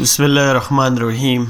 بسم اللہ الرحمن الرحیم۔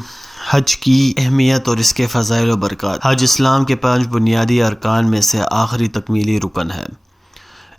حج کی اہمیت اور اس کے فضائل و برکات۔ حج اسلام کے 5 بنیادی ارکان میں سے آخری تکمیلی رکن ہے۔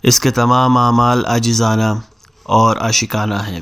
اس کے تمام اعمال عاجزانہ اور عاشقانہ ہیں۔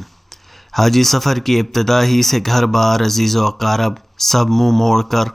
حاجی سفر کی ابتدا ہی سے گھر بار، عزیز و اقارب سب منہ موڑ کر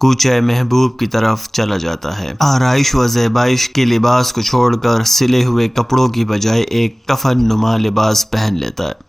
کوچہ محبوب کی طرف چلا جاتا ہے۔ آرائش و زیبائش کے لباس کو چھوڑ کر سلے ہوئے کپڑوں کی بجائے ایک کفن نما لباس پہن لیتا ہے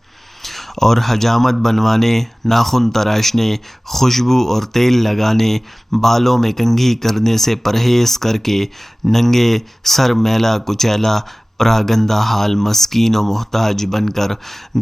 اور حجامت بنوانے، ناخن تراشنے، خوشبو اور تیل لگانے، بالوں میں کنگھی کرنے سے پرہیز کر کے ننگے سر میلا کچیلا پراگندہ حال مسکین و محتاج بن کر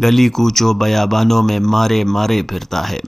گلی کوچوں بیابانوں میں مارے مارے پھرتا ہے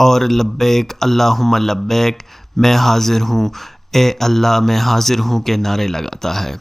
اور لبیک اللہم لبیک، میں حاضر ہوں اے اللہ میں حاضر ہوں کے نعرے لگاتا ہے۔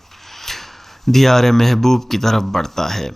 دیار محبوب کی طرف بڑھتا ہے۔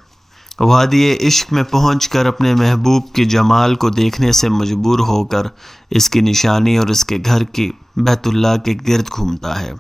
وادی عشق میں پہنچ کر اپنے محبوب کے جمال کو دیکھنے سے مجبور ہو کر اس کی نشانی اور اس کے گھر کی بیت اللہ کے گرد گھومتا ہے۔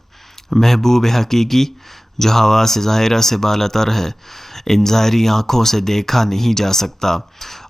محبوب حقیقی جو حواس ظاہرہ سے بالاتر ہے، ان ظاہری آنکھوں سے دیکھا نہیں جا سکتا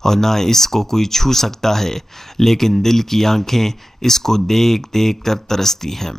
اور نہ اس کو کوئی چھو سکتا ہے، لیکن دل کی آنکھیں اس کو دیکھ دیکھ کر ترستی ہیں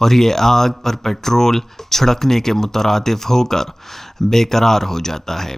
اور یہ آگ پر پیٹرول چھڑکنے کے مترادف ہو کر بے قرار ہو جاتا ہے۔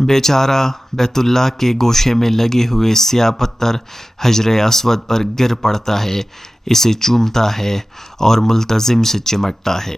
بیچارہ بیت اللہ کے گوشے میں لگے ہوئے سیاہ پتھر حجر اسود پر گر پڑتا ہے، اسے چومتا ہے اور ملتزم سے چمٹتا ہے،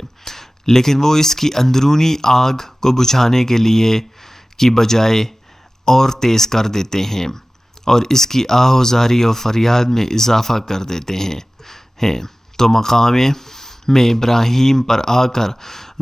لیکن وہ اس کی اندرونی آگ کو بجھانے کے لیے کی بجائے اور تیز کر دیتے ہیں اور اس کی آہ و زاری و فریاد میں اضافہ کر دیتے ہیں تو مقام میں ابراہیم پر آ کر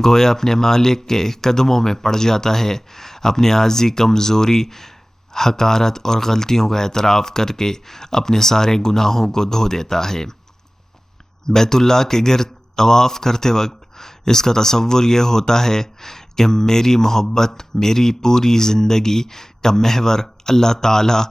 گویا اپنے مالک کے قدموں میں پڑ جاتا ہے، اپنے عاجزی، کمزوری، حقارت اور غلطیوں کا اعتراف کر کے اپنے سارے گناہوں کو دھو دیتا ہے۔ بیت اللہ کے گرد طواف کرتے وقت اس کا تصور یہ ہوتا ہے کہ میری محبت، میری پوری زندگی کا محور اللہ تعالیٰ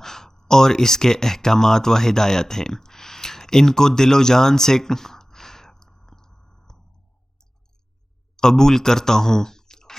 اور اس کے احکامات و ہدایت ہیں۔ ان کو دل و جان سے قبول کرتا ہوں۔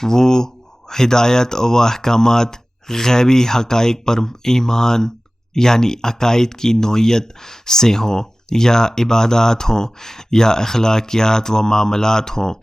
وہ ہدایت و احکامات غیبی حقائق پر ایمان یعنی عقائد کی نوعیت سے ہوں یا عبادات ہوں یا اخلاقیات و معاملات ہوں،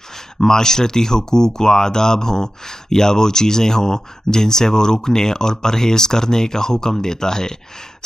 معاشرتی حقوق و آداب ہوں یا وہ چیزیں ہوں جن سے وہ رکنے اور پرہیز کرنے کا حکم دیتا ہے،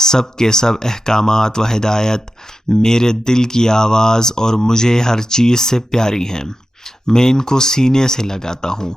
سب کے سب احکامات و ہدایت میرے دل کی آواز اور مجھے ہر چیز سے پیاری ہیں۔ میں ان کو سینے سے لگاتا ہوں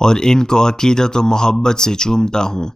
اور ان کو عقیدت و محبت سے چومتا ہوں۔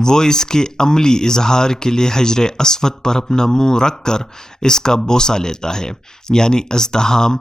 وہ اس کے عملی اظہار کے لیے حجر اسود پر اپنا منہ رکھ کر اس کا بوسہ لیتا ہے، یعنی ازدحام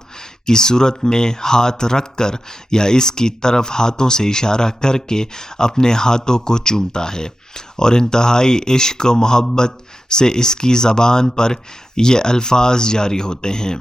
کی صورت میں ہاتھ رکھ کر یا اس کی طرف ہاتھوں سے اشارہ کر کے اپنے ہاتھوں کو چومتا ہے اور انتہائی عشق و محبت سے اس کی زبان پر یہ الفاظ جاری ہوتے ہیں: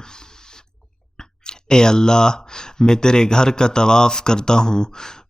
اے اللہ، میں تیرے گھر کا طواف کرتا ہوں،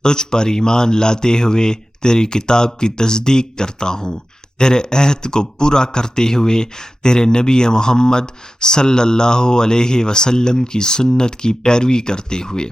تجھ پر ایمان لاتے ہوئے تیری کتاب کی تصدیق کرتا ہوں، تیرے عہد کو پورا کرتے ہوئے تیرے نبی محمد صلی اللہ علیہ وسلم کی سنت کی پیروی کرتے ہوئے۔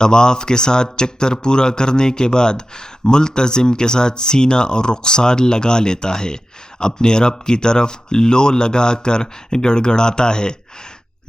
طواف کے ساتھ چکر پورا کرنے کے بعد ملتزم کے ساتھ سینہ اور رخسار لگا لیتا ہے، اپنے رب کی طرف لو لگا کر گڑگڑاتا ہے،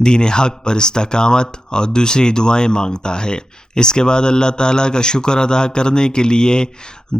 دین حق پر استقامت اور دوسری دعائیں مانگتا ہے۔ اس کے بعد اللہ تعالیٰ کا شکر ادا کرنے کے لیے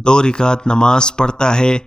2 رکعت نماز پڑھتا ہے،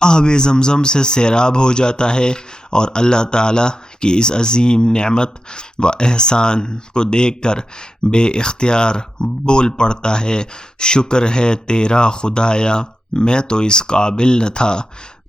آب زمزم سے سیراب ہو جاتا ہے اور اللہ تعالیٰ کی اس عظیم نعمت و احسان کو دیکھ کر بے اختیار بول پڑتا ہے: شکر ہے تیرا خدایا، میں تو اس قابل نہ تھا،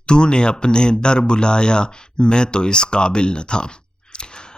تو نے اپنے در بلایا، میں تو اس قابل نہ تھا۔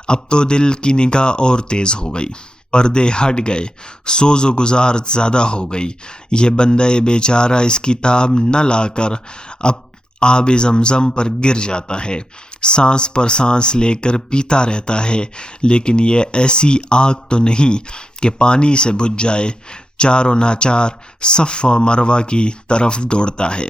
اب تو دل کی نگاہ اور تیز ہو گئی، پردے ہٹ گئے، سوز و گزار زیادہ ہو گئی۔ یہ بندہ بیچارہ اس کی تاب نہ لا کر اب آب زمزم پر گر جاتا ہے، سانس پر سانس لے کر پیتا رہتا ہے، لیکن یہ ایسی آگ تو نہیں کہ پانی سے بجھ جائے۔ چاروں ناچار صفا و مروہ کی طرف دوڑتا ہے،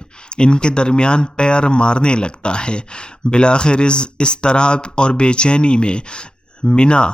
ان کے درمیان پیر مارنے لگتا ہے۔ بالآخر اس اضطراب اور بے چینی میں منی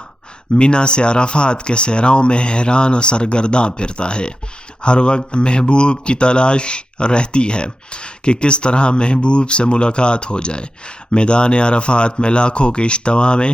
مینا سے عرفات کے صحراؤں میں حیران و سرگرداں پھرتا ہے۔ ہر وقت محبوب کی تلاش رہتی ہے کہ کس طرح محبوب سے ملاقات ہو جائے۔ میدان عرفات میں لاکھوں کے اجتماع میں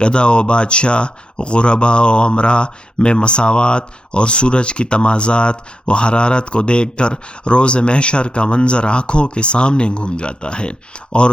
گدھا و بادشاہ، غربا و امراء میں مساوات اور سورج کی تمازات و حرارت کو دیکھ کر روز محشر کا منظر آنکھوں کے سامنے گھوم جاتا ہے اور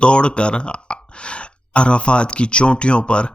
دوڑ کر عرفات کی چوٹیوں پر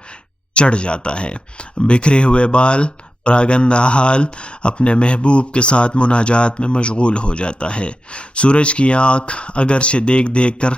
چڑھ جاتا ہے۔ بکھرے ہوئے بال، پراگندہ حال، اپنے محبوب کے ساتھ مناجات میں مشغول ہو جاتا ہے۔ سورج کی آنکھ اگرچہ دیکھ دیکھ کر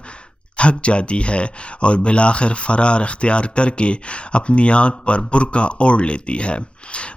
تھک جاتی ہے اور بالآخر فرار اختیار کر کے اپنی آنکھ پر برقع اوڑھ لیتی ہے،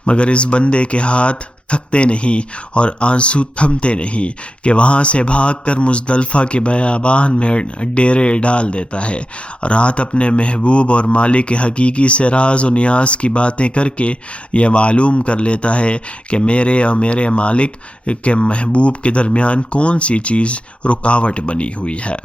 مگر اس بندے کے ہاتھ تھکتے نہیں اور آنسو تھمتے نہیں کہ وہاں سے بھاگ کر مزدلفہ کے بیابان میں ڈیرے ڈال دیتا ہے۔ رات اپنے محبوب اور مالک حقیقی سے راز و نیاز کی باتیں کر کے یہ معلوم کر لیتا ہے کہ میرے اور میرے مالک کے محبوب کے درمیان کون سی چیز رکاوٹ بنی ہوئی ہے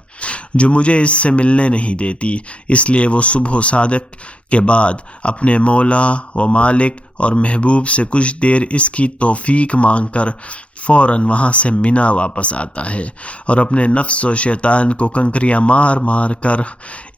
جو مجھے اس سے ملنے نہیں دیتی۔ اس لیے وہ صبح و صادق کے بعد اپنے مولا و مالک اور محبوب سے کچھ دیر اس کی توفیق مانگ کر فوراً وہاں سے مینا واپس آتا ہے اور اپنے نفس و شیطان کو کنکریاں مار مار کر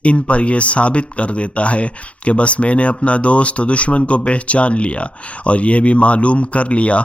ان پر یہ ثابت کر دیتا ہے کہ بس میں نے اپنا دوست و دشمن کو پہچان لیا اور یہ بھی معلوم کر لیا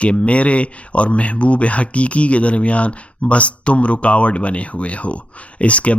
کہ میرے اور محبوب حقیقی کے درمیان بس تم رکاوٹ بنے ہوئے ہو۔ اس کے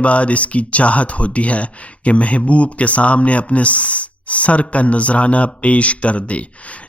بعد اس کی چاہت ہوتی ہے کہ محبوب کے سامنے اپنے سر کا نذرانہ پیش کر دے،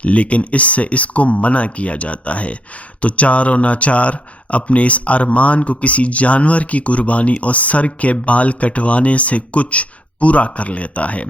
لیکن اس کو منع کیا جاتا ہے، تو چار و ناچار اپنے اس ارمان کو کسی جانور کی قربانی اور سر کے بال کٹوانے سے کچھ پورا کر لیتا ہے۔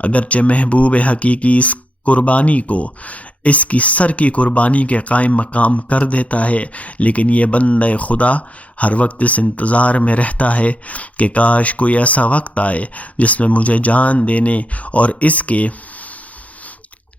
اگرچہ محبوب حقیقی اس قربانی کو اس کی سر کی قربانی کے قائم مقام کر دیتا ہے، لیکن یہ بندہ خدا ہر وقت اس انتظار میں رہتا ہے کہ کاش کوئی ایسا وقت آئے جس میں مجھے جان دینے اور اس کے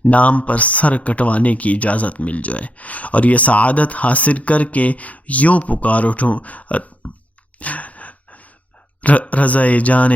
نام پر سر کٹوانے کی اجازت مل جائے، اور یہ سعادت حاصل کر کے یوں پکار اٹھوں، رضا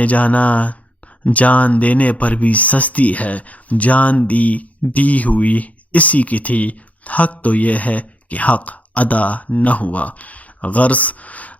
جانا جان دینے پر بھی سستی ہے، جان دی ہوئی اسی کی تھی، حق تو یہ ہے کہ حق ادا نہ ہوا۔ غرض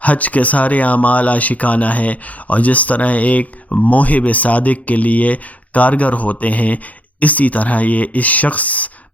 حج کے سارے اعمال عاشقانہ ہیں، اور جس طرح ایک موہب صادق کے لیے کارگر ہوتے ہیں، اسی طرح یہ اس شخص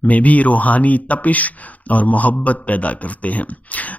میں بھی روحانی تپش اور محبت پیدا کرتے ہیں۔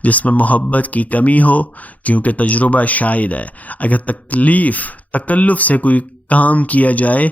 جس میں محبت کی کمی ہو، کیونکہ تجربہ شاہد ہے، اگر تکلف سے کوئی کام کیا جائے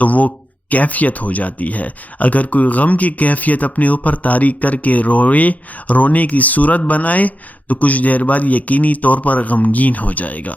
تو وہ کیفیت ہو جاتی ہے۔ اگر کوئی غم کی کیفیت اپنے اوپر طاری کر کے رونے کی صورت بنائے تو کچھ دیر بعد یقینی طور پر غمگین ہو جائے گا۔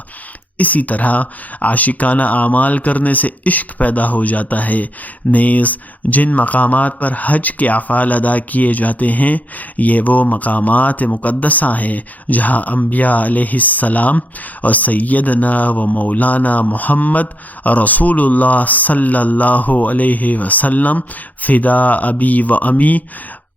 اسی طرح عاشقانہ اعمال کرنے سے عشق پیدا ہو جاتا ہے۔ نیز جن مقامات پر حج کے افعال ادا کیے جاتے ہیں، یہ وہ مقامات مقدسہ ہیں جہاں انبیاء علیہ السلام اور سیدنا و مولانا محمد رسول اللہ صلی اللہ علیہ وسلم فدا ابی و امی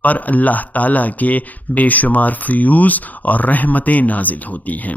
پر اللہ تعالیٰ کے بے شمار فیوز اور رحمتیں نازل ہوتی ہیں۔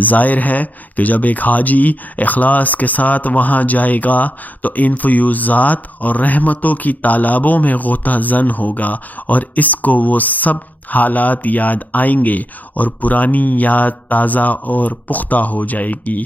ظاہر ہے کہ جب ایک حاجی اخلاص کے ساتھ وہاں جائے گا تو ان فیوزات اور رحمتوں کی تالابوں میں غوطہ زن ہوگا، اور اس کو وہ سب حالات یاد آئیں گے اور پرانی یاد تازہ اور پختہ ہو جائے گی۔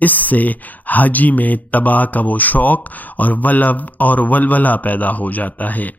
اس سے حاجی میں اتباع کا وہ شوق اور ولولہ پیدا ہو جاتا ہے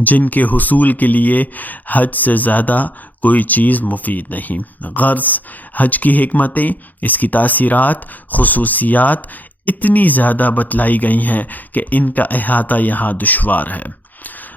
جن کے حصول کے لیے حج سے زیادہ کوئی چیز مفید نہیں۔ غرض حج کی حکمتیں، اس کی تاثیرات، خصوصیات اتنی زیادہ بتلائی گئی ہیں کہ ان کا احاطہ یہاں دشوار ہے،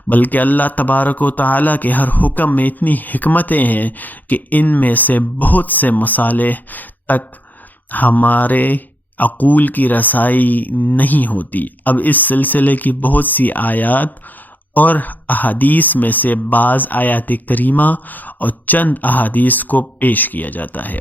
بلکہ اللہ تبارک و تعالیٰ کے ہر حکم میں اتنی حکمتیں ہیں کہ ان میں سے بہت سے مصالح تک ہمارے عقول کی رسائی نہیں ہوتی۔ اب اس سلسلے کی بہت سی آیات اور احادیث میں سے بعض آیات کریمہ اور چند احادیث کو پیش کیا جاتا ہے۔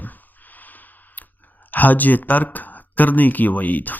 حج ترک کرنے کی وعید۔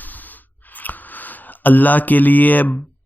اللہ کے لیے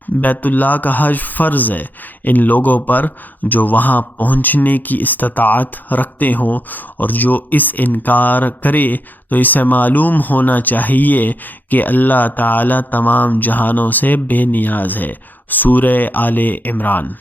بیت اللہ کا حج فرض ہے ان لوگوں پر جو وہاں پہنچنے کی استطاعت رکھتے ہوں، اور جو اس انکار کرے تو اسے معلوم ہونا چاہیے کہ اللہ تعالی تمام جہانوں سے بے نیاز ہے۔ سورہ آل عمران۔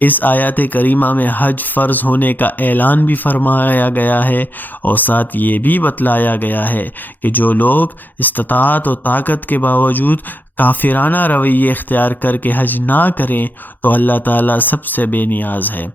اس آیات کریمہ میں حج فرض ہونے کا اعلان بھی فرمایا گیا ہے، اور ساتھ یہ بھی بتلایا گیا ہے کہ جو لوگ استطاعت و طاقت کے باوجود کافرانہ رویے اختیار کر کے حج نہ کریں تو اللہ تعالیٰ سب سے بے نیاز ہے۔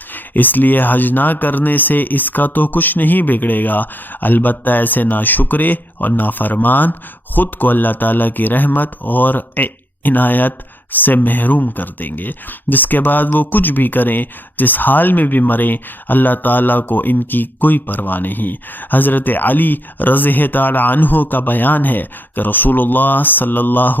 اس لیے حج نہ کرنے سے اس کا تو کچھ نہیں بگڑے گا، البتہ ایسے ناشکرے اور نافرمان خود کو اللہ تعالیٰ کی رحمت اور عنایت سے محروم کر دیں گے، جس کے بعد وہ کچھ بھی کریں، جس حال میں بھی مریں، اللہ تعالیٰ کو ان کی کوئی پرواہ نہیں۔ حضرت علی رضی تعالی عنہ کا بیان ہے کہ رسول اللہ صلی اللہ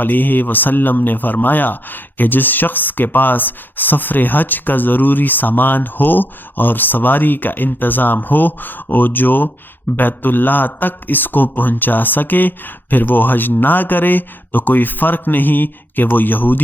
علیہ وسلم نے فرمایا کہ جس شخص کے پاس سفر حج کا ضروری سامان ہو اور سواری کا انتظام ہو، اور جو بیت اللہ تک اس کو پہنچا سکے، پھر وہ حج نہ کرے تو کوئی فرق نہیں کہ وہ یہودی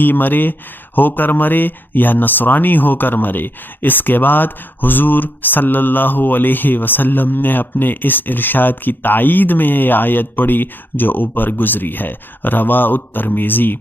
ہو کر مرے یا نصرانی ہو کر مرے۔ اس کے بعد حضور صلی اللہ علیہ وسلم نے اپنے اس ارشاد کی تائید میں یہ آیت پڑھی جو اوپر گزری ہے، رواہ الترمذی۔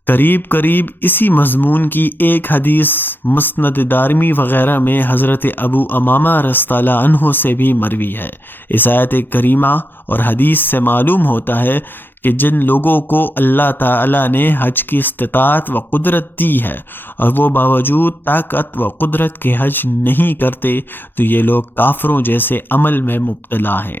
قریب اسی مضمون کی ایک حدیث مسند دارمی وغیرہ میں حضرت ابو امامہ رضی اللہ عنہ سے بھی مروی ہے۔ اس آیت کریمہ اور حدیث سے معلوم ہوتا ہے کہ جن لوگوں کو اللہ تعالیٰ نے حج کی استطاعت و قدرت دی ہے اور وہ باوجود طاقت و قدرت کے حج نہیں کرتے تو یہ لوگ کافروں جیسے عمل میں مبتلا ہیں،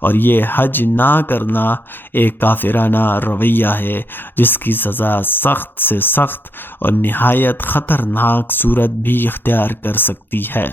اور یہ حج نہ کرنا ایک کافرانہ رویہ ہے جس کی سزا سخت سے سخت اور نہایت خطرناک صورت بھی اختیار کر سکتی ہے۔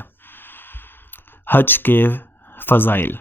حج کے فضائل،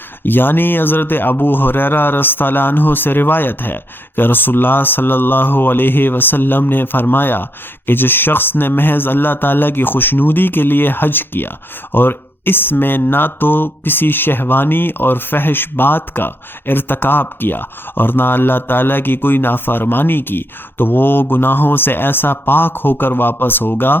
یعنی حضرت ابو ہریرہ رضی اللہ عنہ سے روایت ہے کہ رسول اللہ صلی اللہ علیہ وسلم نے فرمایا کہ جس شخص نے محض اللہ تعالیٰ کی خوشنودی کے لیے حج کیا اور اس میں نہ تو کسی شہوانی اور فحش بات کا ارتکاب کیا اور نہ اللہ تعالیٰ کی کوئی نافرمانی کی، تو وہ گناہوں سے ایسا پاک ہو کر واپس ہوگا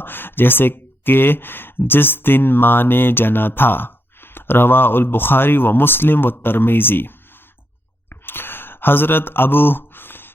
جیسے کہ جس دن ماں نے جنا تھا۔ رواہ البخاری و مسلم و ترمذی۔ حضرت ابو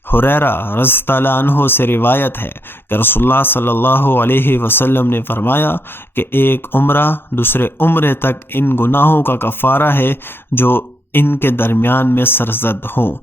ہریرہ رضی اللہ عنہ سے روایت ہے کہ رسول اللہ صلی اللہ علیہ وسلم نے فرمایا کہ ایک عمرہ دوسرے عمرے تک ان گناہوں کا کفارہ ہے جو ان کے درمیان میں سرزد ہوں،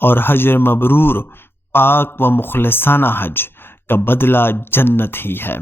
اور حج مبرور پاک و مخلصانہ حج کا بدلہ جنت ہی ہے۔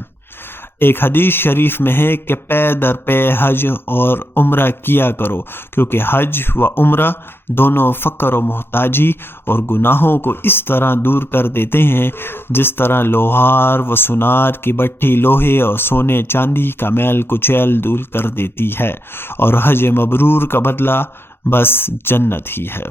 ایک حدیث شریف میں ہے کہ پے در پے حج اور عمرہ کیا کرو، کیونکہ حج و عمرہ دونوں فقر و محتاجی اور گناہوں کو اس طرح دور کر دیتے ہیں جس طرح لوہار و سونار کی بٹھی لوہے اور سونے چاندی کا میل کچیل دور کر دیتی ہے، اور حج مبرور کا بدلہ بس جنت ہی ہے۔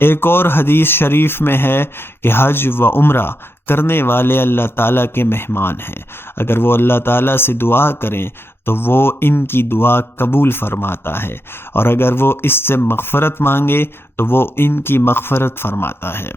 ایک اور حدیث شریف میں ہے کہ حج و عمرہ کرنے والے اللہ تعالیٰ کے مہمان ہیں، اگر وہ اللہ تعالیٰ سے دعا کریں تو وہ ان کی دعا قبول فرماتا ہے، اور اگر وہ اس سے مغفرت مانگے تو وہ ان کی مغفرت فرماتا ہے۔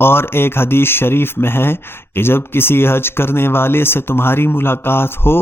اور ایک حدیث شریف میں ہے کہ جب کسی حج کرنے والے سے تمہاری ملاقات ہو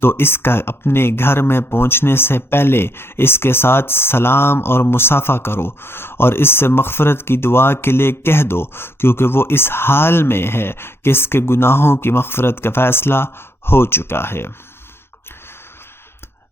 تو اس کا اپنے گھر میں پہنچنے سے پہلے اس کے ساتھ سلام اور مصافحہ کرو اور اس سے مغفرت کی دعا کے لیے کہہ دو، کیونکہ وہ اس حال میں ہے کہ اس کے گناہوں کی مغفرت کا فیصلہ ہو چکا ہے۔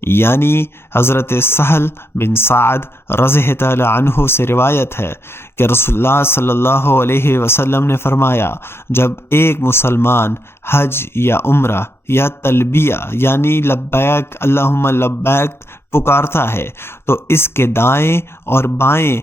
یعنی حضرت سہل بن سعد رضی تعالی عنہ سے روایت ہے کہ رسول اللہ صلی اللہ علیہ وسلم نے فرمایا، جب ایک مسلمان حج یا عمرہ یا تلبیہ یعنی لبیک اللہم لبیک پکارتا ہے تو اس کے دائیں اور بائیں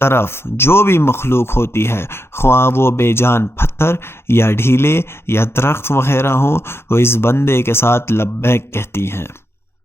طرف جو بھی مخلوق ہوتی ہے، خواہ وہ بے جان پتھر یا ڈھیلے یا درخت وغیرہ ہوں، وہ اس بندے کے ساتھ لبیک کہتی ہیں،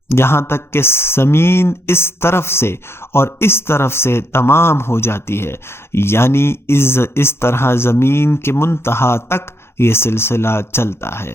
یہاں تک کہ زمین اس طرف سے اور اس طرف سے تمام ہو جاتی ہے، یعنی اس طرح زمین کے منتہا تک یہ سلسلہ چلتا ہے۔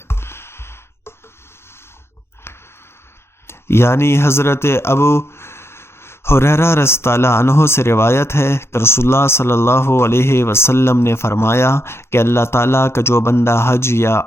یعنی حضرت ابو حریرہ رضی اللہ عنہ سے روایت ہے کہ رسول اللہ صلی اللہ علیہ وسلم نے فرمایا کہ اللہ تعالیٰ کا جو بندہ حج یا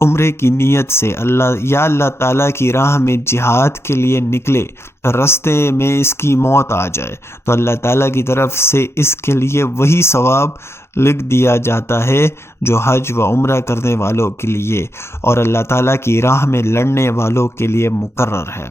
عمرے کی نیت سے اللہ تعالیٰ کی راہ میں جہاد کے لیے نکلے، پھر رستے میں اس کی موت آ جائے تو اللہ تعالیٰ کی طرف سے اس کے لیے وہی ثواب لکھ دیا جاتا ہے جو حج و عمرہ کرنے والوں کے لیے اور اللہ تعالیٰ کی راہ میں لڑنے والوں کے لیے مقرر ہے۔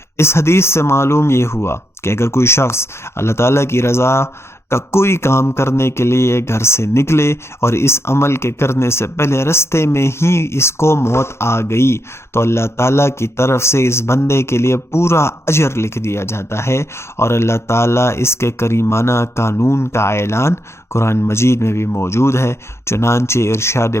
اس حدیث سے معلوم یہ ہوا کہ اگر کوئی شخص اللہ تعالیٰ کی رضا کا کوئی کام کرنے کے لیے گھر سے نکلے اور اس عمل کے کرنے سے پہلے رستے میں ہی اس کو موت آ گئی تو اللہ تعالیٰ کی طرف سے اس بندے کے لیے پورا اجر لکھ دیا جاتا ہے، اور اللہ تعالیٰ اس کے کریمانہ قانون کا اعلان قرآن مجید میں بھی موجود ہے۔ چنانچہ ارشاد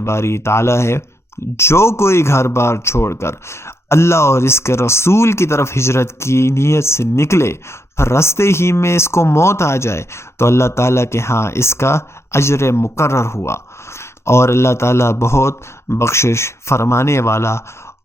باری تعالیٰ ہے، جو کوئی گھر بار چھوڑ کر اللہ اور اس کے رسول کی طرف ہجرت کی نیت سے نکلے، پھر رستے ہی میں اس کو موت آ جائے تو اللہ تعالیٰ کے ہاں اس کا اجر مقرر ہوا، اور اللہ تعالیٰ بہت بخشش فرمانے والا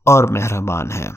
اور مہربان ہے۔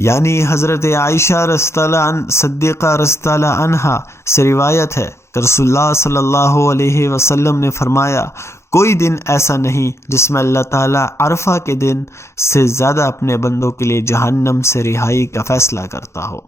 یعنی حضرت عائشہ رضی اللہ عنہ صدیقہ رضی اللہ عنہا سے روایت ہے کہ رسول اللہ صلی اللہ علیہ وسلم نے فرمایا، کوئی دن ایسا نہیں جس میں اللہ تعالیٰ عرفہ کے دن سے زیادہ اپنے بندوں کے لیے جہنم سے رہائی کا فیصلہ کرتا ہو،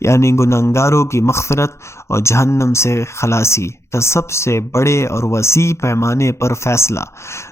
یعنی گناہگاروں کی مغفرت اور جہنم سے خلاصی کا سب سے بڑے اور وسیع پیمانے پر فیصلہ،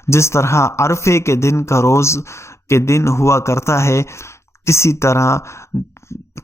جس طرح عرفے کے دن کا روز کے دن ہوا کرتا ہے کسی طرح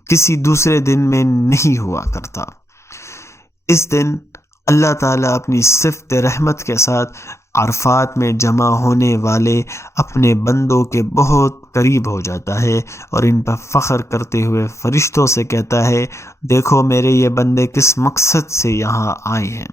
کسی دوسرے دن میں نہیں ہوا کرتا۔ اس دن اللہ تعالیٰ اپنی صفت رحمت کے ساتھ عرفات میں جمع ہونے والے اپنے بندوں کے بہت قریب ہو جاتا ہے اور ان پر فخر کرتے ہوئے فرشتوں سے کہتا ہے، دیکھو میرے یہ بندے کس مقصد سے یہاں آئے ہیں۔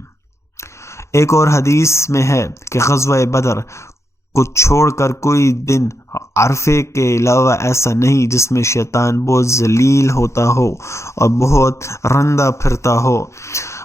ایک اور حدیث میں ہے کہ غزوہ بدر کو چھوڑ کر کوئی دن عرفے کے علاوہ ایسا نہیں جس میں شیطان بہت ذلیل ہوتا ہو اور بہت رندہ پھرتا ہو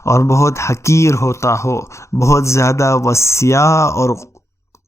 اور بہت حقیر ہوتا ہو، بہت زیادہ وسیع اور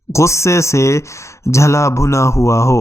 غصے سے جھلا بھنا ہوا ہو،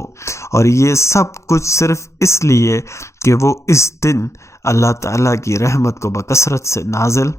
اور یہ سب کچھ صرف اس لیے کہ وہ اس دن اللہ تعالیٰ کی رحمت کو بکثرت سے نازل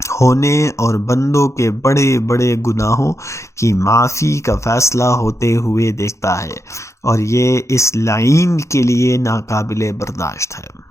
ہونے اور بندوں کے بڑے بڑے گناہوں کی معافی کا فیصلہ ہوتے ہوئے دیکھتا ہے، اور یہ اس لعین کے لیے ناقابل برداشت ہے۔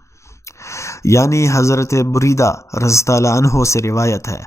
یعنی حضرت بریدہ رضی اللہ عنہ سے روایت ہے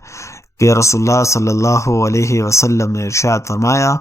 کہ رسول اللہ صلی اللہ علیہ وسلم نے ارشاد فرمایا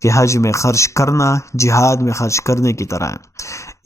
کہ حج میں خرچ کرنا جہاد میں خرچ کرنے کی طرح ہے،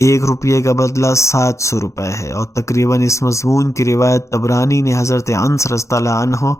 1 روپیے کا بدلہ 700 روپے ہے، اور تقریباً اس مضمون کی روایت طبرانی نے حضرت انس رضی اللہ عنہ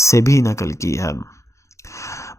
سے بھی نقل کی ہے۔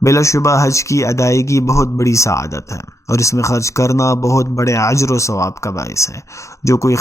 بلا شبہ حج کی ادائیگی بہت بڑی سعادت ہے، اور اس میں خرچ کرنا بہت بڑے اجر و ثواب کا باعث ہے۔ جو کوئی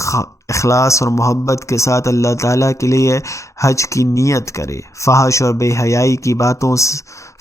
اخلاص اور محبت کے ساتھ اللہ تعالیٰ کے لیے حج کی نیت کرے، فحش اور بے حیائی کی باتوں،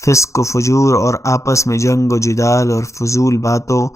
فسق و فجور اور آپس میں جنگ و جدال اور فضول باتوں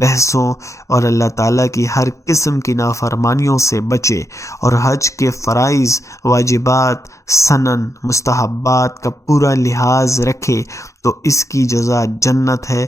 بحثوں اور اللہ تعالیٰ کی ہر قسم کی نافرمانیوں سے بچے، اور حج کے فرائض، واجبات، سنن، مستحبات کا پورا لحاظ رکھے تو اس کی جزا جنت ہے،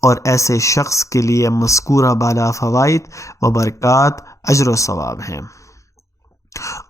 اور ایسے شخص کے لیے مذکورہ بالا فوائد و برکات اجر و ثواب ہیں۔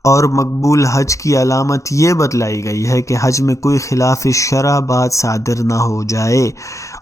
اور مقبول حج کی علامت یہ بتلائی گئی ہے کہ حج میں کوئی خلاف شرع بات صادر نہ ہو جائے،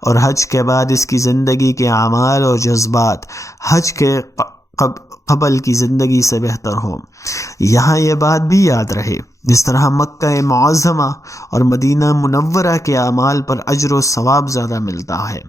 اور حج کے بعد اس کی زندگی کے اعمال اور جذبات حج کے قبل کی زندگی سے بہتر ہوں۔ یہاں یہ بات بھی یاد رہے، جس طرح مکہ معظمہ اور مدینہ منورہ کے اعمال پر اجر و ثواب زیادہ ملتا ہے،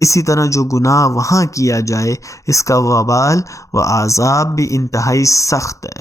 اسی طرح جو گناہ وہاں کیا جائے اس کا وبال و عذاب بھی انتہائی سخت ہے،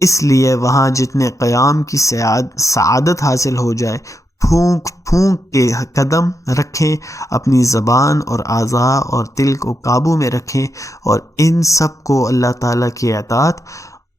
اس لیے وہاں جتنے قیام کی سعادت حاصل ہو جائے، پھونک پھونک کے قدم رکھیں، اپنی زبان اور اعضاء اور دل کو قابو میں رکھیں، اور ان سب کو اللہ تعالیٰ کی اطاعت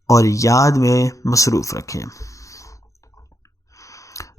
اور یاد میں مصروف رکھیں۔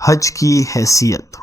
حج کی حیثیت۔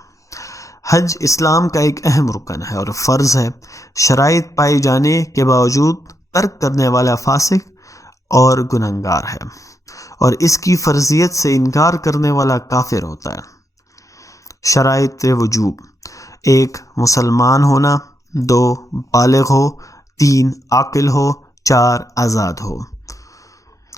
حج اسلام کا ایک اہم رکن ہے اور فرض ہے۔ شرائط پائے جانے کے باوجود ترک کرنے والا فاسق اور گنہگار ہے، اور اس کی فرضیت سے انکار کرنے والا کافر ہوتا ہے۔ شرائط وجوب: 1 مسلمان ہونا، 2 بالغ ہو، 3 عاقل ہو، 4 آزاد ہو،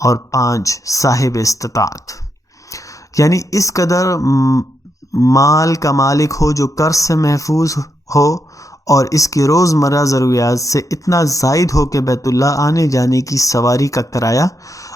اور 5 صاحب استطاعت، یعنی اس قدر مال کا مالک ہو جو قرض سے محفوظ ہو اور اس کی روزمرہ ضروریات سے اتنا زائد ہو کہ بیت اللہ آنے جانے کی سواری کا کرایہ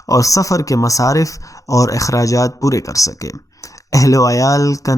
اور سفر کے مصارف اور اخراجات پورے کر سکے۔ اہل و عیال کا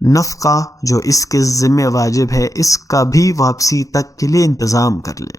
نفقہ جو اس کے ذمہ واجب ہے اس کا بھی واپسی تک کے لیے انتظام کر لے۔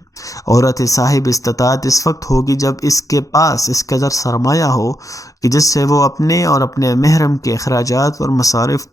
عورت صاحب استطاعت اس وقت ہوگی جب اس کے پاس اس قدر سرمایہ ہو کہ جس سے وہ اپنے اور اپنے محرم کے اخراجات اور مصارف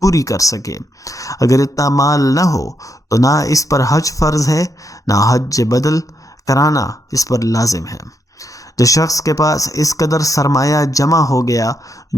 پوری کر سکے۔ اگر اتنا مال نہ ہو تو نہ اس پر حج فرض ہے، نہ حج بدل کرانا اس پر لازم ہے۔ جو شخص کے پاس اس قدر سرمایہ جمع ہو گیا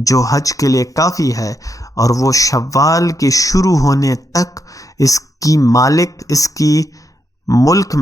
جو حج کے لیے کافی ہے، اور وہ شوال کے شروع ہونے تک اس کی ملک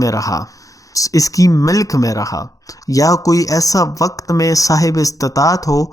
میں رہا، یا کوئی ایسا وقت میں صاحب استطاعت ہو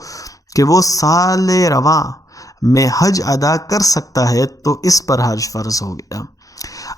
کہ وہ سال رواں میں حج ادا کر سکتا ہے تو اس پر حج فرض ہو گیا۔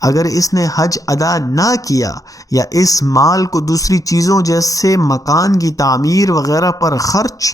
اگر اس نے حج ادا نہ کیا یا اس مال کو دوسری چیزوں جیسے مکان کی تعمیر وغیرہ پر خرچ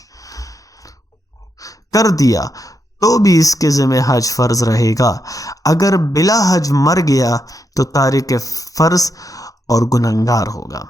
کر دیا تو بھی اس کے ذمہ حج فرض رہے گا۔ اگر بلا حج مر گیا تو تارک فرض اور گنہگار ہوگا۔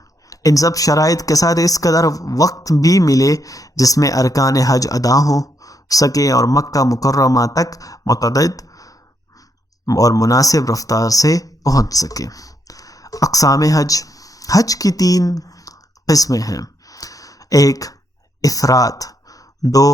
ان سب شرائط کے ساتھ اس قدر وقت بھی ملے جس میں ارکان حج ادا ہو سکے اور مکہ مکرمہ تک متعدد اور مناسب رفتار سے پہنچ سکے۔ اقسام حج کی 3 قسمیں ہیں: 1 افراد، 2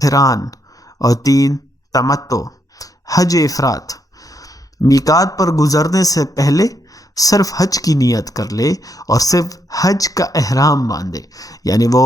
قران اور 3 تمتع۔ حج افراد: میقات پر گزرنے سے پہلے صرف حج کی نیت کر لے اور صرف حج کا احرام باندھے، یعنی وہ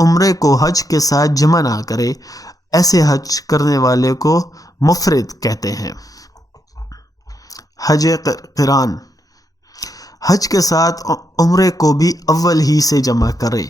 عمرے کو حج کے ساتھ جمع نہ کرے۔ ایسے حج کرنے والے کو مفرد کہتے ہیں۔ حج قران: حج کے ساتھ عمرے کو بھی اول ہی سے جمع کرے،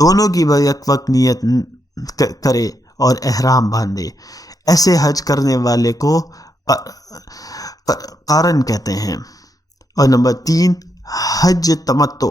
دونوں کی یک وقت نیت کرے اور احرام باندھے۔ ایسے حج کرنے والے کو قارن کہتے ہیں۔ اور نمبر 3 حج تمتع: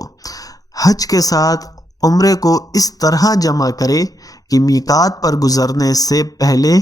حج کے ساتھ عمرے کو اس طرح جمع کرے کہ میقات پر گزرنے سے پہلے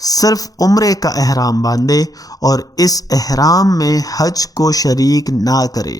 صرف عمرے کا احرام باندھے اور اس احرام میں حج کو شریک نہ کرے،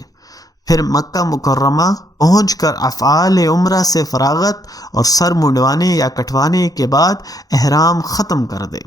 پھر مکہ مکرمہ پہنچ کر افعال عمرہ سے فراغت اور سر منڈوانے یا کٹوانے کے بعد احرام ختم کر دے،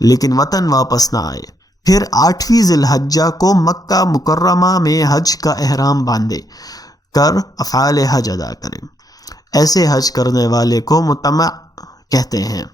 لیکن وطن واپس نہ آئے۔ پھر 8ویں ذی الحجہ کو مکہ مکرمہ میں حج کا احرام باندھے کر افعال حج ادا کرے۔ ایسے حج کرنے والے کو متمع کہتے ہیں۔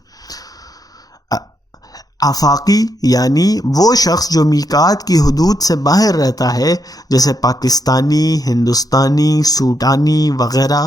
آفاقی یعنی وہ شخص جو میقات کی حدود سے باہر رہتا ہے، جیسے پاکستانی، ہندوستانی، سوڈانی وغیرہ،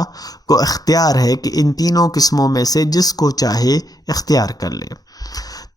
کو اختیار ہے کہ ان تینوں قسموں میں سے جس کو چاہے اختیار کر لے۔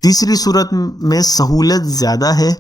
تیسری صورت میں سہولت زیادہ ہے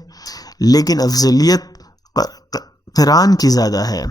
لیکن افضلیت قران کی زیادہ ہے،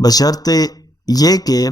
بشرطے یہ کہ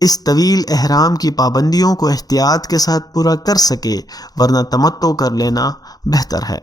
اس طویل احرام کی پابندیوں کو احتیاط کے ساتھ پورا کر سکے، ورنہ تمتع کر لینا بہتر ہے۔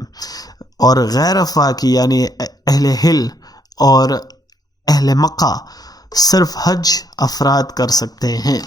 اور غیر افاقی یعنی اہل حل اور اہل مکہ صرف حج افراد کر سکتے ہیں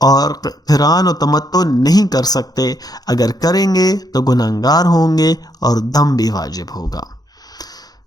اور قران و تمتع نہیں کر سکتے۔ اگر کریں گے تو گنہگار ہوں گے اور دم بھی واجب ہوگا۔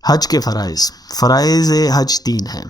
حج کے فرائض حج 3 ہیں۔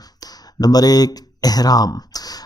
نمبر 1 احرام: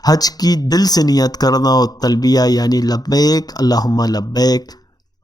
حج کی دل سے نیت کرنا اور تلبیہ یعنی لبیک اللہم لبیک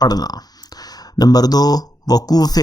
پڑھنا۔ نمبر 2 وقوف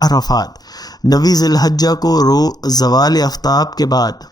عرفات: 9 ذی الحجہ کو زوال آفتاب کے بعد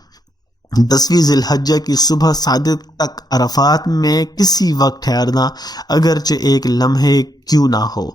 10ویں ذی الحجہ کی صبح صادق تک عرفات میں کسی وقت ٹھہرنا، اگرچہ ایک لمحے کیوں نہ ہو۔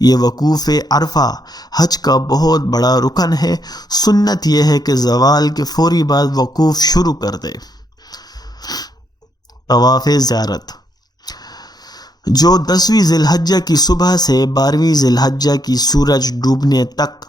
یہ وقوف عرفہ حج کا بہت بڑا رکن ہے۔ سنت یہ ہے کہ زوال کے فوری بعد وقوف شروع کر دے۔ طواف زیارت: جو 10ویں ذی الحجہ کی صبح سے 12ویں ذی الحجہ کی سورج ڈوبنے تک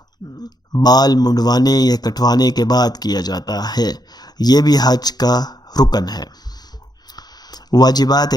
بال منڈوانے یا کٹوانے کے بعد کیا جاتا ہے، یہ بھی حج کا رکن ہے۔ واجبات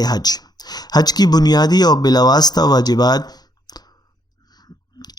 حج کی بنیادی اور بلاواسطہ واجبات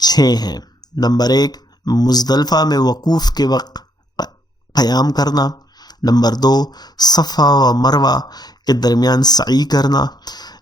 6 ہیں۔ نمبر 1 مزدلفہ میں وقوف کے وقت قیام کرنا۔ نمبر 2 صفا و مروہ کے درمیان سعی کرنا،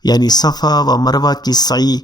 یعنی صفا و مروہ کی سعی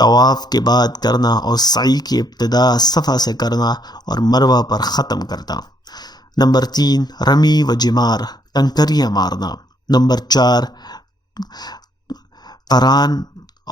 طواف کے بعد کرنا اور سعی کی ابتدا صفا سے کرنا اور مروہ پر ختم کرنا۔ نمبر 3 رمی و جمار، کنکریاں مارنا۔ نمبر 4 قران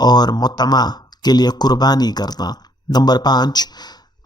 اور متمع کے لیے قربانی کرنا۔ نمبر 5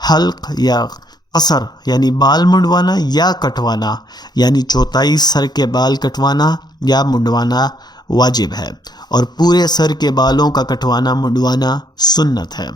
حلق یا قصر یعنی بال منڈوانا یا کٹوانا، یعنی چوتھائی سر کے بال کٹوانا یا منڈوانا واجب ہے، اور پورے سر کے بالوں کا کٹوانا منڈوانا سنت ہے۔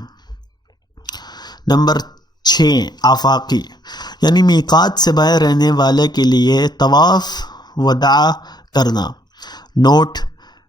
نمبر 6 آفاقی یعنی میقات سے باہر رہنے والے کے لیے طواف وداع کرنا۔ نوٹ: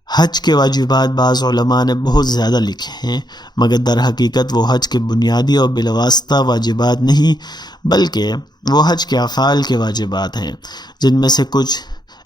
حج کے واجبات بعض علماء نے بہت زیادہ لکھے ہیں، مگر در حقیقت وہ حج کے بنیادی اور بالواسطہ واجبات نہیں، بلکہ وہ حج کے افعال کے واجبات ہیں، جن میں سے کچھ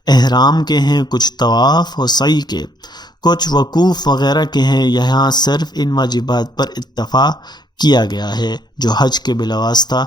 احرام کے ہیں، کچھ طواف و سعی کے، کچھ وقوف وغیرہ کے ہیں۔ یہاں صرف ان واجبات پر اتفاق کیا گیا ہے جو حج کے بالواسطہ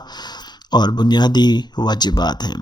اور بنیادی واجبات ہیں۔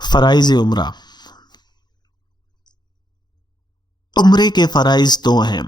فرائض عمرہ۔ عمرے کے فرائض 2 ہیں۔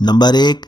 نمبر 1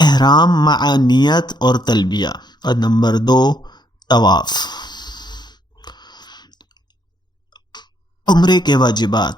احرام مع نیت اور تلبیہ، اور نمبر 2 طواف۔ عمرے کے واجبات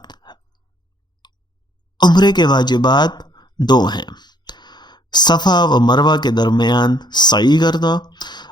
2 ہیں۔ صفا و مروہ کے درمیان سعی کرنا،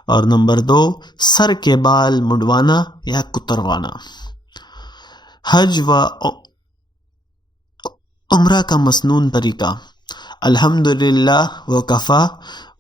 اور نمبر 2 سر کے بال منڈوانا یا کتروانا۔ حج و عمرہ کا مسنون طریقہ: الحمدللہ وکفا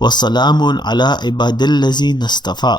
وسلام علی عباد الذین اصطفیٰ۔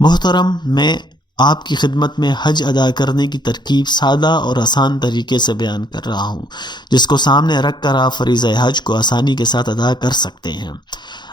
محترم، میں آپ کی خدمت میں حج ادا کرنے کی ترکیب سادہ اور آسان طریقے سے بیان کر رہا ہوں، جس کو سامنے رکھ کر آپ فریضہ حج کو آسانی کے ساتھ ادا کر سکتے ہیں۔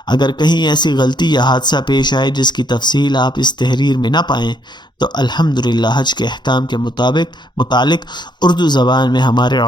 اگر کہیں ایسی غلطی یا حادثہ پیش آئے جس کی تفصیل آپ اس تحریر میں نہ پائیں تو الحمدللہ حج کے احکام کے متعلق اردو زبان میں ہمارے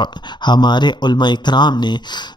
علماء اکرام نے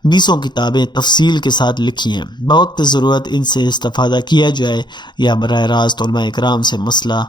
20 کتابیں تفصیل کے ساتھ لکھی ہیں۔ بوقت ضرورت ان سے استفادہ کیا جائے یا براہ راست علماء اکرام سے مسئلہ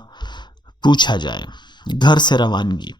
پوچھا جائے۔ گھر سے روانگی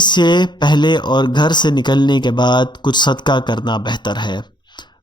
سے پہلے اور گھر سے نکلنے کے بعد کچھ صدقہ کرنا بہتر ہے۔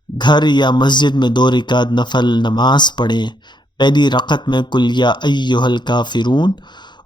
گھر یا مسجد میں 2 رکعت نفل نماز پڑھیں۔ پہلی رکعت میں قل یا ایھا الکافرون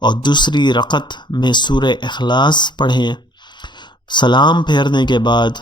اور دوسری رکعت میں سورہ اخلاص پڑھیں۔ سلام پھیرنے کے بعد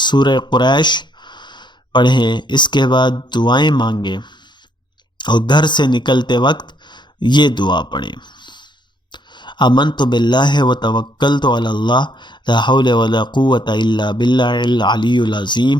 سورہ قریش پڑھیں، اس کے بعد دعائیں مانگیں اور گھر سے نکلتے وقت یہ دعا پڑھیں: آمنت باللہ وتوکلت علی اللہ لا حول ولا قوۃ الا باللہ العلی العظیم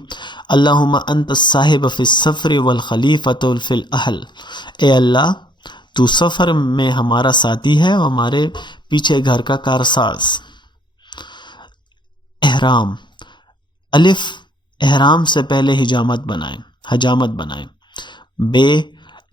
اللہم انت الصاحب فی السفر والخلیفۃ فی الاہل۔ اے اللہ، تو سفر میں ہمارا ساتھی ہے اور ہمارے پیچھے گھر کا کارساز۔ احرام: الف احرام سے پہلے حجامت بنائیں۔ بے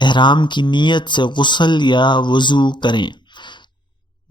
احرام کی نیت سے غسل یا وضو کریں۔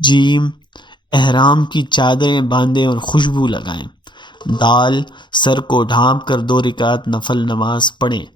جیم احرام کی چادریں باندھیں اور خوشبو لگائیں۔ دال سر کو ڈھانپ کر 2 رکعت نفل نماز پڑھیں۔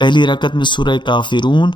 پہلی رکعت میں سورہ کافرون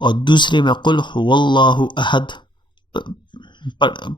اور دوسری میں قل هو اللہ احد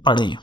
پڑھیں۔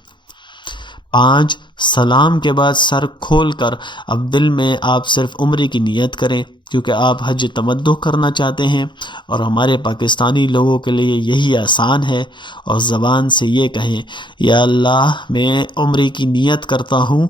5 سلام کے بعد سر کھول کر اب دل میں آپ صرف عمرے کی نیت کریں، کیونکہ آپ حج تمتع کرنا چاہتے ہیں اور ہمارے پاکستانی لوگوں کے لیے یہی آسان ہے، اور زبان سے یہ کہیں: یا اللہ، میں عمرے کی نیت کرتا ہوں،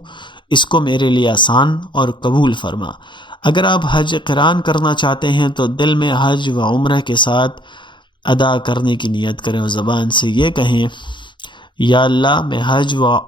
اس کو میرے لیے آسان اور قبول فرما۔ اگر آپ حج قران کرنا چاہتے ہیں تو دل میں حج و عمرہ کے ساتھ ادا کرنے کی نیت کریں اور زبان سے یہ کہیں: یا اللہ، میں حج و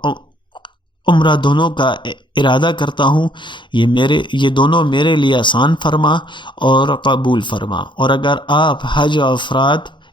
عمرہ دونوں کا ارادہ کرتا ہوں، یہ دونوں میرے لیے آسان فرما اور قبول فرما۔ اور اگر آپ حج و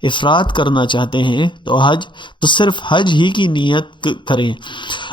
افراد کرنا چاہتے ہیں تو صرف حج ہی کی نیت کریں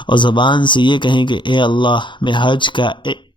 اور زبان سے یہ کہیں کہ اے اللہ، میں حج کا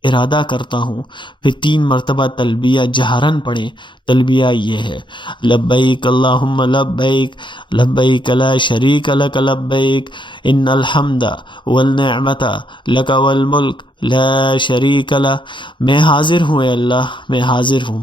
ارادہ کرتا ہوں۔ پھر 3 مرتبہ تلبیہ جہرن پڑھیں۔ تلبیہ یہ ہے: لبیک اللہم لبیک لبیک لا شریک لک لبیک ان الحمد والنعمت لک والملک لا شریک لک۔ میں حاضر ہوں، اے اللہ، میں حاضر ہوں،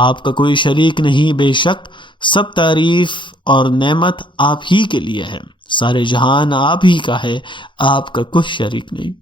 آپ کا کوئی شریک نہیں، بے شک سب تعریف اور نعمت آپ ہی کے لیے ہے، سارے جہان آپ ہی کا ہے، آپ کا کچھ شریک نہیں۔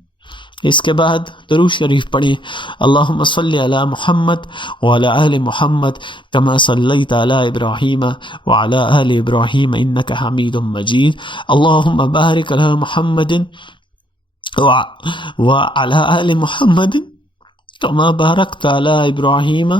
اس کے بعد درود شریف پڑھیں۔ اللہم صلی علی محمد وعلی آل محمد کما صلیت علی ابراہیم وعلی آل ابراہیم انک حمید مجید۔ اللہم بارک علی محمد وعلی آل محمد کما بارکت علی ابراہیم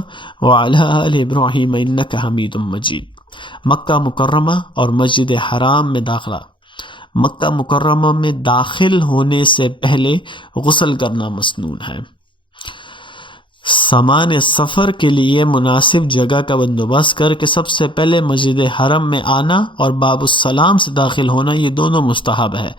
وعلی آل ابراہیم انک حمید مجید۔ مکہ مکرمہ اور مسجد حرام میں داخلہ۔ مکہ مکرمہ میں داخل ہونے سے پہلے غسل کرنا مسنون ہے۔ سامان سفر کے لیے مناسب جگہ کا بندوبست کر کے سب سے پہلے مسجد حرم میں آنا اور باب السلام سے داخل ہونا، یہ دونوں مستحب ہے۔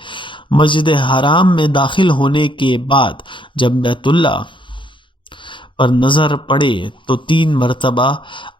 مسجد حرام میں داخل ہونے کے بعد جب بیت اللہ پر نظر پڑے تو 3 مرتبہ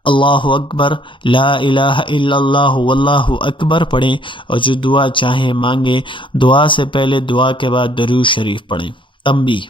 اللہ اکبر، لا الہ الا اللہ واللہ اکبر پڑھیں، اور جو دعا چاہیں مانگیں۔ دعا سے پہلے دعا کے بعد درود شریف پڑھیں۔ تنبیہ: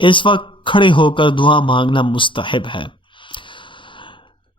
اس وقت کھڑے ہو کر دعا مانگنا مستحب ہے۔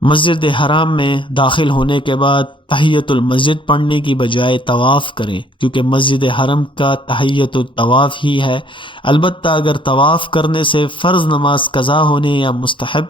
مسجد حرام میں داخل ہونے کے بعد تحیۃ المسجد پڑھنے کی بجائے طواف کریں، کیونکہ مسجد حرم کا تحیۃ الطواف ہی ہے۔ البتہ اگر طواف کرنے سے فرض نماز قضا ہونے یا مستحب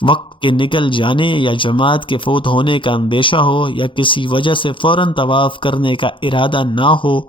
وقت کے نکل جانے یا جماعت کے فوت ہونے کا اندیشہ ہو یا کسی وجہ سے فوراً طواف کرنے کا ارادہ نہ ہو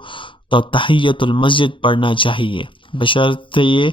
تو تحیۃ المسجد پڑھنا چاہیے، بشرطے یہ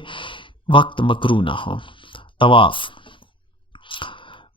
وقت مکروہ نہ ہو۔ طواف: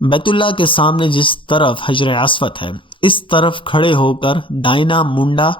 بیت اللہ کے سامنے جس طرف حجر اسود ہے اس طرف کھڑے ہو کر دائنا منڈا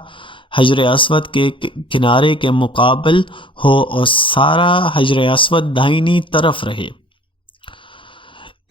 حجر اسود کے کنارے کے مقابل ہو اور سارا حجر اسود دائنی طرف رہے۔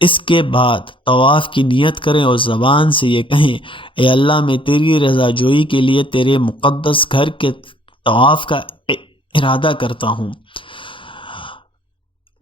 اس کے بعد طواف کی نیت کریں اور زبان سے یہ کہیں: اے اللہ، میں تیری رضا جوئی کے لیے تیرے مقدس گھر کے طواف کا ارادہ کرتا ہوں،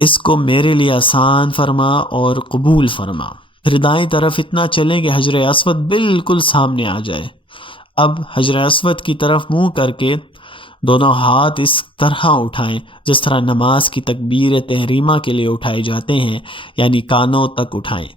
اس کو میرے لیے آسان فرما اور قبول فرما۔ پھر دائیں طرف اتنا چلیں کہ حجر اسود بالکل سامنے آ جائے۔ اب حجر اسود کی طرف منہ کر کے دونوں ہاتھ اس طرح اٹھائیں جس طرح نماز کی تکبیر تحریمہ کے لیے اٹھائے جاتے ہیں، یعنی کانوں تک اٹھائیں۔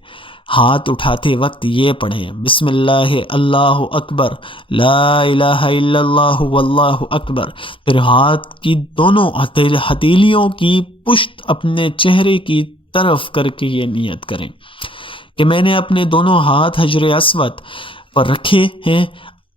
ہاتھ اٹھاتے وقت یہ پڑھیں: بسم اللہ، اللہ اکبر، لا الہ الا اللہ واللہ اکبر۔ پھر ہاتھ کی دونوں ہتھیلیوں کی پشت اپنے چہرے کی طرف کر کے یہ نیت کریں کہ میں نے اپنے دونوں ہاتھ حجر اسود پر رکھے ہیں۔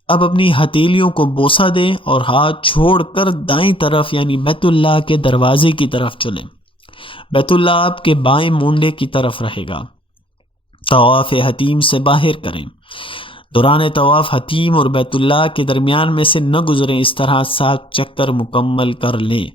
اب اپنی ہتھیلیوں کو بوسہ دیں اور ہاتھ چھوڑ کر دائیں طرف یعنی بیت اللہ کے دروازے کی طرف چلیں۔ بیت اللہ آپ کے بائیں مونڈے کی طرف رہے گا۔ طواف حتیم سے باہر کریں۔ دوران طواف حتیم اور بیت اللہ کے درمیان میں سے نہ گزریں، اس طرح 7 چکر مکمل کر لیں۔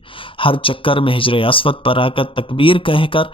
ہر چکر میں حجر اسود پر آ کر تکبیر کہہ کر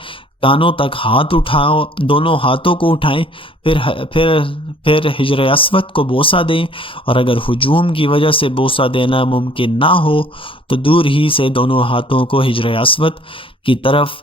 کانوں تک ہاتھ اٹھاؤ، دونوں ہاتھوں کو اٹھائیں، پھر حجر اسود کو بوسہ دیں، اور اگر ہجوم کی وجہ سے بوسہ دینا ممکن نہ ہو تو دور ہی سے دونوں ہاتھوں کو حجر اسود کی طرف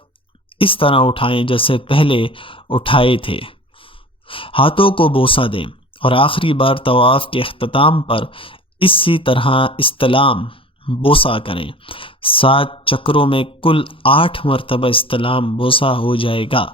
اس طرح اٹھائیں جیسے پہلے اٹھائے تھے۔ ہاتھوں کو بوسہ دیں اور آخری بار طواف کے اختتام پر اسی طرح استلام بوسہ کریں۔ 7 چکروں میں کل 8 مرتبہ استلام بوسہ ہو جائے گا۔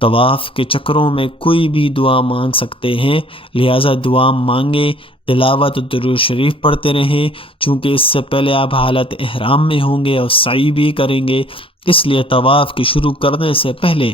طواف کے چکروں میں کوئی بھی دعا مانگ سکتے ہیں، لہٰذا دعا مانگیں، تلاوت درود شریف پڑھتے رہیں۔ چونکہ اس سے پہلے آپ حالت احرام میں ہوں گے اور سعی بھی کریں گے، اس لیے طواف کی شروع کرنے سے پہلے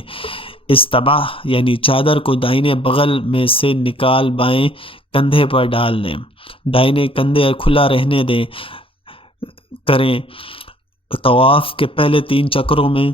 استباح یعنی چادر کو دائیں بغل میں سے نکال بائیں کندھے پر ڈال دیں، دائیں کندھے کھلا رہنے دیں کریں۔ طواف کے پہلے 3 چکروں میں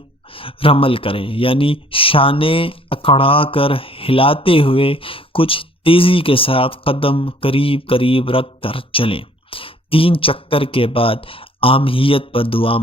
رمل کریں، یعنی شانے اکڑا کر ہلاتے ہوئے کچھ تیزی کے ساتھ قدم قریب قریب رکھ کر چلیں۔ 3 چکر کے بعد عامہیت پر دعا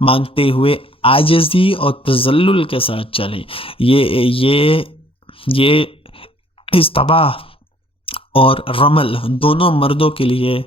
مانگتے ہوئے عاجزی اور تذلل کے ساتھ چلیں۔ یہ استباح اور رمل دونوں مردوں کے لیے،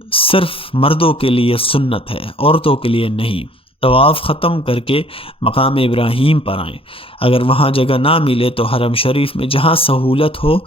صرف مردوں کے لیے سنت ہے، عورتوں کے لیے نہیں۔ طواف ختم کر کے مقام ابراہیم پر آئیں۔ اگر وہاں جگہ نہ ملے تو حرم شریف میں جہاں سہولت ہو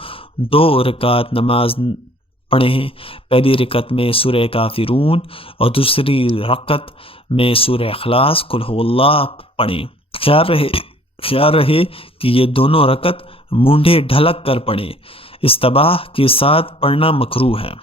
2 رکعت نماز پڑھیں۔ پہلی رکعت میں سورہ کافرون اور دوسری رکعت میں سورہ اخلاص قل هو اللہ پڑھیں۔ خیال رہے کہ یہ دونوں رکعت مونڈے ڈھلک کر پڑھیں۔ استباح کے ساتھ پڑھنا مکروہ ہے۔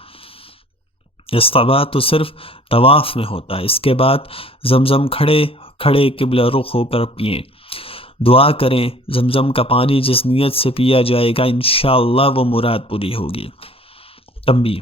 استباح تو صرف طواف میں ہوتا ہے۔ اس کے بعد زمزم کھڑے قبلہ رخ ہو کر پئیں، دعا کریں۔ زمزم کا پانی جس نیت سے پیا جائے گا انشاءاللہ وہ مراد پوری ہوگی۔ تنبیہ: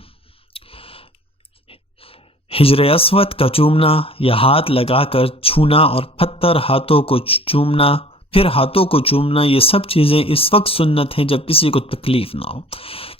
حجر اسود کا چومنا یا ہاتھ لگا کر چھونا اور پھر ہاتھوں کو چومنا یہ سب چیزیں اس وقت سنت ہیں جب کسی کو تکلیف نہ ہو۔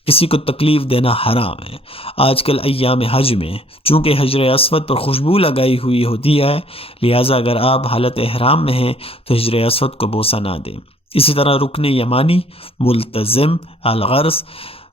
کسی کو تکلیف دینا حرام ہے۔ آج کل ایام حج میں چونکہ حجر اسود پر خوشبو لگائی ہوئی ہوتی ہے، لہٰذا اگر آپ حالت احرام میں ہیں تو حجر اسود کو بوسہ نہ دیں۔ اسی طرح رکن یمانی، ملتزم، الغرض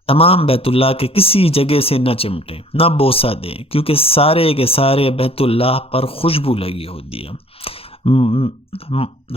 تمام بیت اللہ کے کسی جگہ سے نہ چمٹیں، نہ بوسہ دیں، کیونکہ سارے کے سارے بیت اللہ پر خوشبو لگی ہوتی ہے۔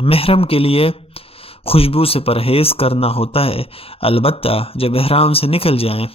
محرم کے لیے خوشبو سے پرہیز کرنا ہوتا ہے، البتہ جب احرام سے نکل جائیں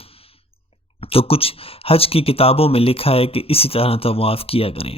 تو کچھ حج کی کتابوں میں لکھا ہے کہ اسی طرح طواف کیا کریں۔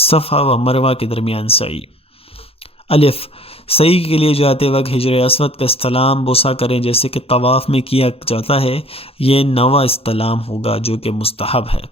صفا و مروہ کے درمیان سعی۔ الف، سعی کے لیے جاتے وقت حجر اسود کا استلام بوسہ کریں جیسے کہ طواف میں کیا جاتا ہے۔ یہ 9واں استلام ہوگا جو کہ مستحب ہے۔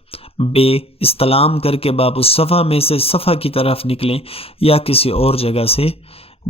بے، استلام کر کے باب الصفا میں سے صفا کی طرف نکلیں یا کسی اور جگہ سے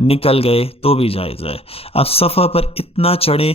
نکل گئے تو بھی جائز ہے۔ اب صفا پر اتنا چڑھیں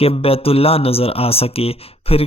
کہ بیت اللہ نظر آ سکے، پھر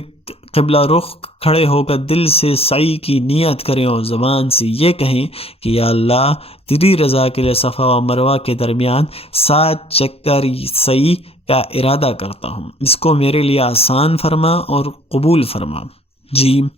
قبلہ رخ کھڑے ہو کر دل سے سعی کی نیت کریں اور زبان سے یہ کہیں کہ یا اللہ تیری رضا کے لیے صفا و مروہ کے درمیان 7 چکر سعی کا ارادہ کرتا ہوں، اس کو میرے لیے آسان فرما اور قبول فرما۔ جیم،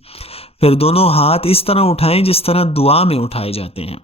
پھر دونوں ہاتھ اس طرح اٹھائیں جس طرح دعا میں اٹھائے جاتے ہیں۔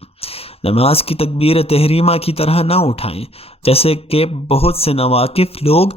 نماز کی تکبیر تحریمہ کی طرح نہ اٹھائیں جیسے کہ بہت سے ناواقف لوگ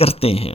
کرتے ہیں،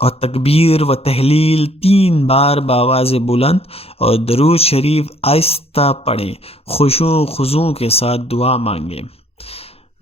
اور تکبیر و تحلیل 3 بار بآواز بلند اور درود شریف آہستہ پڑھیں، خشوع و خضوع کے ساتھ دعا مانگیں۔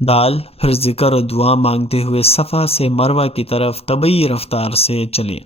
دال، پھر ذکر اور دعا مانگتے ہوئے صفا سے مروہ کی طرف طبیعی رفتار سے چلیں۔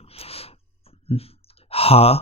ہاں،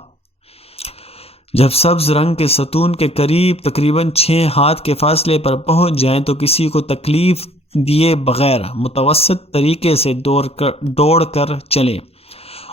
جب سبز رنگ کے ستون کے قریب تقریباً 6 ہاتھ کے فاصلے پر پہنچ جائیں تو کسی کو تکلیف دیے بغیر متوسط طریقے سے دوڑ کر چلیں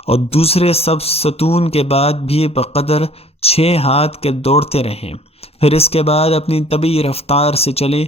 اور دوسرے سبز ستون کے بعد بھی بقدر 6 ہاتھ کے دوڑتے رہیں۔ پھر اس کے بعد اپنی طبیعی رفتار سے چلیں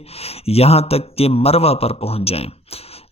یہاں تک کہ مروہ پر پہنچ جائیں۔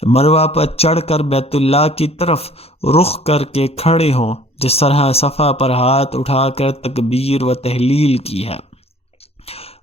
مروہ پر چڑھ کر بیت اللہ کی طرف رخ کر کے کھڑے ہوں جس طرح صفا پر ہاتھ اٹھا کر تکبیر و تحلیل کی ہے،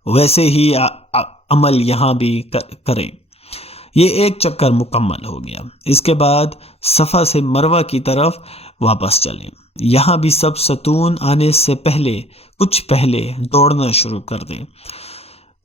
ویسے ہی عمل یہاں بھی کریں۔ یہ 1 چکر مکمل ہو گیا۔ اس کے بعد صفا سے مروہ کی طرف واپس چلیں۔ یہاں بھی سب ستون آنے سے کچھ پہلے دوڑنا شروع کر دیں۔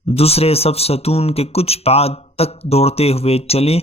دوسرے سب ستون کے کچھ بعد تک دوڑتے ہوئے چلیں،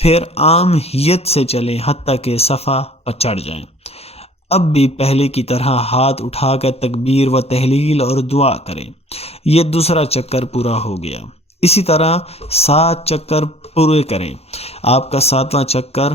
پھر عام ہیت سے چلیں حتیٰ کہ صفا پر چڑھ جائیں۔ اب بھی پہلے کی طرح ہاتھ اٹھا کر تکبیر و تحلیل اور دعا کریں۔ یہ دوسرا چکر پورا ہو گیا۔ اسی طرح 7 چکر پورے کریں۔ آپ کا 7واں چکر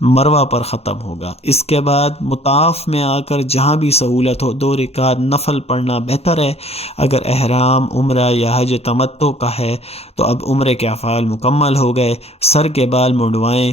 مروہ پر ختم ہوگا۔ اس کے بعد مطاف میں آ کر جہاں بھی سہولت ہو 2 رکعت نفل پڑھنا بہتر ہے۔ اگر احرام عمرہ یا حج تمتع کا ہے تو اب عمرے کے افعال مکمل ہو گئے۔ سر کے بال منڈوائیں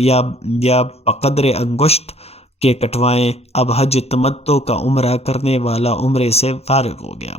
یا بقدر انگشت کے کٹوائیں۔ اب حج تمتع کا عمرہ کرنے والا عمرے سے فارغ ہو گیا۔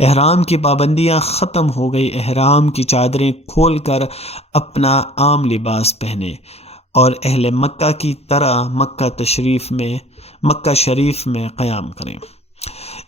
احرام کی پابندیاں ختم ہو گئی۔ احرام کی چادریں کھول کر اپنا عام لباس پہنے اور اہل مکہ کی طرح مکہ شریف میں قیام کریں۔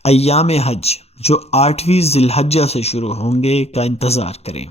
ایام حج جو 8ویں ذی الحجہ سے شروع ہوں گے کا انتظار کریں۔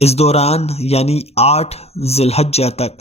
اس دوران یعنی 8 ذی الحجہ تک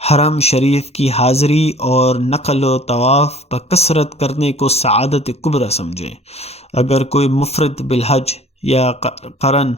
حرم شریف کی حاضری اور نقل و طواف بکثرت کرنے کو سعادت کبریٰ سمجھیں۔ اگر کوئی مفرد بالحج یا قرن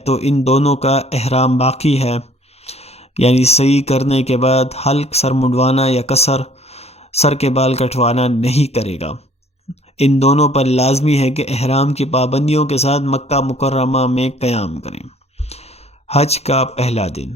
تو ان دونوں کا احرام باقی ہے، یعنی سعی کرنے کے بعد حلق سر منڈوانا یا قصر سر کے بال کٹوانا نہیں کرے گا۔ ان دونوں پر لازمی ہے کہ احرام کی پابندیوں کے ساتھ مکہ مکرمہ میں قیام کریں۔ حج کا پہلا دن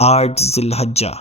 8 ذی الحجہ۔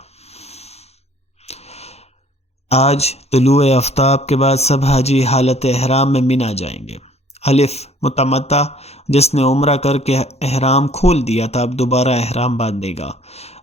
آج طلوع آفتاب کے بعد سب حاجی حالت احرام میں منا جائیں گے۔ الف متمتع، جس نے عمرہ کر کے احرام کھول دیا تھا اب دوبارہ احرام باندھے گا۔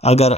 اگر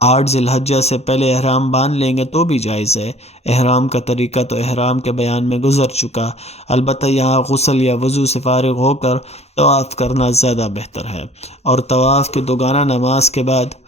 8 ذی الحجہ سے پہلے احرام باندھ لیں گے تو بھی جائز ہے۔ احرام کا طریقہ تو احرام کے بیان میں گزر چکا، البتہ یہاں غسل یا وضو سے فارغ ہو کر طواف کرنا زیادہ بہتر ہے، اور طواف کی دوگانہ نماز کے بعد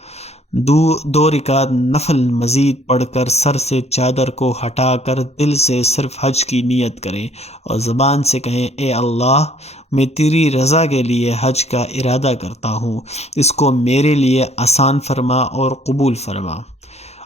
2 رکعت نفل مزید پڑھ کر سر سے چادر کو ہٹا کر دل سے صرف حج کی نیت کریں اور زبان سے کہیں اے اللہ، میں تیری رضا کے لیے حج کا ارادہ کرتا ہوں، اس کو میرے لیے آسان فرما اور قبول فرما۔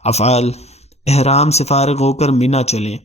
افعال: احرام سے فارغ ہو کر مینا چلیں،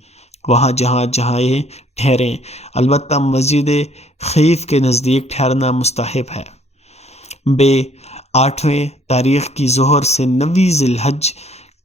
وہاں جہاں چاہیں ٹھہریں، البتہ مسجد خیف کے نزدیک ٹھہرنا مستحب ہے۔ 8ویں تاریخ کی ظہر سے 9 ذی الحج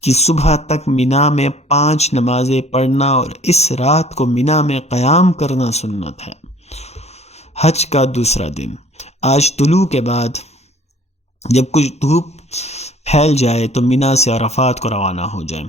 کی صبح تک مینا میں 5 نمازیں پڑھنا اور اس رات کو مینا میں قیام کرنا سنت ہے۔ حج کا دوسرا دن: آج طلوع کے بعد جب کچھ دھوپ پھیل جائے تو مینا سے عرفات کو روانہ ہو جائیں۔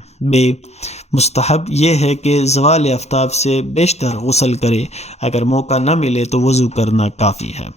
مستحب یہ ہے کہ زوال آفتاب سے بیشتر غسل کرے، اگر موقع نہ ملے تو وضو کرنا کافی ہے۔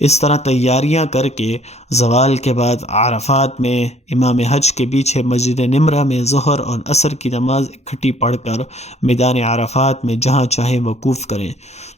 اس طرح تیاریاں کر کے زوال کے بعد عرفات میں امام حج کے پیچھے مسجد نمرہ میں ظہر اور عصر کی نماز اکٹھی پڑھ کر میدان عرفات میں جہاں چاہیں وقوف کریں،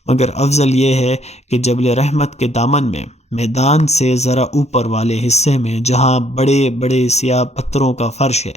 مگر افضل یہ ہے کہ جبل رحمت کے دامن میں میدان سے ذرا اوپر والے حصے میں جہاں بڑے بڑے سیاہ پتھروں کا فرش ہے،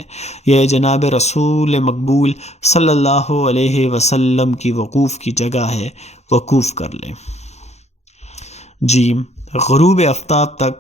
یہ جناب رسول مقبول صلی اللہ علیہ وسلم کی وقوف کی جگہ ہے، وقوف کر لیں۔ غروب آفتاب تک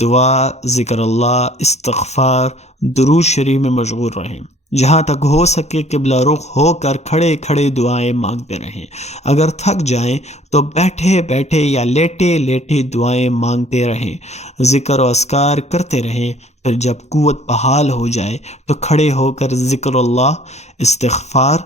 دعا، ذکر اللہ، استغفار، درود شریف میں مشغول رہیں، جہاں تک ہو سکے قبلہ رخ ہو کر کھڑے کھڑے دعائیں مانگتے رہیں، اگر تھک جائیں تو بیٹھے بیٹھے یا لیٹے لیٹے دعائیں مانگتے رہیں، ذکر و اذکار کرتے رہیں، پھر جب قوت بحال ہو جائے تو کھڑے ہو کر ذکر اللہ، استغفار،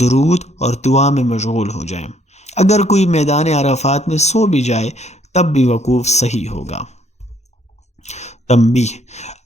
درود اور دعا میں مشغول ہو جائیں۔ اگر کوئی میدان عرفات میں سو بھی جائے تب بھی وقوف صحیح ہوگا۔ تنبیہ: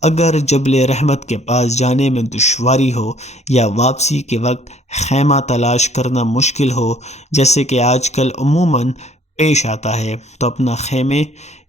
اگر جبل رحمت کے پاس جانے میں دشواری ہو یا واپسی کے وقت خیمہ تلاش کرنا مشکل ہو، جیسے کہ آج کل عموماً پیش آتا ہے، تو اپنا خیمے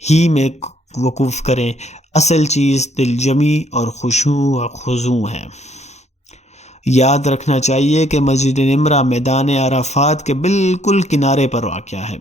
ہی میں وقوف کریں۔ اصل چیز دل جمی اور خشوع و خضوع ہے۔ یاد رکھنا چاہیے کہ مسجد نمرہ میدان عرفات کے بالکل کنارے پر واقع ہے۔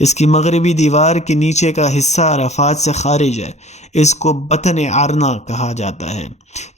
اس کی مغربی دیوار کے نیچے کا حصہ عرفات سے خارج ہے، اس کو بطن عرنہ کہا جاتا ہے۔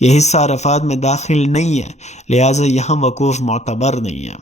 یہ حصہ عرفات میں داخل نہیں ہے، لہٰذا یہاں وقوف معتبر نہیں ہے۔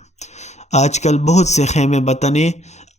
آج کل بہت سے خیمے بطن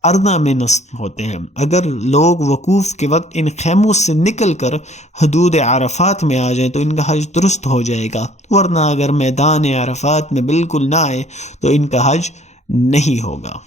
عرنہ میں نصب ہوتے ہیں۔ اگر لوگ وقوف کے وقت ان خیموں سے نکل کر حدود عرفات میں آ جائیں تو ان کا حج درست ہو جائے گا، ورنہ اگر میدان عرفات میں بالکل نہ آئے تو ان کا حج نہیں ہوگا۔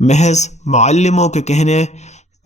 محض معلموں کے کہنے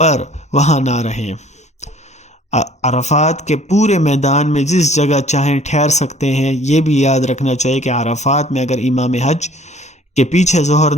پر وہاں نہ رہیں۔ عرفات کے پورے میدان میں جس جگہ چاہیں ٹھہر سکتے ہیں۔ یہ بھی یاد رکھنا چاہیے کہ عرفات میں اگر امام حج کے پیچھے ظہر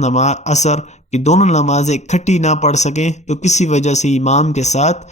عصر کی دونوں نمازیں اکٹھی نہ پڑھ سکیں تو کسی وجہ سے امام کے ساتھ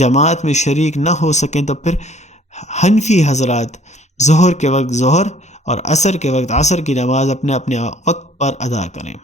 جماعت میں شریک نہ ہو سکیں تو پھر حنفی حضرات ظہر کے وقت ظہر اور عصر کے وقت عصر کی نماز اپنے اپنے وقت پر ادا کریں۔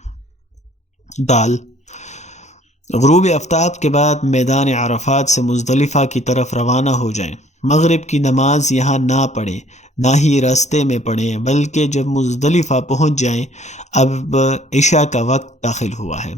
غروب آفتاب کے بعد میدان عرفات سے مزدلفہ کی طرف روانہ ہو جائیں۔ مغرب کی نماز یہاں نہ پڑھیں، نہ ہی راستے میں پڑھیں، بلکہ جب مزدلفہ پہنچ جائیں، اب عشاء کا وقت داخل ہوا ہے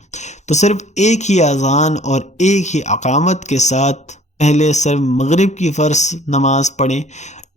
تو صرف ایک ہی اذان اور ایک ہی اقامت کے ساتھ پہلے صرف مغرب کی فرض نماز پڑھیں،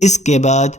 اس کے بعد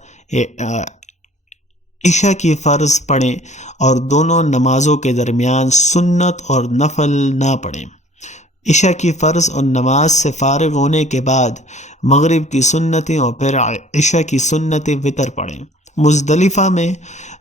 عشاء کی فرض پڑھیں اور دونوں نمازوں کے درمیان سنت اور نفل نہ پڑھیں۔ عشاء کی فرض اور نماز سے فارغ ہونے کے بعد مغرب کی سنتیں اور پھر عشاء کی سنت وتر پڑھیں۔ مزدلفہ میں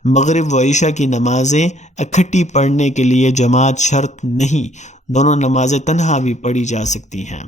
مغرب و عشاء کی نمازیں اکٹھی پڑھنے کے لیے جماعت شرط نہیں، دونوں نمازیں تنہا بھی پڑھی جا سکتی ہیں۔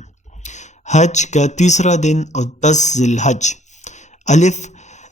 حج کا تیسرا دن اور 10 ذی الحج۔ الف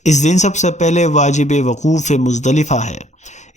اس دن سب سے پہلے واجب وقوف مزدلفہ ہے۔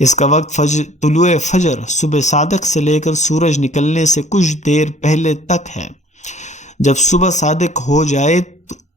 اس کا وقت طلوع فجر صبح صادق سے لے کر سورج نکلنے سے کچھ دیر پہلے تک ہے۔ جب صبح صادق ہو جائے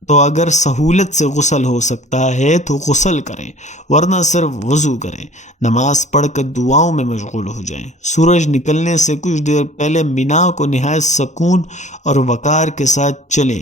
تو اگر سہولت سے غسل ہو سکتا ہے تو غسل کریں، ورنہ صرف وضو کریں، نماز پڑھ کر دعاؤں میں مشغول ہو جائیں۔ سورج نکلنے سے کچھ دیر پہلے مینا کو نہایت سکون اور وقار کے ساتھ چلیں۔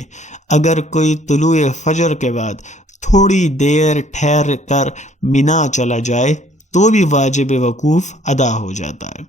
اگر کوئی طلوع فجر کے بعد تھوڑی دیر ٹھہر کر مینا چلا جائے تو بھی واجب وقوف ادا ہو جاتا ہے۔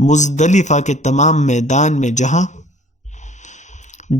مزدلفہ کے تمام میدان میں جہاں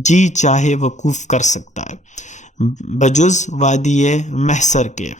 جی چاہے وقوف کر سکتا ہے، بجز وادی محسر کے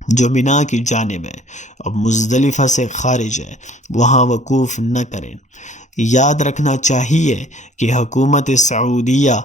جو مینا کی جانب ہے اور مزدلفہ سے خارج ہے، وہاں وقوف نہ کریں۔ یاد رکھنا چاہیے کہ حکومت سعودیہ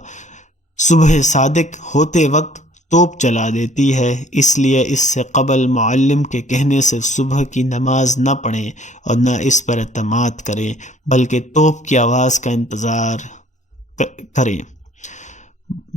صبح صادق ہوتے وقت توپ چلا دیتی ہے، اس لیے اس سے قبل معلم کے کہنے سے صبح کی نماز نہ پڑھیں اور نہ اس پر اعتماد کریں، بلکہ توپ کی آواز کا انتظار کریں۔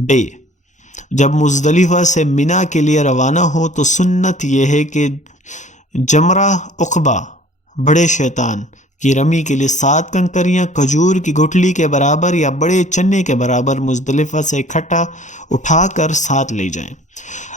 بے جب مزدلفہ سے مینا کے لیے روانہ ہو تو سنت یہ ہے کہ جمرہ عقبہ بڑے شیطان کی رمی کے لیے 7 کنکریاں کھجور کی گٹھلی کے برابر یا بڑے چنے کے برابر مزدلفہ سے اکٹھا اٹھا کر ساتھ لے جائیں۔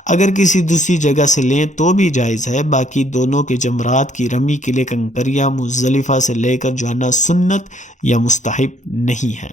اگر کسی دوسری جگہ سے لیں تو بھی جائز ہے۔ باقی دونوں کے جمرات کی رمی کے لیے کنکریاں مزدلفہ سے لے کر جانا سنت یا مستحب نہیں ہے۔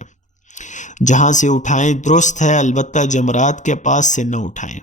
جہاں سے اٹھائیں درست ہے، البتہ جمرات کے پاس سے نہ اٹھائیں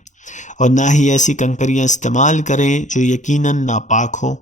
اور نہ ہی ایسی کنکریاں استعمال کریں جو یقیناً ناپاک ہو۔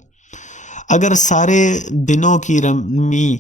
اگر سارے دنوں کی رمی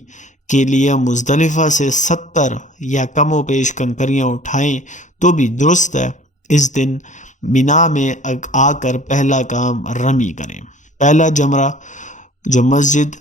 کے لیے مزدلفہ سے 70 یا کم و بیش کنکریاں اٹھائیں تو بھی درست ہے۔ اس دن مینا میں آ کر پہلا کام رمی کریں۔ پہلا جمرہ جو مسجد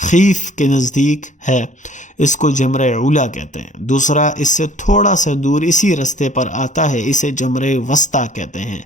خیف کے نزدیک ہے اس کو جمرہ اولا کہتے ہیں۔ دوسرا اس سے تھوڑا سا دور اسی رستے پر آتا ہے، اسے جمرہ وسطیٰ کہتے ہیں۔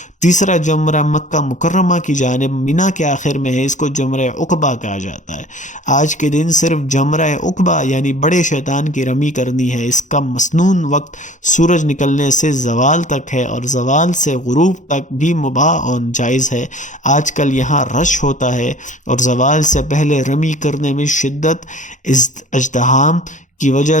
تیسرا جمرہ مکہ مکرمہ کی جانب مینا کے آخر میں ہے، اس کو جمرہ عقبہ کہا جاتا ہے۔ آج کے دن صرف جمرہ عقبہ یعنی بڑے شیطان کی رمی کرنی ہے۔ اس کا مسنون وقت سورج نکلنے سے زوال تک ہے اور زوال سے غروب تک بھی مباح اور جائز ہے۔ آج کل یہاں رش ہوتا ہے اور زوال سے پہلے رمی کرنے میں شدت ازدحام کی وجہ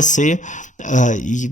سے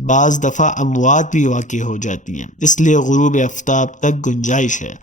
بعض دفعہ اموات بھی واقع ہو جاتی ہیں، اس لیے غروب آفتاب تک گنجائش ہے۔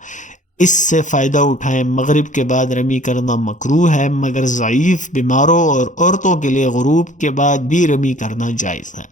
اس سے فائدہ اٹھائیں۔ مغرب کے بعد رمی کرنا مکروہ ہے، مگر ضعیف، بیماروں اور عورتوں کے لیے غروب کے بعد بھی رمی کرنا جائز ہے۔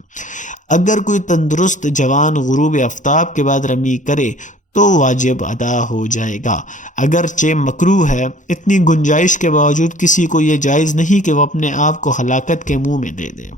اگر کوئی تندرست جوان غروب آفتاب کے بعد رمی کرے تو واجب ادا ہو جائے گا، اگرچہ مکروہ ہے۔ اتنی گنجائش کے باوجود کسی کو یہ جائز نہیں کہ وہ اپنے آپ کو ہلاکت کے منہ میں دے دے۔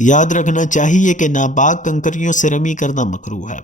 یاد رکھنا چاہیے کہ ناپاک کنکریوں سے رمی کرنا مکروہ ہے،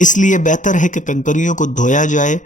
اس لیے بہتر ہے کہ کنکریوں کو دھویا جائے،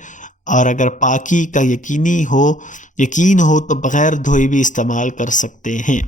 اور اگر پاکی کا یقین ہو تو بغیر دھوئے بھی استعمال کر سکتے ہیں۔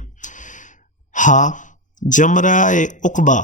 ہاں، جمرہ عقبہ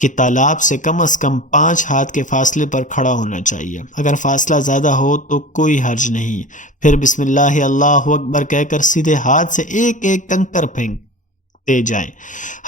کہ تالاب سے کم از کم 5 ہاتھ کے فاصلے پر کھڑا ہونا چاہیے۔ اگر فاصلہ زیادہ ہو تو کوئی حرج نہیں، پھر بسم اللہ اللہ اکبر کہہ کر سیدھے ہاتھ سے ایک ایک کنکر پھینکتے جائیں،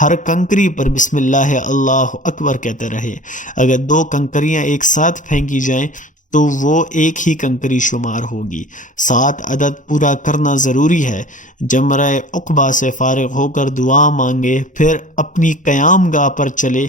ہر کنکری پر بسم اللہ اللہ اکبر کہتے رہے۔ اگر 2 کنکریاں ایک ساتھ پھینکی جائیں تو وہ ایک ہی کنکری شمار ہوگی۔ 7 عدد پورا کرنا ضروری ہے۔ جمرہ عقبہ سے فارغ ہو کر دعا مانگے، پھر اپنی قیام گاہ پر چلے۔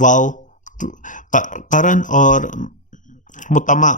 واو قرن اور متمع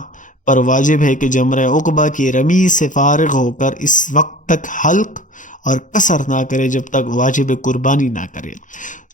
پر واجب ہے کہ جمرہ عقبہ کی رمی سے فارغ ہو کر اس وقت تک حلق اور قصر نہ کرے جب تک واجب قربانی نہ کرے،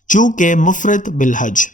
چونکہ مفرد بالحج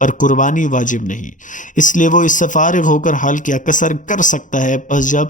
پر قربانی واجب نہیں، اس لیے وہ اس سے فارغ ہو کر حلق یا قصر کر سکتا ہے۔ پس جب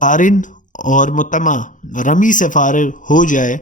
قارن اور متمع رمی سے فارغ ہو جائے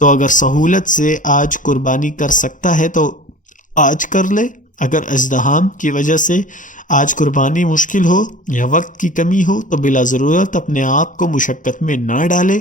تو اگر سہولت سے آج قربانی کر سکتا ہے تو آج کر لے، اگر ازدحام کی وجہ سے آج قربانی مشکل ہو یا وقت کی کمی ہو تو بلا ضرورت اپنے آپ کو مشقت میں نہ ڈالے۔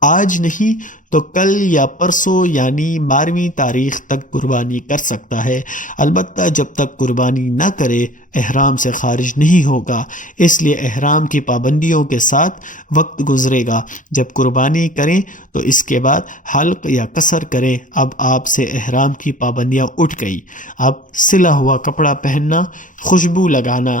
آج نہیں تو کل یا پرسوں یعنی 12ویں تاریخ تک قربانی کر سکتا ہے، البتہ جب تک قربانی نہ کرے احرام سے خارج نہیں ہوگا، اس لیے احرام کی پابندیوں کے ساتھ وقت گزرے گا۔ جب قربانی کریں تو اس کے بعد حلق یا قصر کریں۔ اب آپ سے احرام کی پابندیاں اٹھ گئی، اب سلا ہوا کپڑا پہننا، خوشبو لگانا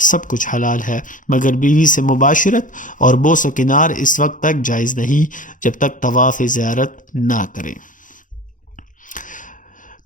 سب کچھ حلال ہے، مگر بیوی سے مباشرت اور بوس و کنار اس وقت تک جائز نہیں جب تک طواف زیارت نہ کریں۔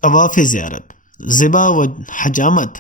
طواف زیارت، ذبح و حجامت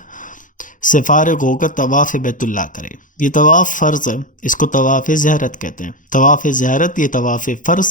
سے فارغ ہو کر طواف بیت اللہ کرے۔ یہ طواف فرض ہے، اس کو طواف زیارت کہتے ہیں۔ طواف زیارت یہ طواف فرض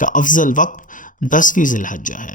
کا افضل وقت 10ویں ذی الحجہ ہے،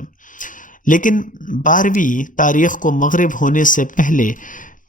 لیکن 12ویں تاریخ کو مغرب ہونے سے پہلے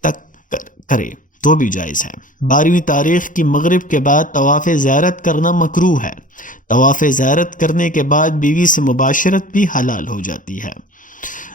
تک کرے تو بھی جائز ہے۔ 12ویں تاریخ کی مغرب کے بعد طواف زیارت کرنا مکروہ ہے۔ طواف زیارت کرنے کے بعد بیوی سے مباشرت بھی حلال ہو جاتی ہے۔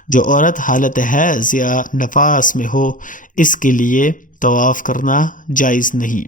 جو عورت حالت حیض یا نفاس میں ہو اس کے لیے طواف کرنا جائز نہیں۔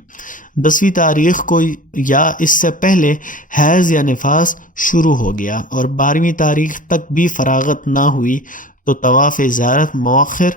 10ویں تاریخ کو یا اس سے پہلے حیض یا نفاس شروع ہو گیا اور 12ویں تاریخ تک بھی فراغت نہ ہوئی تو طواف زیارت مؤخر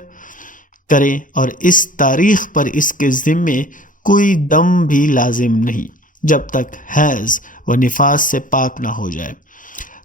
کرے، اور اس تاریخ پر اس کے ذمے کوئی دم بھی لازم نہیں جب تک حیض و نفاس سے پاک نہ ہو جائے۔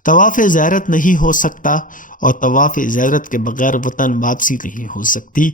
طواف زیارت نہیں ہو سکتا اور طواف زیارت کے بغیر وطن واپسی نہیں ہو سکتی۔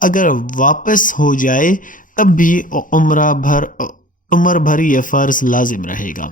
اگر واپس ہو جائے تب بھی عمر بھر یہ فرض لازم رہے گا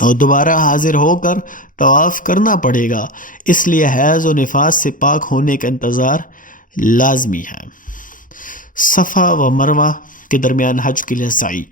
اور دوبارہ حاضر ہو کر طواف کرنا پڑے گا، اس لیے حیض و نفاس سے پاک ہونے کا انتظار لازمی ہے۔ صفا و مروہ کے درمیان حج کے لیے سعی۔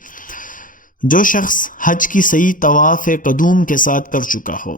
جو شخص حج کی صحیح طواف قدوم کے ساتھ کر چکا ہو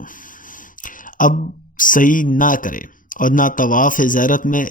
اب صحیح نہ کرے اور نہ طواف زیارت میں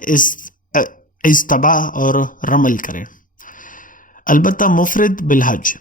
اجتباع اور رمل کرے۔ البتہ مفرد بالحج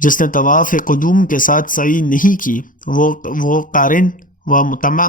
جس نے طواف قدوم کے ساتھ سعی نہیں کی، وہ قارن و متمع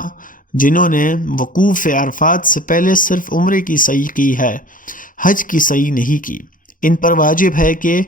جنہوں نے وقوف عرفات سے پہلے صرف عمرے کی سعی کی ہے، حج کی سعی نہیں کی، ان پر واجب ہے کہ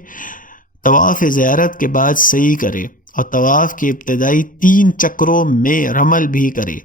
طواف زیارت کے بعد سعی کرے اور طواف کے ابتدائی 3 چکروں میں رمل بھی کرے۔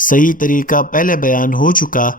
صحیح طریقہ پہلے بیان ہو چکا۔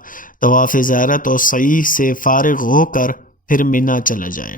طواف زیارت اور سعی سے فارغ ہو کر پھر مینا چلا جائے۔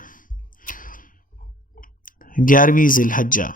11ویں ذی الحجہ۔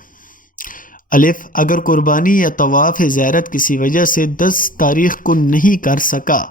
الف اگر قربانی یا طواف زیارت کسی وجہ سے 10 تاریخ کو نہیں کر سکا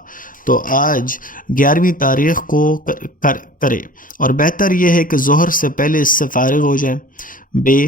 تو آج 11ویں تاریخ کو کرے، اور بہتر یہ ہے کہ ظہر سے پہلے اس سے فارغ ہو جائے۔ بے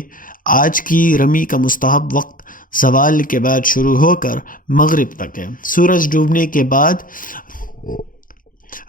آج کی رمی کا مستحب وقت زوال کے بعد شروع ہو کر مغرب تک ہے۔ سورج ڈوبنے کے بعد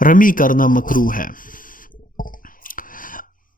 رمی کرنا مکروہ ہے،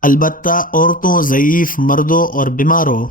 البتہ عورتوں، ضعیف مردوں اور بیماروں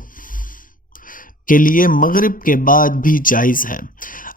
کے لیے مغرب کے بعد بھی جائز ہے۔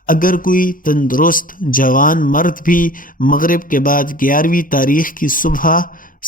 اگر کوئی تندرست جوان مرد بھی مغرب کے بعد 11ویں تاریخ کی صبح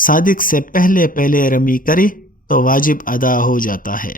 صادق سے پہلے رمی کرے تو واجب ادا ہو جاتا ہے،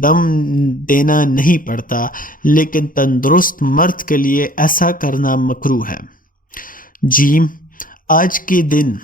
دم دینا نہیں پڑتا، لیکن تندرست مرد کے لیے ایسا کرنا مکروہ ہے۔ جیم آج کے دن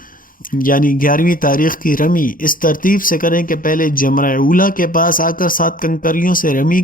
یعنی 11ویں تاریخ کی رمی اس ترتیب سے کریں کہ پہلے جمرہ اولیٰ کے پاس آ کر 7 کنکریوں سے رمی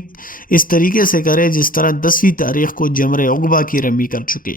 اس طریقے سے کرے جس طرح 10ویں تاریخ کو جمرہ عقبہ کی رمی کر چکے۔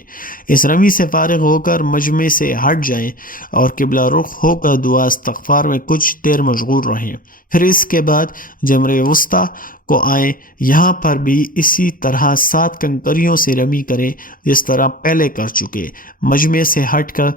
اس رمی سے فارغ ہو کر مجمع سے ہٹ جائیں اور قبلہ رخ ہو کر دعا استغفار میں کچھ دیر مشغول رہیں، پھر اس کے بعد جمرہ وسطیٰ کو آئیں، یہاں پر بھی اسی طرح 7 کنکریوں سے رمی کریں جس طرح پہلے کر چکے۔ مجمع سے ہٹ کر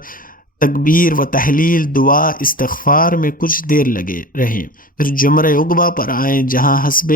تکبیر و تحلیل دعا استغفار میں کچھ دیر لگے رہیں، پھر جمرہ عقبہ پر آئیں جہاں حسب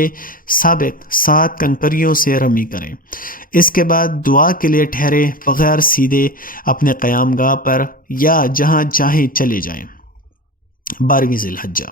سابق 7 کنکریوں سے رمی کریں۔ اس کے بعد دعا کے لیے ٹھہرے بغیر سیدھے اپنے قیام گاہ پر یا جہاں چاہیں چلے جائیں۔ 12ویں ذی الحجہ۔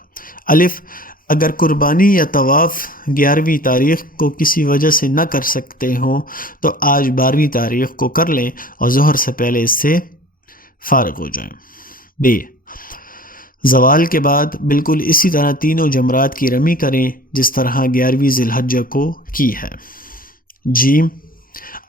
الف اگر قربانی یا طواف 11ویں تاریخ کو کسی وجہ سے نہ کر سکتے ہوں تو آج 12ویں تاریخ کو کر لیں اور ظہر سے پہلے اس سے فارغ ہو جائیں۔ بے زوال کے بعد بالکل اسی طرح تینوں جمرات کی رمی کریں جس طرح 11ویں ذی الحجہ کو کی ہے۔ جیم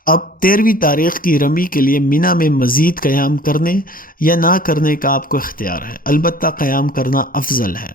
اب 13ویں تاریخ کی رمی کے لیے مینا میں مزید قیام کرنے یا نہ کرنے کا آپ کو اختیار ہے، البتہ قیام کرنا افضل ہے۔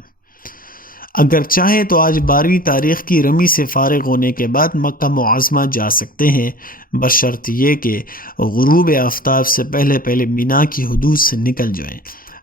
اگر چاہیں تو آج 12ویں تاریخ کی رمی سے فارغ ہونے کے بعد مکہ معظمہ جا سکتے ہیں، بشرط یہ کہ غروب آفتاب سے پہلے مینا کی حدود سے نکل جائیں۔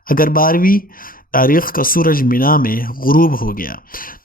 اگر 12ویں تاریخ کا سورج مینا میں غروب ہو گیا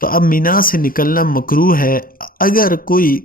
تو اب مینا سے نکلنا مکروہ ہے۔ اگر کوئی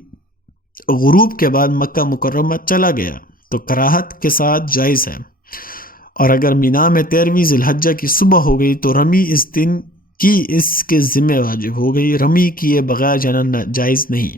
غروب کے بعد مکہ مکرمہ چلا گیا تو کراہت کے ساتھ جائز ہے، اور اگر مینا میں 13ویں ذی الحجہ کی صبح ہو گئی تو رمی اس دن کی اس کے ذمہ واجب ہو گئی، رمی کیے بغیر جانا جائز نہیں۔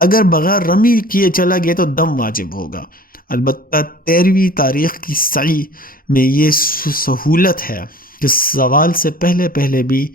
اگر بغیر رمی کیے چلا گیا تو دم واجب ہوگا۔ البتہ 13ویں تاریخ کی سعی میں یہ سہولت ہے کہ زوال سے پہلے بھی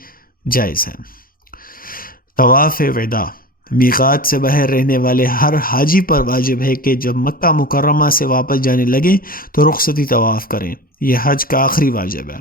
جائز ہے۔ طواف وداع میقات سے باہر رہنے والے ہر حاجی پر واجب ہے کہ جب مکہ مکرمہ سے واپس جانے لگے تو رخصتی طواف کریں۔ یہ حج کا آخری واجب ہے۔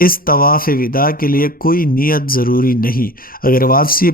اس طواف وداع کے لیے کوئی نیت ضروری نہیں۔ اگر واپسی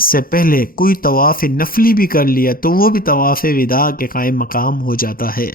سے پہلے کوئی طواف نفلی بھی کر لیا تو وہ بھی طواف وداع کے قائم مقام ہو جاتا ہے،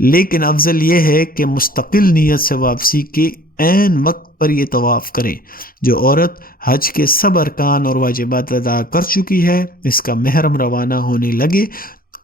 لیکن افضل یہ ہے کہ مستقل نیت سے واپسی کے عین وقت پر یہ طواف کریں۔ جو عورت حج کے سب ارکان اور واجبات ادا کر چکی ہے، اس کا محرم روانہ ہونے لگے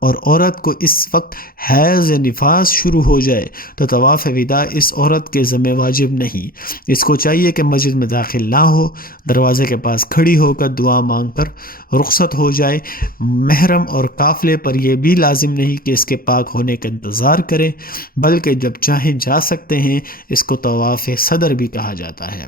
اور عورت کو اس وقت حیض یا نفاس شروع ہو جائے تو طواف وداع اس عورت کے ذمہ واجب نہیں۔ اس کو چاہیے کہ مسجد میں داخل نہ ہو، دروازے کے پاس کھڑی ہو کر دعا مانگ کر رخصت ہو جائے۔ محرم اور قافلے پر یہ بھی لازم نہیں کہ اس کے پاک ہونے کا انتظار کریں، بلکہ جب چاہیں جا سکتے ہیں۔ اس کو طواف صدر بھی کہا جاتا ہے۔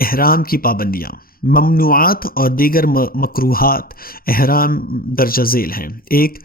احرام کی پابندیاں، ممنوعات اور دیگر مکروہات احرام درجہ ذیل ہیں۔ 1.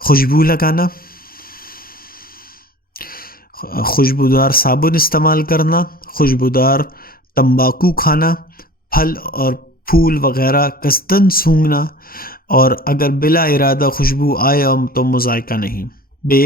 خوشبو لگانا، خوشبودار صابن استعمال کرنا، خوشبودار تمباکو کھانا، پھل اور پھول وغیرہ قصداً سونگھنا، اور اگر بلا ارادہ خوشبو آئے تو مذائقہ نہیں۔ 2.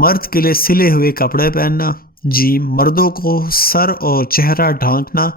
مرد کے لیے سلے ہوئے کپڑے پہننا۔ جی. مردوں کو سر اور چہرہ ڈھانکنا،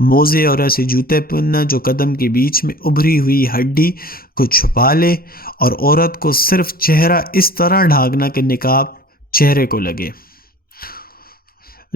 موزے اور ایسے جوتے پہننا جو قدم کے بیچ میں ابھری ہوئی ہڈی کو چھپا لے، اور عورت کو صرف چہرہ اس طرح ڈھانکنا کہ نقاب چہرے کو لگے۔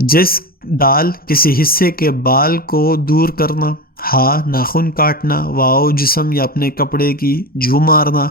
جس دال کسی حصے کے بال کو دور کرنا۔ ہا. ناخن کاٹنا۔ واو. جسم یا اپنے کپڑے کی جو مارنا۔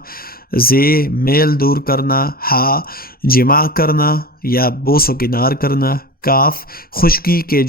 زے. میل دور کرنا۔ ہا. جماع کرنا یا بوس و کنار کرنا۔ کاف. خشکی کے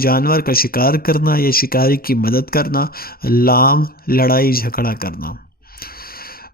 جانور کا شکار کرنا یا شکاری کی مدد کرنا۔ لام. لڑائی جھگڑا کرنا۔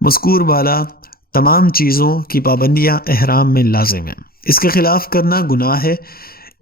مذکور بالا تمام چیزوں کی پابندیاں احرام میں لازم ہیں۔ اس کے خلاف کرنا گناہ ہے۔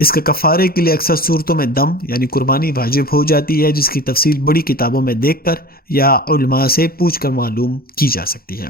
اس کے کفارے کے لیے اکثر صورتوں میں دم یعنی قربانی واجب ہو جاتی ہے، جس کی تفصیل بڑی کتابوں میں دیکھ کر یا علماء سے پوچھ کر معلوم کی جا سکتی ہے۔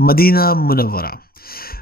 مدینہ منورہ،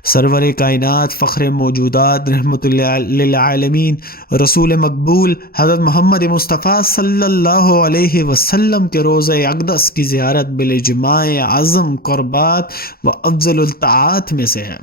سرور کائنات، فخر موجودات، رحمت للعالمین، رسول مقبول حضرت محمد مصطفیٰ صلی اللہ علیہ وسلم کے روضہ اقدس کی زیارت بالاجماع اعظم قربات و افضل الطاعات میں سے ہے۔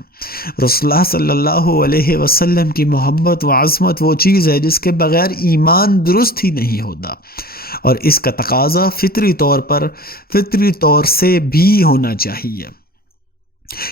رسول اللہ صلی اللہ علیہ وسلم کی محبت و عظمت وہ چیز ہے جس کے بغیر ایمان درست ہی نہیں ہوتا، اور اس کا تقاضا فطری طور سے بھی ہونا چاہیے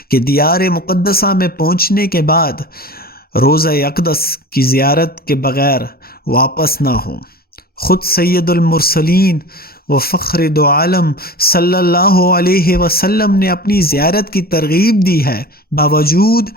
کہ دیار مقدسہ میں پہنچنے کے بعد روضہ اقدس کی زیارت کے بغیر واپس نہ ہوں۔ خود سید المرسلین و فخر دو عالم صلی اللہ علیہ وسلم نے اپنی زیارت کی ترغیب دی ہے، باوجود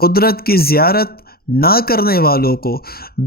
قدرت کی زیارت نہ کرنے والوں کو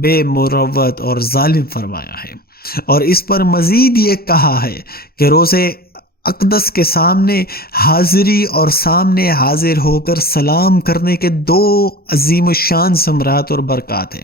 بے مروت اور ظالم فرمایا ہے، اور اس پر مزید یہ کہا ہے کہ روضہ اقدس کے سامنے حاضری اور سامنے حاضر ہو کر سلام کرنے کے 2 عظیم الشان ثمرات اور برکات ہیں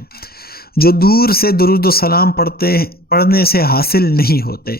جو دور سے درود و سلام پڑھنے سے حاصل نہیں ہوتے۔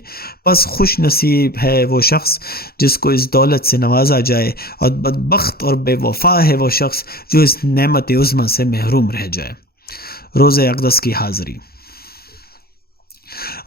پس خوش نصیب ہے وہ شخص جس کو اس دولت سے نوازا جائے، اور بدبخت اور بے وفا ہے وہ شخص جو اس نعمت عظمیٰ سے محروم رہ جائے۔ روضہ اقدس کی حاضری،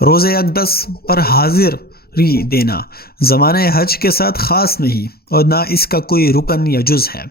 روضہ اقدس پر حاضری دینا زمانہ حج کے ساتھ خاص نہیں، اور نہ اس کا کوئی رکن یا جز ہے،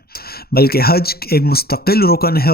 بلکہ حج ایک مستقل رکن ہے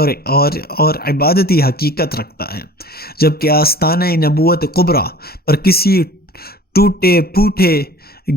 اور عبادتی حقیقت رکھتا ہے، جبکہ آستانہ نبوت کبریٰ پر کسی ٹوٹے پھوٹے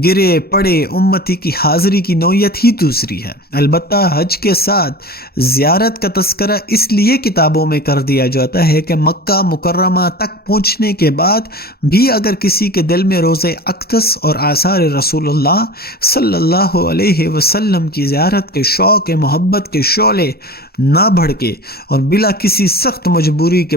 گرے پڑے امتی کی حاضری کی نوعیت ہی دوسری ہے۔ البتہ حج کے ساتھ زیارت کا تذکرہ اس لیے کتابوں میں کر دیا جاتا ہے کہ مکہ مکرمہ تک پہنچنے کے بعد بھی اگر کسی کے دل میں روضہ اقدس اور آثار رسول اللہ صلی اللہ علیہ وسلم کی زیارت کے شوق محبت کے شعلے نہ بھڑکے اور بلا کسی سخت مجبوری کے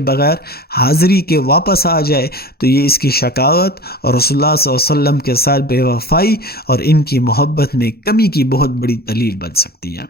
بغیر حاضری کے واپس آ جائے تو یہ اس کی شقاوت اور رسول اللہ صلی اللہ علیہ وسلم کے ساتھ بے وفائی اور ان کی محبت میں کمی کی بہت بڑی دلیل بن سکتی ہے۔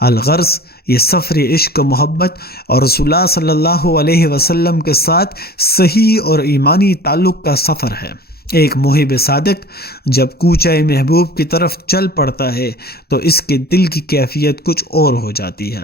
الغرض یہ سفر عشق و محبت اور رسول اللہ صلی اللہ علیہ وسلم کے ساتھ صحیح اور ایمانی تعلق کا سفر ہے۔ ایک محب صادق جب کوچہ محبوب کی طرف چل پڑتا ہے تو اس کے دل کی کیفیت کچھ اور ہو جاتی ہے،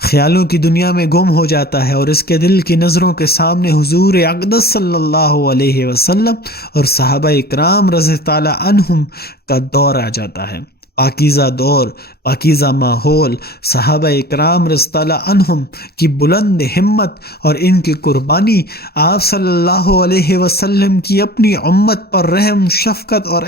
خیالوں کی دنیا میں گم ہو جاتا ہے، اور اس کے دل کی نظروں کے سامنے حضور اقدس صلی اللہ علیہ وسلم اور صحابہ اکرام رضی تعالی عنہم کا دور آ جاتا ہے۔ پاکیزہ دور، پاکیزہ ماحول، صحابہ اکرام رضی اللہ عنہم کی بلند ہمت اور ان کی قربانی، آپ صلی اللہ علیہ وسلم کی اپنی امت پر رحم، شفقت اور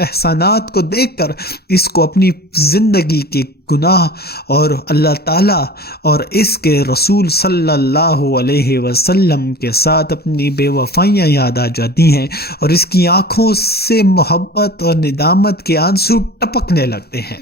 احسانات کو دیکھ کر اس کو اپنی زندگی کے گناہ اور اللہ تعالیٰ اور اس کے رسول صلی اللہ علیہ وسلم کے ساتھ اپنی بے وفائیاں یاد آ جاتی ہیں، اور اس کی آنکھوں سے محبت اور ندامت کے آنسو ٹپکنے لگتے ہیں،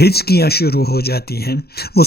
ہچکیاں شروع ہو جاتی ہیں۔ وہ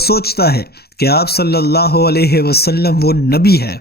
سوچتا ہے کہ آپ صلی اللہ علیہ وسلم وہ نبی ہے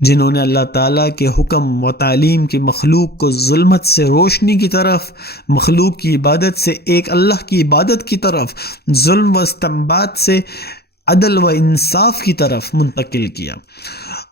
جنہوں نے اللہ تعالیٰ کے حکم و تعلیم کی مخلوق کو ظلمت سے روشنی کی طرف، مخلوق کی عبادت سے ایک اللہ کی عبادت کی طرف، ظلم و استنباط سے عدل و انصاف کی طرف منتقل کیا،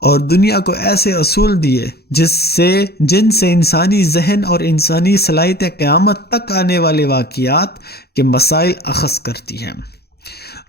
اور دنیا کو ایسے اصول دیے جن سے انسانی ذہن اور انسانی صلاحیتیں قیامت تک آنے والے واقعات کے مسائل اخذ کرتی ہیں۔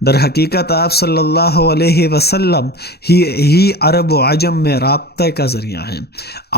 در حقیقت آپ صلی اللہ علیہ وسلم ہی عرب و عجم میں رابطہ کا ذریعہ ہیں۔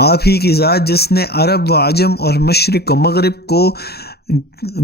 آپ ہی کی ذات جس نے عرب و عجم اور مشرق و مغرب کو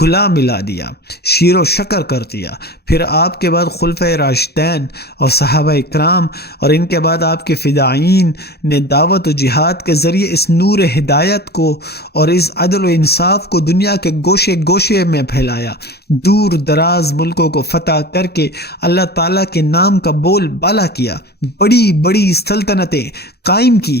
گلا ملا دیا، شیر و شکر کر دیا، پھر آپ کے بعد خلفۂ راشدین اور صحابہ اکرام اور ان کے بعد آپ کے فدائین نے دعوت و جہاد کے ذریعے اس نور ہدایت کو اور اس عدل و انصاف کو دنیا کے گوشے گوشے میں پھیلایا، دور دراز ملکوں کو فتح کر کے اللہ تعالیٰ کے نام کا بول بالا کیا، بڑی بڑی سلطنتیں قائم کی،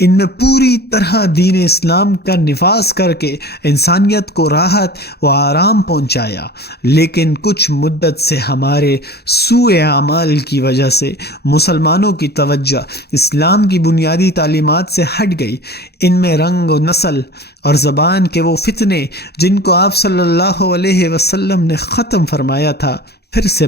ان میں پوری طرح دین اسلام کا نفاذ کر کے انسانیت کو راحت و آرام پہنچایا، لیکن کچھ مدت سے ہمارے سوء اعمال کی وجہ سے مسلمانوں کی توجہ اسلام کی بنیادی تعلیمات سے ہٹ گئی۔ ان میں رنگ و نسل اور زبان کے وہ فتنے جن کو آپ صلی اللہ علیہ وسلم نے ختم فرمایا تھا پھر سے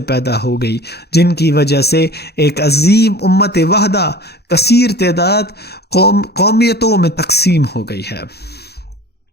پیدا ہو گئی، جن کی وجہ سے ایک عظیم امت وحدہ کثیر تعداد قومیتوں میں تقسیم ہو گئی ہے۔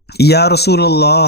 یا رسول اللہ،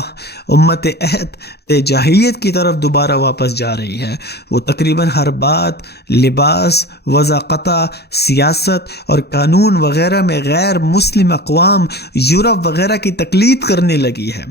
امت عہد جاہلیت کی طرف دوبارہ واپس جا رہی ہے۔ وہ تقریباً ہر بات، لباس، وضاقتہ، سیاست اور قانون وغیرہ میں غیر مسلم اقوام، یورپ وغیرہ کی تقلید کرنے لگی ہے،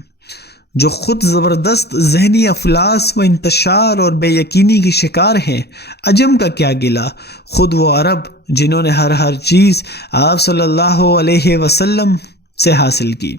جو خود زبردست ذہنی افلاس و انتشار اور بے یقینی کی شکار ہیں۔ عجم کا کیا گلہ، خود وہ عرب جنہوں نے ہر چیز آپ صلی اللہ علیہ وسلم سے حاصل کی،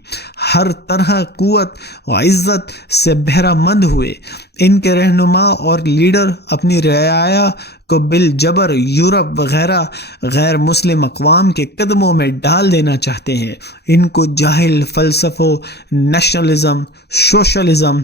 ہر طرح قوت و عزت سے بہرہ مند ہوئے۔ ان کے رہنما اور لیڈر اپنی رعایا کو بالجبر یورپ وغیرہ غیر مسلم اقوام کے قدموں میں ڈال دینا چاہتے ہیں، ان کو جاہل فلسفوں، نیشنلزم، سوشلزم،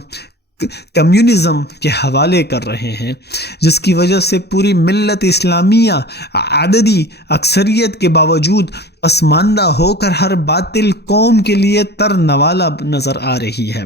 کمیونزم کے حوالے کر رہے ہیں، جس کی وجہ سے پوری ملت اسلامیہ عددی اکثریت کے باوجود پسماندہ ہو کر ہر باطل قوم کے لیے تر نوالا نظر آ رہی ہے۔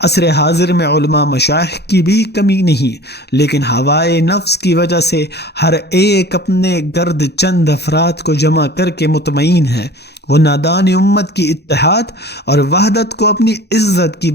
عصر حاضر میں علماء مشائخ کی بھی کمی نہیں، لیکن ہوائے نفس کی وجہ سے ہر ایک اپنے گرد چند افراد کو جمع کر کے مطمئن ہے۔ وہ نادان امت کی اتحاد اور وحدت کو اپنی عزت کی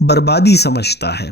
بربادی سمجھتا ہے۔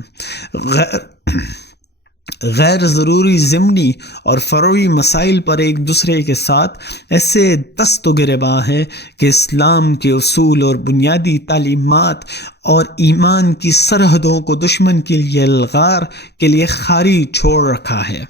غیر ضروری ضمنی اور فروعی مسائل پر ایک دوسرے کے ساتھ ایسے دست و گریباں ہیں کہ اسلام کے اصول اور بنیادی تعلیمات اور ایمان کی سرحدوں کو دشمن کے لیے الغار کے لیے خالی چھوڑ رکھا ہے۔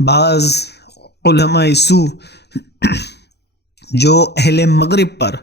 بعض علماء سو جو اہل مغرب پر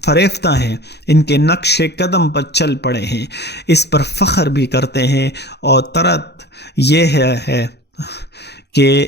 فریفتہ ہیں، ان کے نقش قدم پر چل پڑے ہیں، اس پر فخر بھی کرتے ہیں، اور طرز یہ ہے کہ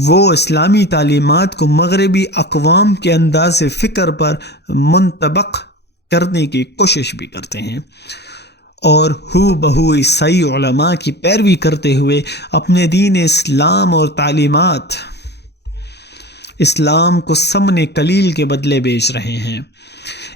وہ اسلامی تعلیمات کو مغربی اقوام کے انداز فکر پر منطبق کرنے کی کوشش بھی کرتے ہیں، اور ہو بہو عیسائی علماء کی پیروی کرتے ہوئے اپنے دین اسلام اور تعلیمات اسلام کو ثمن قلیل کے بدلے بیچ رہے ہیں۔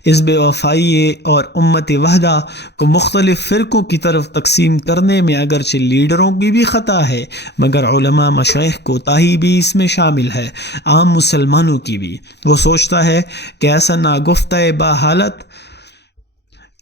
اس بے وفائی اور امت وحدہ کو مختلف فرقوں کی طرف تقسیم کرنے میں اگرچہ لیڈروں کی بھی خطا ہے، مگر علماء مشائخ کوتاہی بھی اس میں شامل ہے، عام مسلمانوں کی بھی۔ وہ سوچتا ہے کہ ایسا ناگفتہ بحالت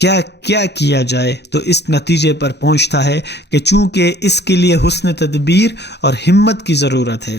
کیا کیا جائے، تو اس نتیجے پر پہنچتا ہے کہ چونکہ اس کے لیے حسن تدبیر اور ہمت کی ضرورت ہے،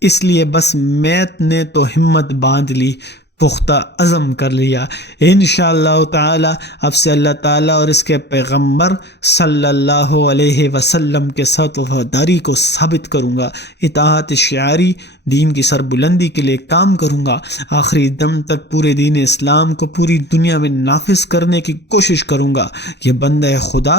اس لیے بس میت نے تو ہمت باندھ لی، پختہ عزم کر لیا، انشاءاللہ تعالی اب سے اللہ تعالیٰ اور اس کے پیغمبر صلی اللہ علیہ وسلم کے ساتھ وفاداری کو ثابت کروں گا، اطاعت شعاری دین کی سربلندی کے لیے کام کروں گا، آخری دم تک پورے دین اسلام کو پوری دنیا میں نافذ کرنے کی کوشش کروں گا۔ یہ بندہ خدا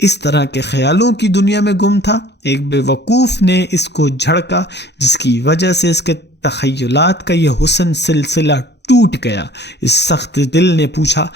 اس طرح کے خیالوں کی دنیا میں گم تھا، ایک بے وقوف نے اس کو جھڑکا، جس کی وجہ سے اس کے تخیلات کا یہ حسن سلسلہ ٹوٹ گیا۔ اس سخت دل نے پوچھا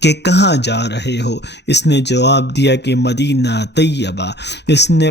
کہ کہاں جا رہے ہو؟ اس نے جواب دیا کہ مدینہ طیبہ۔ اس نے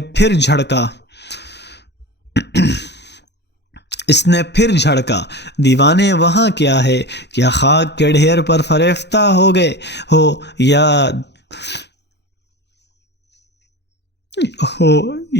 پھر جھڑکا، دیوانے وہاں کیا ہے؟ کیا خاک کے ڈھیر پر فریفتہ ہو گئے ہو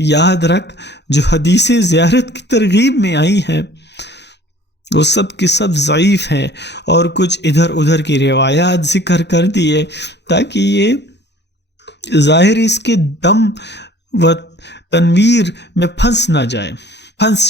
یاد رکھ جو حدیثیں زیارت کی ترغیب میں آئی ہیں وہ سب کی سب ضعیف ہیں، اور کچھ ادھر ادھر کی روایات ذکر کر دیے تاکہ یہ ظاہر اس کے دم و تنویر میں پھنس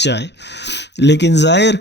جائے، لیکن ظاہر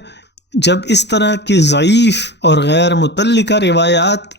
جب اس طرح کی ضعیف اور غیر متعلقہ روایات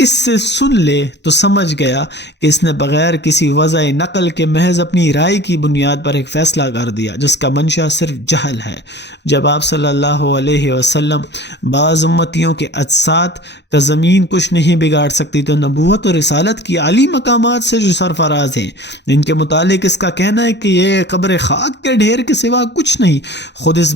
اس سے سن لے تو سمجھ گیا کہ اس نے بغیر کسی وضع نقل کے محض اپنی رائے کی بنیاد پر ایک فیصلہ کر دیا جس کا منشا صرف جہل ہے۔ جب آپ صلی اللہ علیہ وسلم بعض امتیوں کے اجساد کا زمین کچھ نہیں بگاڑ سکتی، تو نبوت اور رسالت کی عالی مقامات سے جو سرفراز ہیں ان کے متعلق اس کا کہنا ہے کہ یہ قبر خاک کے ڈھیر کے سوا کچھ نہیں، خود اس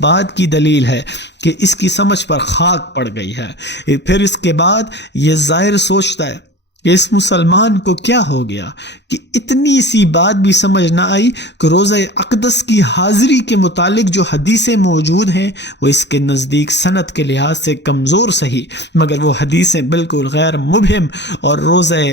بات کی دلیل ہے کہ اس کی سمجھ پر خاک پڑ گئی ہے۔ پھر اس کے بعد یہ ظاہر سوچتا ہے کہ اس مسلمان کو کیا ہو گیا کہ اتنی سی بات بھی سمجھ نہ آئی کہ روزہ اقدس کی حاضری کے متعلق جو حدیثیں موجود ہیں وہ اس کے نزدیک سند کے لحاظ سے کمزور صحیح، مگر وہ حدیثیں بالکل غیر مبہم اور روزہ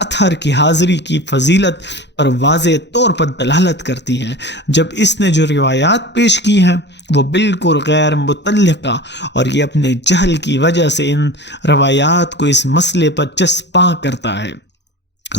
اطہر کی حاضری کی فضیلت پر واضح طور پر دلالت کرتی ہیں۔ جب اس نے جو روایات پیش کی ہیں وہ بالکل غیر متعلقہ، اور یہ اپنے جہل کی وجہ سے ان روایات کو اس مسئلے پر چسپاں کرتا ہے۔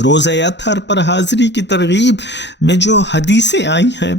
روزہ اطہر پر حاضری کی ترغیب میں جو حدیثیں آئی ہیں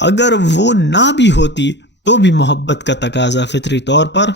اگر وہ نہ بھی ہوتی تو بھی محبت کا تقاضا فطری طور پر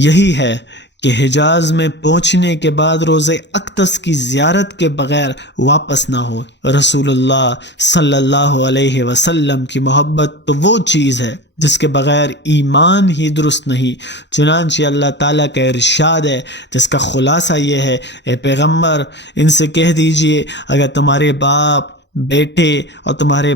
یہی ہے کہ حجاز میں پہنچنے کے بعد روزہ اقدس کی زیارت کے بغیر واپس نہ ہو۔ رسول اللہ صلی اللہ علیہ وسلم کی محبت تو وہ چیز ہے جس کے بغیر ایمان ہی درست نہیں، چنانچہ اللہ تعالیٰ کا ارشاد ہے جس کا خلاصہ یہ ہے، اے پیغمبر ان سے کہہ دیجئے اگر تمہارے باپ، بیٹے اور تمہارے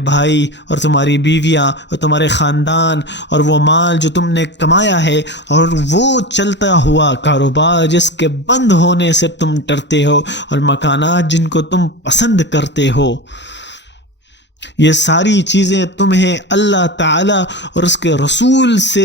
بھائی اور تمہاری بیویاں اور تمہارے خاندان اور وہ مال جو تم نے کمایا ہے اور وہ چلتا ہوا کاروبار جس کے بند ہونے سے تم ڈرتے ہو اور مکانات جن کو تم پسند کرتے ہو، یہ ساری چیزیں تمہیں اللہ تعالیٰ اور اس کے رسول سے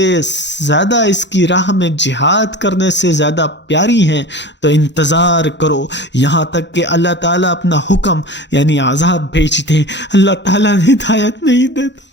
زیادہ اس کی راہ میں جہاد کرنے سے زیادہ پیاری ہیں، تو انتظار کرو یہاں تک کہ اللہ تعالیٰ اپنا حکم یعنی عذاب بھیج دے۔ اللہ تعالیٰ ہدایت نہیں دیتا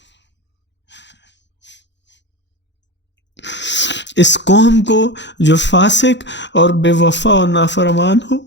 اس قوم کو جو فاسق اور بے وفا اور نافرمان ہو۔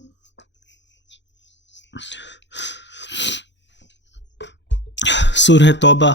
سورہ توبہ۔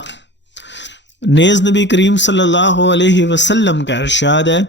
نیز نبی کریم صلی اللہ علیہ وسلم کا ارشاد ہے،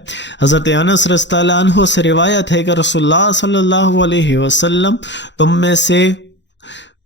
حضرت انس رضی اللہ عنہ سے روایت ہے کہ رسول اللہ صلی اللہ علیہ وسلم تم میں سے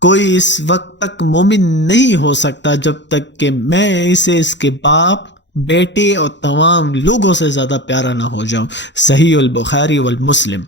کوئی اس وقت تک مومن نہیں ہو سکتا جب تک کہ میں اسے اس کے باپ، بیٹے اور تمام لوگوں سے زیادہ پیارا نہ ہو جاؤں۔ صحیح البخاری والمسلم۔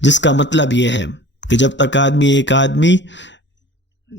جس کا مطلب یہ ہے کہ جب تک ایک آدمی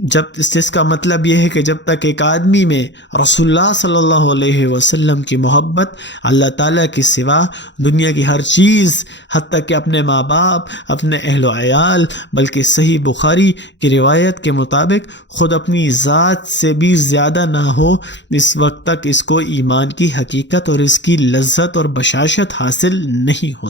جس کا مطلب یہ ہے کہ جب تک ایک آدمی میں رسول اللہ صلی اللہ علیہ وسلم کی محبت اللہ تعالیٰ کی سوا دنیا کی ہر چیز، حتیٰ کہ اپنے ماں باپ، اپنے اہل و عیال، بلکہ صحیح بخاری کی روایت کے مطابق خود اپنی ذات سے بھی زیادہ نہ ہو، اس وقت تک اس کو ایمان کی حقیقت اور اس کی لذت اور بشاشت حاصل نہیں ہو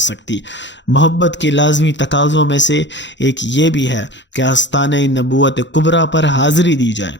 سکتی۔ محبت کے لازمی تقاضوں میں سے ایک یہ بھی ہے کہ آستانِ نبوت کبریٰ پر حاضری دی جائے،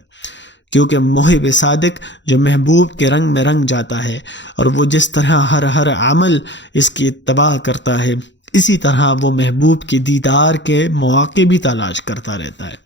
کیونکہ محب صادق جو محبوب کے رنگ میں رنگ جاتا ہے اور وہ جس طرح ہر عمل اس کی اتباع کرتا ہے، اسی طرح وہ محبوب کے دیدار کے مواقع بھی تلاش کرتا رہتا ہے۔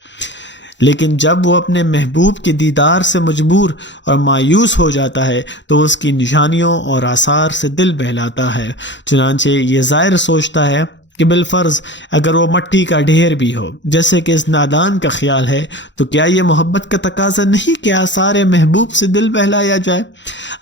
لیکن جب وہ اپنے محبوب کے دیدار سے مجبور اور مایوس ہو جاتا ہے تو اس کی نشانیوں اور آثار سے دل بہلاتا ہے، چنانچہ یہ ظاہر سوچتا ہے کہ بالفرض اگر وہ مٹی کا ڈھیر بھی ہو، جیسے کہ اس نادان کا خیال ہے، تو کیا یہ محبت کا تقاضا نہیں کہ آثار محبوب سے دل بہلایا جائے؟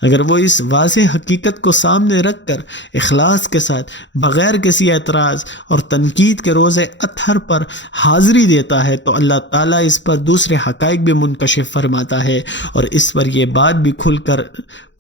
اگر وہ اس واضح حقیقت کو سامنے رکھ کر اخلاص کے ساتھ بغیر کسی اعتراض اور تنقید کے روز اطہر پر حاضری دیتا ہے تو اللہ تعالیٰ اس پر دوسرے حقائق بھی منکشف فرماتا ہے، اور اس پر یہ بات بھی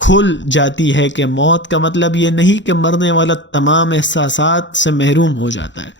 کھل جاتی ہے کہ موت کا مطلب یہ نہیں کہ مرنے والا تمام احساسات سے محروم ہو جاتا ہے،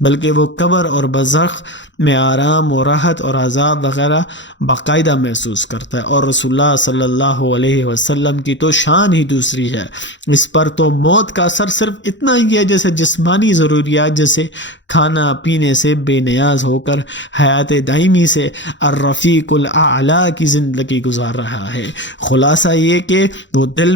بلکہ وہ قبر اور برزخ میں آرام و راحت اور عذاب وغیرہ باقاعدہ محسوس کرتا ہے۔ اور رسول اللہ صلی اللہ علیہ وسلم کی تو شان ہی دوسری ہے، اس پر تو موت کا اثر صرف اتنا ہی ہے جیسے جسمانی ضروریات جیسے کھانا پینے سے بے نیاز ہو کر حیات دائمی سے الرفیق الاعلیٰ کی زندگی گزار رہا ہے۔ خلاصہ یہ کہ وہ دل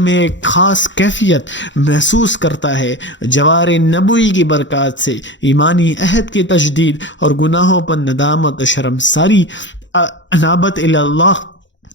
میں ایک خاص کیفیت محسوس کرتا ہے، جوار نبوی کی برکات سے ایمانی عہد کی تجدید اور گناہوں پر ندامت و شرمساری، انابت اللہ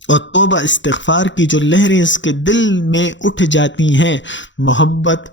اور توبہ استغفار کی جو لہریں اس کے دل میں اٹھ جاتی ہیں۔ محبت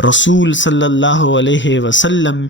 رسول صلی اللہ علیہ وسلم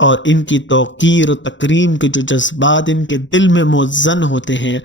اور ان کی توقیر و تکریم کے جو جذبات ان کے دل میں موزن ہوتے ہیں،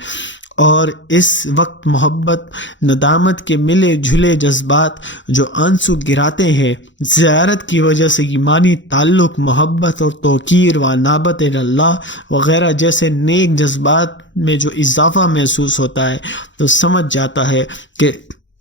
اور اس وقت محبت ندامت کے ملے جھلے جذبات جو آنسو گراتے ہیں، زیارت کی وجہ سے ایمانی تعلق، محبت اور توقیر و انابت اللہ وغیرہ جیسے نیک جذبات میں جو اضافہ محسوس ہوتا ہے، تو سمجھ جاتا ہے کہ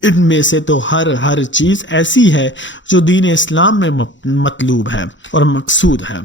ان میں سے تو ہر چیز ایسی ہے جو دین اسلام میں مطلوب ہے اور مقصود ہے۔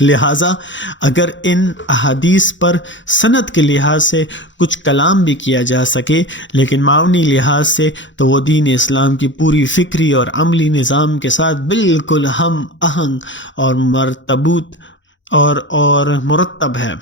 لہٰذا اگر ان احادیث پر سند کے لحاظ سے کچھ کلام بھی کیا جا سکے، لیکن معنوی لحاظ سے تو وہ دین اسلام کی پوری فکری اور عملی نظام کے ساتھ بالکل ہم آہنگ اور مرتب ہے۔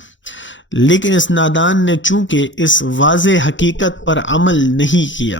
لیکن اس نادان نے چونکہ اس واضح حقیقت پر عمل نہیں کیا،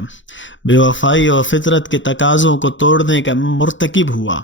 بے وفائی اور فطرت کے تقاضوں کو توڑنے کا مرتکب ہوا،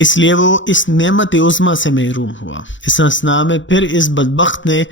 اس لیے وہ اس نعمت عظمیٰ سے محروم ہوا۔ اس اثناء میں پھر اس بدبخت نے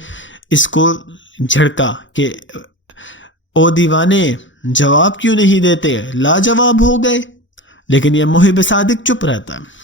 اس کو جھڑکا کہ او دیوانے، جواب کیوں نہیں دیتے، لاجواب ہو گئے۔ لیکن یہ محب صادق چپ رہتا ہے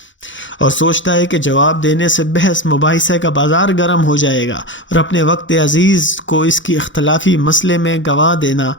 اور سوچتا ہے کہ جواب دینے سے بحث مباحثے کا بازار گرم ہو جائے گا، اور اپنے وقت عزیز کو اس کی اختلافی مسئلے میں گنوا دینا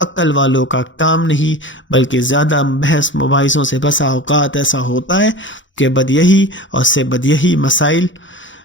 عقل والوں کا کام نہیں، بلکہ زیادہ بحث مباحثوں سے بسا اوقات ایسا ہوتا ہے کہ بدیہی اور سے بدیہی مسائل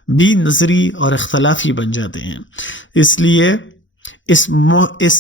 بھی نظری اور اختلافی بن جاتے ہیں۔ اس لیے اس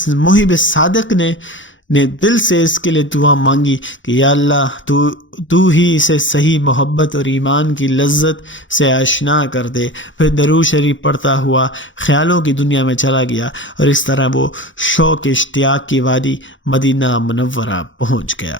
محب صادق نے دل سے اس کے لیے دعا مانگی کہ یا اللہ تو ہی اسے صحیح محبت اور ایمان کی لذت سے آشنا کر دے۔ پھر درود شریف پڑھتا ہوا خیالوں کی دنیا میں چلا گیا، اور اس طرح وہ شوق اشتیاق کی وادی مدینہ منورہ پہنچ گیا۔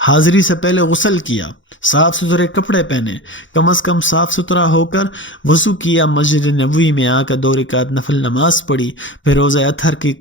حاضری سے پہلے غسل کیا، صاف ستھرے کپڑے پہنے، کم از کم صاف ستھرا ہو کر وضو کیا، مسجد نبوی میں آ کر 2 رکعت نفل نماز پڑھی، پھر روزہ اطہر کی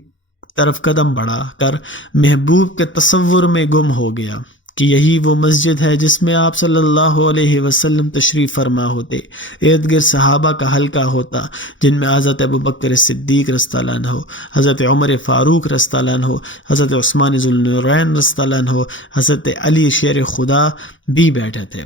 طرف قدم بڑھا کر محبوب کے تصور میں گم ہو گیا کہ یہی وہ مسجد ہے جس میں آپ صلی اللہ علیہ وسلم تشریف فرما ہوتے، ارد گرد صحابہ کا حلقہ ہوتا، جن میں حضرت ابوبکر صدیق رضی اللہ عنہ، حضرت عمر فاروق رضی اللہ عنہ، حضرت عثمان ذو النورین رضی اللہ عنہ، حضرت علی شیر خدا بھی بیٹھے تھے۔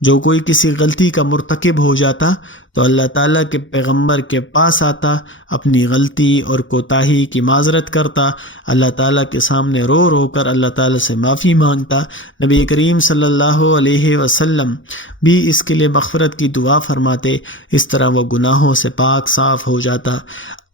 جو کوئی کسی غلطی کا مرتکب ہو جاتا تو اللہ تعالیٰ کے پیغمبر کے پاس آتا، اپنی غلطی اور کوتاہی کی معذرت کرتا، اللہ تعالیٰ کے سامنے رو رو کر اللہ تعالیٰ سے معافی مانگتا۔ نبی کریم صلی اللہ علیہ وسلم بھی اس کے لیے مغفرت کی دعا فرماتے، اس طرح وہ گناہوں سے پاک صاف ہو جاتا۔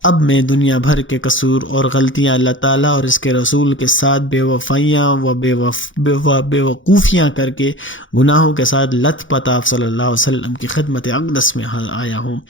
اب میں دنیا بھر کے قصور اور غلطیاں اللہ تعالیٰ اور اس کے رسول کے ساتھ بے وفائیاں و بے وقوفیاں کر کے گناہوں کے ساتھ لت پت آپ صلی اللہ علیہ وسلم کی خدمت اقدس میں آیا ہوں۔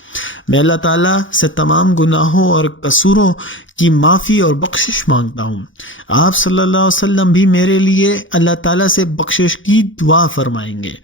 میں اللہ تعالیٰ سے تمام گناہوں اور قصوروں کی معافی اور بخشش مانگتا ہوں۔ آپ صلی اللہ علیہ وسلم بھی میرے لیے اللہ تعالیٰ سے بخشش کی دعا فرمائیں گے۔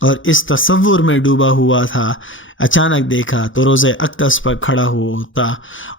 اور اس تصور میں ڈوبا ہوا تھا، اچانک دیکھا تو روزہ اقدس پر کھڑا ہوتا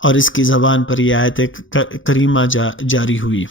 اور اس کی زبان پر یہ آیت کریمہ جاری ہوئی،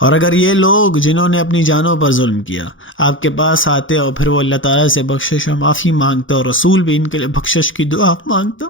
اور اگر یہ لوگ جنہوں نے اپنی جانوں پر ظلم کیا آپ کے پاس آتے اور پھر وہ اللہ تعالیٰ سے بخشش اور معافی مانگتا اور رسول بھی ان کے لیے بخشش کی دعا مانگتا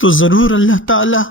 تو ضرور اللہ تعالیٰ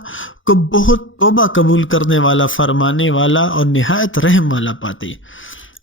کو بہت توبہ قبول کرنے والا، فرمانے والا اور نہایت رحم والا پاتے۔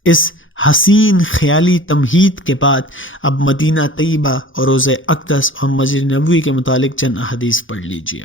اس حسین خیالی تمہید کے بعد اب مدینہ طیبہ اور روزہ اقدس اور مسجد نبوی کے متعلق چند احادیث پڑھ لیجئے۔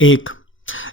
ایک،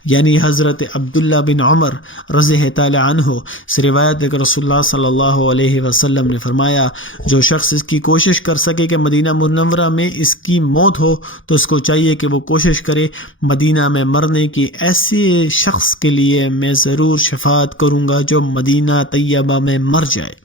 یعنی حضرت عبداللہ بن عمر رضی اللہ تعالی عنہ سے روایت ہے کہ رسول اللہ صلی اللہ علیہ وسلم نے فرمایا، جو شخص اس کی کوشش کر سکے کہ مدینہ منورہ میں اس کی موت ہو تو اس کو چاہیے کہ وہ کوشش کرے مدینہ میں مرنے کی۔ ایسے شخص کے لیے میں ضرور شفاعت کروں گا جو مدینہ طیبہ میں مر جائے۔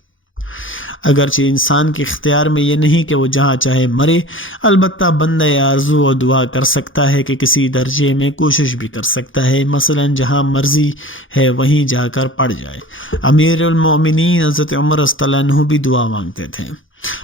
اگرچہ انسان کے اختیار میں یہ نہیں کہ وہ جہاں چاہے مرے، البتہ بندہ آرزو و دعا کر سکتا ہے کہ کسی درجے میں کوشش بھی کر سکتا ہے، مثلا جہاں مرضی ہے وہیں جا کر پڑ جائے۔ امیر المومنین حضرت عمر رضی اللہ عنہ بھی دعا مانگتے تھے،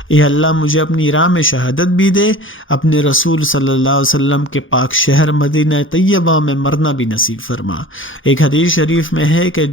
اے اللہ مجھے اپنی راہ میں شہادت بھی دے، اپنے رسول صلی اللہ علیہ وسلم کے پاک شہر مدینہ طیبہ میں مرنا بھی نصیب فرما۔ ایک حدیث شریف میں ہے کہ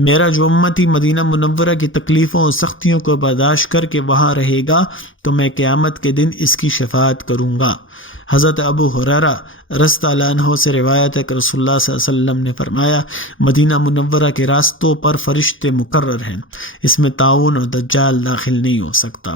میرا جو امتی مدینہ منورہ کی تکلیفوں اور سختیوں کو برداشت کر کے وہاں رہے گا تو میں قیامت کے دن اس کی شفاعت کروں گا۔ حضرت ابو ہریرہ رضی اللہ عنہ سے روایت ہے کہ رسول اللہ صلی اللہ علیہ وسلم نے فرمایا، مدینہ منورہ کے راستوں پر فرشتے مقرر ہیں، اس میں طاعون اور دجال داخل نہیں ہو سکتا۔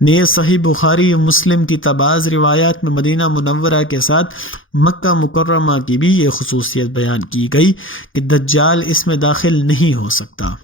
نیز صحیح بخاری و مسلم کی بعض روایات میں مدینہ منورہ کے ساتھ مکہ مکرمہ کی بھی یہ خصوصیت بیان کی گئی کہ دجال اس میں داخل نہیں ہو سکتا۔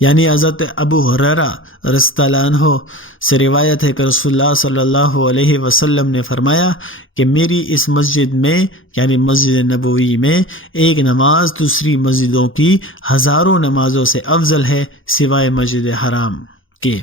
یعنی حضرت ابو ہریرہ رضی اللہ عنہ سے روایت ہے کہ رسول اللہ صلی اللہ علیہ وسلم نے فرمایا کہ میری اس مسجد میں یعنی مسجد نبوی میں ایک نماز دوسری مسجدوں کی ہزاروں نمازوں سے افضل ہے سوائے مسجد حرام کے۔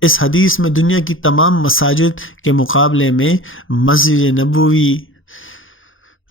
اس حدیث میں دنیا کی تمام مساجد کے مقابلے میں مسجد نبوی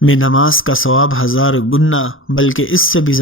میں نماز کا ثواب 1000 گنا بلکہ اس سے بھی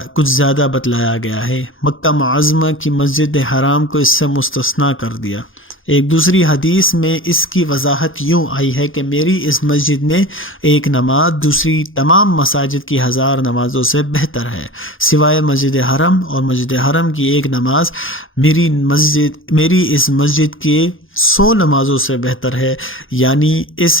کچھ زیادہ بتلایا گیا ہے۔ مکہ معظمہ کی مسجد حرام کو اس سے مستثنا کر دیا۔ ایک دوسری حدیث میں اس کی وضاحت یوں آئی ہے کہ میری اس مسجد میں ایک نماز دوسری تمام مساجد کی 1000 نمازوں سے بہتر ہے سوائے مسجد حرم، اور مسجد حرم کی ایک نماز میری اس مسجد کے 100 نمازوں سے بہتر ہے۔ یعنی اس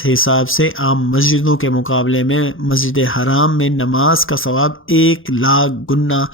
حساب سے عام مسجدوں کے مقابلے میں مسجد حرام میں نماز کا ثواب 1,00,000 گنا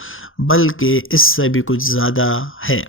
بلکہ اس سے بھی کچھ زیادہ ہے۔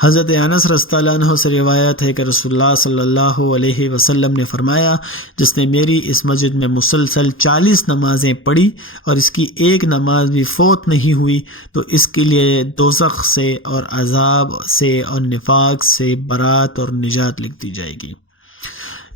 حضرت انس رضی اللہ عنہ سے روایت ہے کہ رسول اللہ صلی اللہ علیہ وسلم نے فرمایا، جس نے میری اس مسجد میں مسلسل 40 نمازیں پڑھی اور اس کی ایک نماز بھی فوت نہیں ہوئی تو اس کے لیے دوزخ سے اور عذاب سے اور نفاق سے برات اور نجات لکھ دی جائے گی۔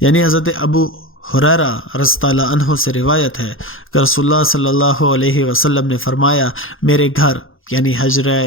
یعنی حضرت ابو ہریرہ رضی اللہ عنہ سے روایت ہے کہ رسول اللہ صلی اللہ علیہ وسلم نے فرمایا، میرے گھر یعنی حجرہ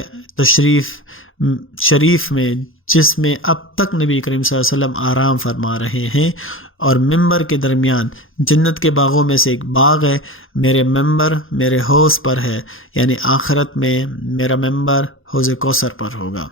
شریف میں جس میں اب تک نبی کریم صلی اللہ علیہ وسلم آرام فرما رہے ہیں اور ممبر کے درمیان جنت کے باغوں میں سے ایک باغ ہے، میرے ممبر میرے حوض پر ہے، یعنی آخرت میں میرا ممبر حوض کوثر پر ہوگا۔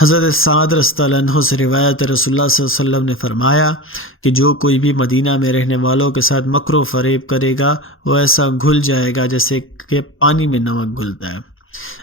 حضرت سعد رضی اللہ عنہ سے روایت رسول اللہ صلی اللہ علیہ وسلم نے فرمایا کہ جو کوئی بھی مدینہ میں رہنے والوں کے ساتھ مکر و فریب کرے گا وہ ایسا گھل جائے گا جیسے کہ پانی میں نمک گھلتا ہے۔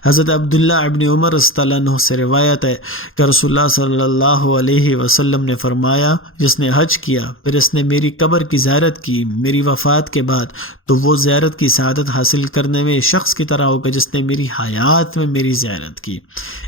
حضرت عبداللہ ابن عمر رضی اللہ عنہ سے روایت ہے کہ رسول اللہ صلی اللہ علیہ وسلم نے فرمایا، جس نے حج کیا پھر اس نے میری قبر کی زیارت کی میری وفات کے بعد، تو وہ زیارت کی سعادت حاصل کرنے میں شخص کی طرح ہوگا جس نے میری حیات میں میری زیارت کی۔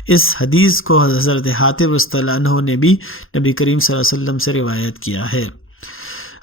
اس حدیث کو حضرت حاتب رضی اللہ عنہ نے بھی نبی کریم صلی اللہ علیہ وسلم سے روایت کیا ہے۔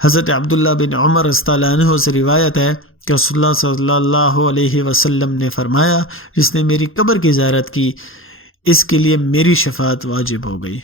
حضرت عبداللہ بن عمر رضی اللہ عنہ سے روایت ہے کہ رسول اللہ صلی اللہ علیہ وسلم نے فرمایا، جس نے میری قبر کی زیارت کی اس کے لیے میری شفاعت واجب ہو گئی۔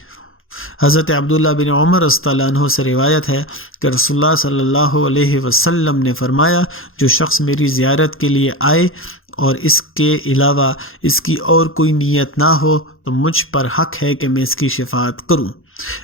حضرت عبداللہ بن عمر رضی اللہ عنہ سے روایت ہے کہ رسول اللہ صلی اللہ علیہ وسلم نے فرمایا، جو شخص میری زیارت کے لیے آئے اور اس کے علاوہ اس کی اور کوئی نیت نہ ہو تو مجھ پر حق ہے کہ میں اس کی شفاعت کروں۔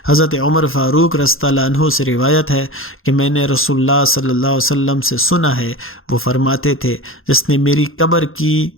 حضرت عمر فاروق رضی اللہ عنہ سے روایت ہے کہ میں نے رسول اللہ صلی اللہ علیہ وسلم سے سنا ہے، وہ فرماتے تھے، جس نے میری قبر کی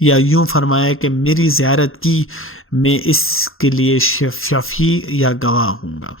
یا یوں فرمایا کہ میری زیارت کی، میں اس کے لیے شفیع یا گواہ ہوں گا۔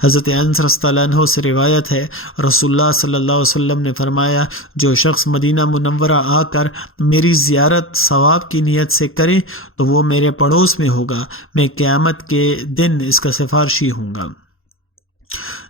حضرت انس رضی اللہ عنہ سے روایت ہے، رسول اللہ صلی اللہ علیہ وسلم نے فرمایا، جو شخص مدینہ منورہ آ کر میری زیارت ثواب کی نیت سے کرے تو وہ میرے پڑوس میں ہوگا، میں قیامت کے دن اس کا سفارشی ہوں گا۔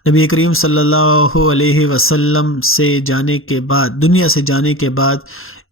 نبی کریم صلی اللہ علیہ وسلم سے جانے کے بعد، دنیا سے جانے کے بعد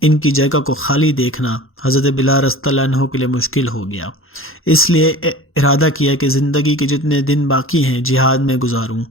ان کی جگہ کو خالی دیکھنا حضرت بلال رضی اللہ عنہ کے لیے مشکل ہو گیا، اس لیے ارادہ کیا کہ زندگی کے جتنے دن باقی ہیں جہاد میں گزاروں۔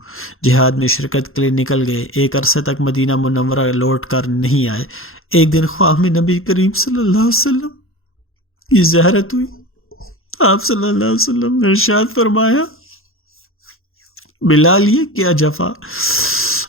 جہاد میں شرکت کے لیے نکل گئے، ایک عرصے تک مدینہ منورہ لوٹ کر نہیں آئے۔ ایک دن خواب میں نبی کریم صلی اللہ علیہ وسلم کی زیارت ہوئی۔ آپ صلی اللہ علیہ وسلم نے ارشاد فرمایا، بلال یہ کیا جفا،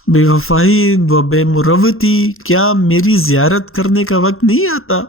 بے وفائی و بے مروتی، کیا میری زیارت کرنے کا وقت نہیں آتا؟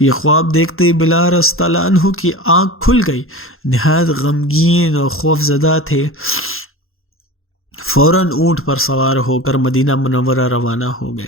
یہ خواب دیکھتے ہی بلال رضی اللہ عنہ کی آنکھ کھل گئی، نہایت غمگین اور خوف زدہ تھے۔ فوراً اونٹ پر سوار ہو کر مدینہ منورہ روانہ ہو گئے۔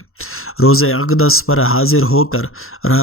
روز اقدس پر حاضر ہو کر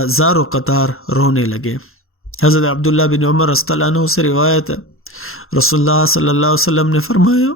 زار و قطار رونے لگے۔ حضرت عبداللہ بن عمر رضی اللہ عنہ سے روایت ہے، رسول اللہ صلی اللہ علیہ وسلم نے فرمایا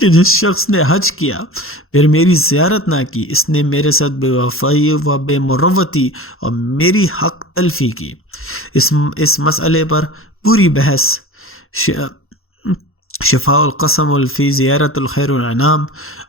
کہ جس شخص نے حج کیا پھر میری زیارت نہ کی، اس نے میرے ساتھ بے وفائی و بے مروتی اور میری حق تلفی کی۔ اس مسئلے پر پوری بحث شفاء القسم الفی زیارت الخیر الانام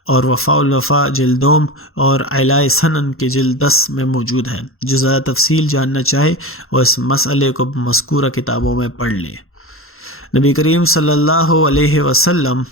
اور وفاء الوفا جلدوم اور اعلاء سنن کے جلد 10 میں موجود ہے۔ جو زیادہ تفصیل جاننا چاہے وہ اس مسئلے کو مذکورہ کتابوں میں پڑھ لے۔ نبی کریم صلی اللہ علیہ وسلم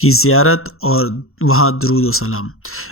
کی زیارت اور وہاں درود و سلام۔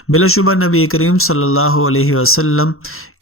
بلا شبہ نبی کریم صلی اللہ علیہ وسلم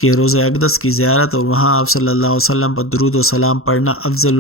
کے روز اقدس کی زیارت اور وہاں آپ صلی اللہ علیہ وسلم پر درود و سلام پڑھنا افضل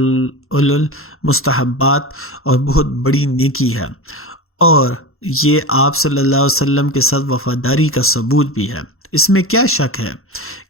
المستحبات اور بہت بڑی نیکی ہے، اور یہ آپ صلی اللہ علیہ وسلم کے ساتھ وفاداری کا ثبوت بھی ہے۔ اس میں کیا شک ہے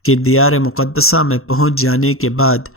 کہ دیار مقدسہ میں پہنچ جانے کے بعد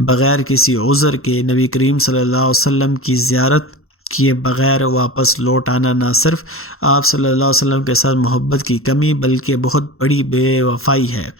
بغیر کسی عذر کے نبی کریم صلی اللہ علیہ وسلم کی زیارت کیے بغیر واپس لوٹ آنا نہ صرف آپ صلی اللہ علیہ وسلم کے ساتھ محبت کی کمی بلکہ بہت بڑی بے وفائی ہے۔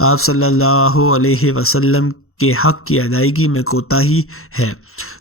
آپ صلی اللہ علیہ وسلم کے حق کی ادائیگی میں کوتاہی ہے،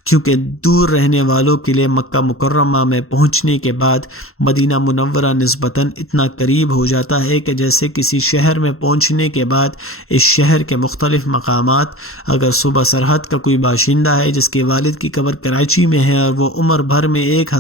کیونکہ دور رہنے والوں کے لیے مکہ مکرمہ میں پہنچنے کے بعد مدینہ منورہ نسبتاً اتنا قریب ہو جاتا ہے کہ جیسے کسی شہر میں پہنچنے کے بعد اس شہر کے مختلف مقامات، اگر صوبہ سرحد کا کوئی باشندہ ہے جس کے والد کی قبر کراچی میں ہے اور وہ عمر بھر میں ایک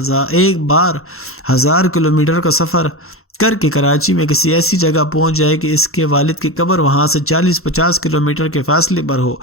بار 1000 کلومیٹر کا سفر کر کے کراچی میں کسی ایسی جگہ پہنچ جائے کہ اس کے والد کی قبر وہاں سے 40-50 کلومیٹر کے فاصلے پر ہو،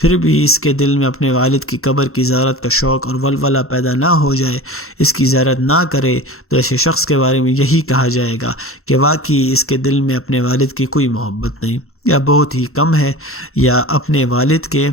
پھر بھی اس کے دل میں اپنے والد کی قبر کی زیارت کا شوق اور ولولہ پیدا نہ ہو جائے، اس کی زیارت نہ کرے، تو ایسے شخص کے بارے میں یہی کہا جائے گا کہ واقعی اس کے دل میں اپنے والد کی کوئی محبت نہیں، یا بہت ہی کم ہے، یا اپنے والد کے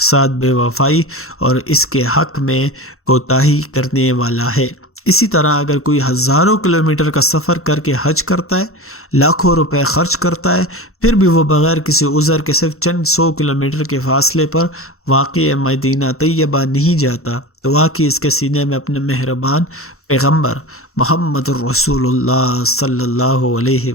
ساتھ بے وفائی اور اس کے حق میں کوتاہی کرنے والا ہے۔ اسی طرح اگر کوئی ہزاروں کلومیٹر کا سفر کر کے حج کرتا ہے، لاکھوں روپے خرچ کرتا ہے، پھر بھی وہ بغیر کسی عذر کے صرف چند 100 کلومیٹر کے فاصلے پر واقع مدینہ طیبہ نہیں جاتا، تو واقعی اس کے سینے میں اپنے مہربان پیغمبر محمد الرسول اللہ صلی اللہ علیہ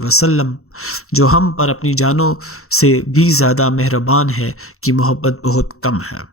وسلم، جو ہم پر اپنی جانوں سے بھی زیادہ مہربان ہے، کی محبت بہت کم ہے۔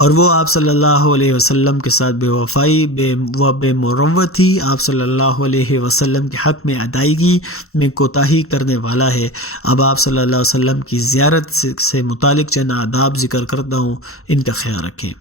اور وہ آپ صلی اللہ علیہ وسلم کے ساتھ بے وفائی بے مروت تھی. آپ صلی اللہ علیہ وسلم کے حق میں ادائیگی میں کوتاہی کرنے والا ہے. اب آپ صلی اللہ علیہ وسلم کی زیارت سے متعلق چند آداب ذکر کرتا ہوں، ان کا خیال رکھیں.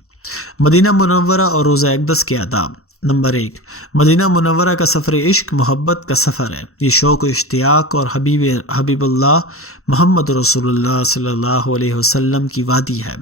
مدینہ منورہ اور روضہ اقدس کے آداب. نمبر 1، مدینہ منورہ کا سفر عشق محبت کا سفر ہے. یہ شوق و اشتیاق اور حبیب اللہ محمد رسول اللہ صلی اللہ علیہ وسلم کی وادی ہے.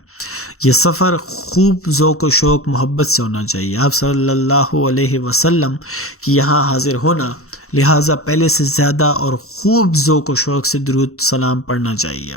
یہ سفر خوب ذوق و شوق محبت سے ہونا چاہیے. آپ صلی اللہ علیہ وسلم کی یہاں حاضر ہونا، لہٰذا پہلے سے زیادہ اور خوب ذوق و شوق سے درود سلام پڑھنا چاہیے.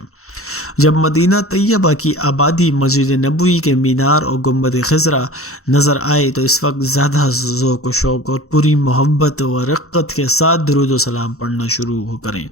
جب مدینہ طیبہ کی آبادی، مسجد نبوی کے مینار اور گنبد خضرا نظر آئے تو اس وقت زیادہ ذوق و شوق اور پوری محبت و رقت کے ساتھ درود و سلام پڑھنا شروع کریں.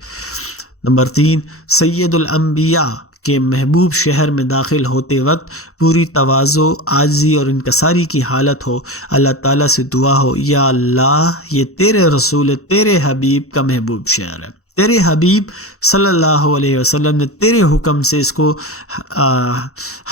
نمبر 3، سید الانبیاء کے محبوب شہر میں داخل ہوتے وقت پوری تواضع، عاجزی اور انکساری کی حالت ہو. اللہ تعالیٰ سے دعا ہو، یا اللہ یہ تیرے رسول تیرے حبیب کا محبوب شہر ہے. تیرے حبیب صلی اللہ علیہ وسلم نے تیرے حکم سے اس کو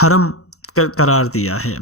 حرم قرار دیا ہے.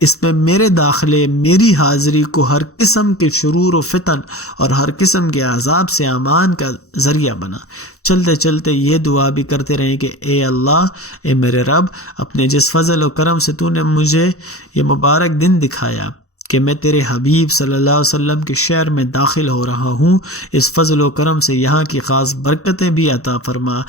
اس میں میرے داخلے، میری حاضری کو ہر قسم کے شرور و فتن اور ہر قسم کے عذاب سے امان کا ذریعہ بنا. چلتے چلتے یہ دعا بھی کرتے رہیں کہ اے اللہ، اے میرے رب، اپنے جس فضل و کرم سے تو نے مجھے یہ مبارک دن دکھایا کہ میں تیرے حبیب صلی اللہ علیہ وسلم کے شہر میں داخل ہو رہا ہوں، اس فضل و کرم سے یہاں کی خاص برکتیں بھی عطا فرما.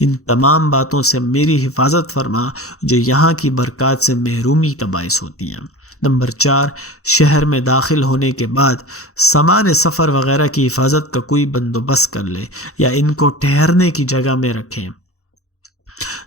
ان تمام باتوں سے میری حفاظت فرما جو یہاں کی برکات سے محرومی کا باعث ہوتی ہیں. نمبر 4، شہر میں داخل ہونے کے بعد سامان سفر وغیرہ کی حفاظت کا کوئی بندوبست کر لے یا ان کو ٹھہرنے کی جگہ میں رکھیں.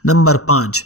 نمبر 5،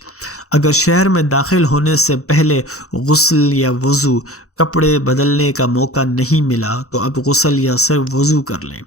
اگر شہر میں داخل ہونے سے پہلے غسل یا وضو، کپڑے بدلنے کا موقع نہیں ملا تو اب غسل یا صرف وضو کر لیں.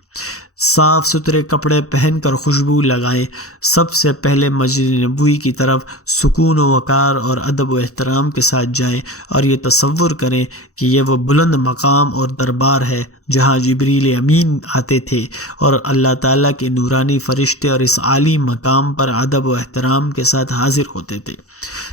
صاف ستھرے کپڑے پہن کر خوشبو لگائیں. سب سے پہلے مسجد نبوی کی طرف سکون و وقار اور ادب و احترام کے ساتھ جائیں اور یہ تصور کریں کہ یہ وہ بلند مقام اور دربار ہے جہاں جبریل امین آتے تھے اور اللہ تعالیٰ کے نورانی فرشتے اور اس عالی مقام پر ادب و احترام کے ساتھ حاضر ہوتے تھے.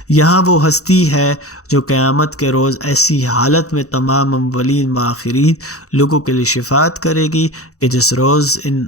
یہاں وہ ہستی ہے جو قیامت کے روز ایسی حالت میں تمام اولین و آخرین لوگوں کے لیے شفاعت کرے گی کہ جس روز ان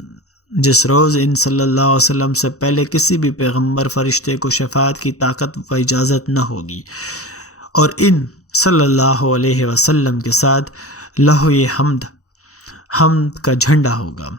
صلی اللہ علیہ وسلم سے پہلے کسی بھی پیغمبر فرشتے کو شفاعت کی طاقت و اجازت نہ ہوگی، اور ان صلی اللہ علیہ وسلم کے ساتھ لوح حمد کا جھنڈا ہوگا.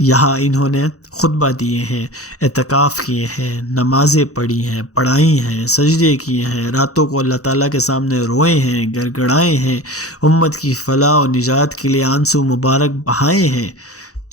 یہاں انہوں نے خطبہ دیے ہیں، اعتکاف کیے ہیں، نمازیں پڑھی ہیں، پڑھائی ہیں، سجدے کیے ہیں، راتوں کو اللہ تعالیٰ کے سامنے روئے ہیں، گڑگڑائے ہیں، امت کی فلاح و نجات کے لیے آنسو مبارک بہائے ہیں.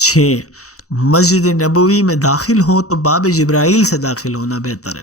6، مسجد نبوی میں داخل ہوں تو باب جبرائیل سے داخل ہونا بہتر ہے.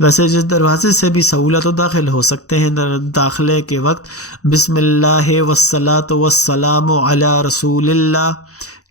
ویسے جس دروازے سے بھی سہولت و داخل ہو سکتے ہیں، داخلے کے وقت بسم اللہ والصلاۃ والسلام علی رسول اللہ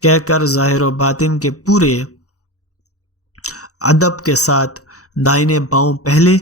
کہہ کر ظاہر و باطن کے پورے ادب کے ساتھ دائنے پاؤں پہلے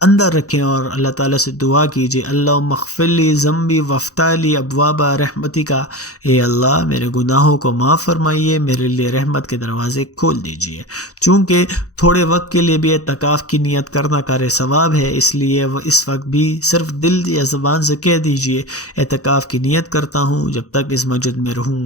اندر رکھیں اور اللہ تعالیٰ سے دعا کیجیے، اللہم اغفر لی ذنبی وافتح لی ابواب رحمتی کا، اے اللہ میرے گناہوں کو معاف فرمائیے، میرے لیے رحمت کے دروازے کھول دیجیے. چونکہ تھوڑے وقت کے لیے بھی اعتکاف کی نیت کرنا کار ثواب ہے، اس لیے وہ اس وقت بھی صرف دل یا زبان سے کہہ دیجیے اعتکاف کی نیت کرتا ہوں، جب تک اس مسجد میں رہوں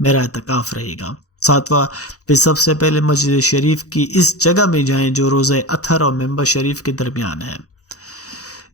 میرا اعتکاف رہے گا. 7واں، پھر سب سے پہلے مسجد شریف کی اس جگہ میں جائیں جو روضہ اطہر اور منبر شریف کے درمیان ہے،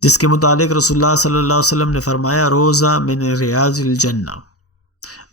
جس کے متعلق رسول اللہ صلی اللہ علیہ وسلم نے فرمایا روضہ من ریاض الجنہ،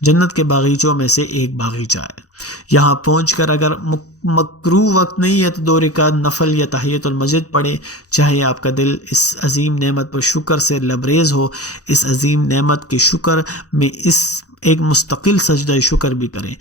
جنت کے باغیچوں میں سے ایک باغیچہ ہے. یہاں پہنچ کر اگر مکروہ وقت نہیں ہے تو 2 رکعت نفل یا تحیۃ المسجد پڑھیں. چاہے آپ کا دل اس عظیم نعمت پر شکر سے لبریز ہو، اس عظیم نعمت کے شکر میں اس ایک مستقل سجدہ شکر بھی کریں،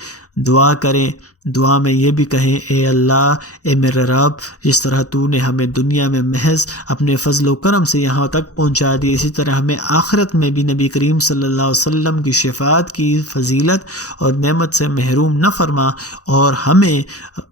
دعا کریں. دعا میں یہ بھی کہیں اے اللہ، اے میرے رب، جس طرح تو نے ہمیں دنیا میں محض اپنے فضل و کرم سے یہاں تک پہنچا دی، اسی طرح ہمیں آخرت میں بھی نبی کریم صلی اللہ علیہ وسلم کی شفاعت کی فضیلت اور نعمت سے محروم نہ فرما، اور ہمیں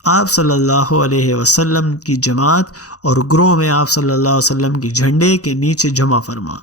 آپ صلی اللہ علیہ وسلم کی جماعت اور گروہ میں آپ صلی اللہ علیہ وسلم کی جھنڈے کے نیچے جمع فرما،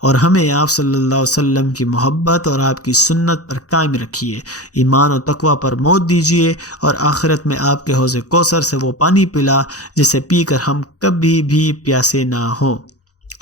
اور ہمیں آپ صلی اللہ علیہ وسلم کی محبت اور آپ کی سنت پر قائم رکھیے. ایمان و تقوی پر موت دیجیے اور آخرت میں آپ کے حوض کوثر سے وہ پانی پلا جسے پی کر ہم کبھی بھی پیاسے نہ ہوں.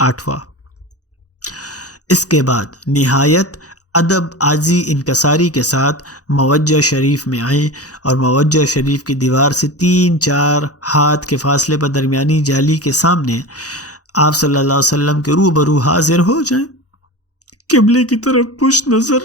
8واں، اس کے بعد نہایت ادب عاجزی انکساری کے ساتھ موجہ شریف میں آئیں اور موجہ شریف کی دیوار سے 3-4 ہاتھ کے فاصلے پر درمیانی جالی کے سامنے آپ صلی اللہ علیہ وسلم کے روبرو حاضر ہو جائیں. قبلے کی طرف پشت نظر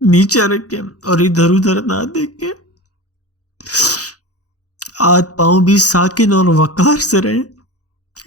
نیچے رکھیں اور ادھر ادھر نہ دیکھیں. ہاتھ پاؤں بھی ساکن اور وقار سے رہیں.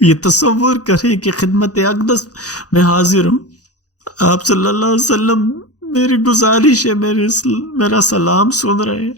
یہ تصور کریں کہ خدمت اقدس میں حاضر ہوں. آپ صلی اللہ علیہ وسلم میری گزارش ہے، میرا سلام سن رہے ہیں.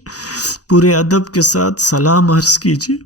پورے ادب کے ساتھ سلام عرض کیجیے.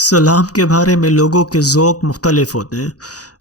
سلام کے بارے میں لوگوں کے ذوق مختلف ہوتے ہیں.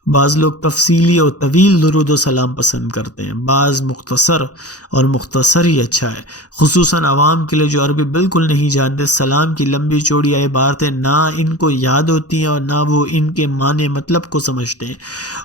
بعض لوگ تفصیلی اور طویل درود و سلام پسند کرتے ہیں، بعض مختصر، اور مختصر ہی اچھا ہے. خصوصاً عوام کے لیے جو عربی بالکل نہیں جانتے، سلام کی لمبی چوڑی عبارتیں نہ ان کو یاد ہوتی ہیں اور نہ وہ ان کے معنی مطلب کو سمجھتے ہیں،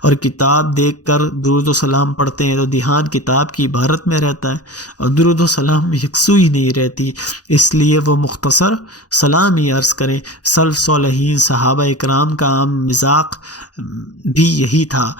اور کتاب دیکھ کر درود و سلام پڑھتے ہیں تو دھیان کتاب کی عبارت میں رہتا ہے اور درود و سلام میں یکسوئی نہیں رہتی. اس لیے وہ مختصر سلام ہی عرض کریں. سلف صالحین صحابہ اکرام کا عام مذاق بھی یہی تھا.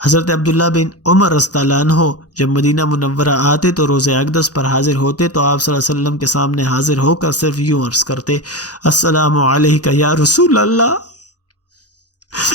حضرت عبداللہ بن عمر رضی اللہ عنہ جب مدینہ منورہ آتے تو روزہ اقدس پر حاضر ہوتے تو آپ صلی اللہ علیہ وسلم کے سامنے حاضر ہو کر صرف یوں عرض کرتے، السلام علیکہ یا رسول اللہ.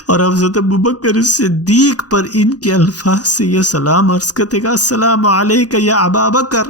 اور حضرت ابوبکر صدیق پر ان کے الفاظ سے یہ سلام عرض کرتے کہ السلام علیکہ یا ابا بکر.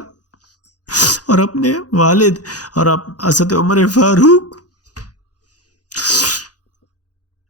اور اپنے والد اور حضرت عمر فاروق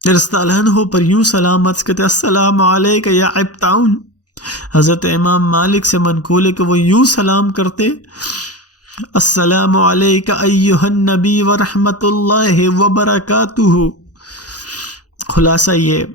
رضی اللہ عنہ پر یوں سلام عرض کرتے، السلام علیکہ یا ابتعون. حضرت امام مالک سے منقول ہے کہ وہ یوں سلام کرتے، السلام علیکہ ایہا النبی ورحمۃ اللہ وبرکاتہ. خلاصہ یہ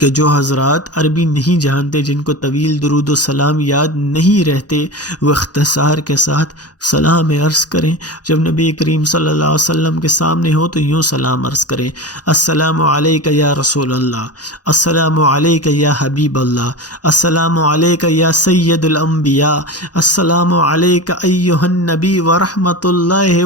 کہ جو حضرات عربی نہیں جانتے، جن کو طویل درود و سلام یاد نہیں رہتے، وہ اختصار کے ساتھ سلام عرض کریں. جب نبی کریم صلی اللہ علیہ وسلم کے سامنے ہو تو یوں سلام عرض کریں، السلام علیکہ یا رسول اللہ، السلام علیکہ یا حبیب اللہ، السلام علیکہ یا سید الانبیاء، السلام علیکہ ایہا النبی ورحمۃ اللہ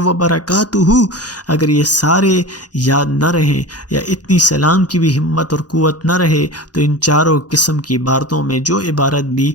وبرکاتہ. اگر یہ سارے یاد نہ رہیں یا اتنی سلام کی بھی ہمت اور قوت نہ رہے تو ان چاروں قسم کی عبارتوں میں جو عبارت بھی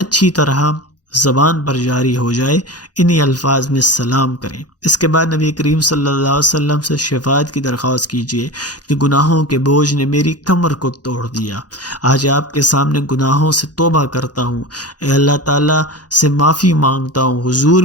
اچھی طرح زبان پر جاری ہو جائے، انہی الفاظ میں سلام کریں. اس کے بعد نبی کریم صلی اللہ علیہ وسلم سے شفاعت کی درخواست کیجیے کہ گناہوں کے بوجھ نے میری کمر کو توڑ دیا. آج آپ کے سامنے گناہوں سے توبہ کرتا ہوں، اے اللہ تعالیٰ سے معافی مانگتا ہوں. حضور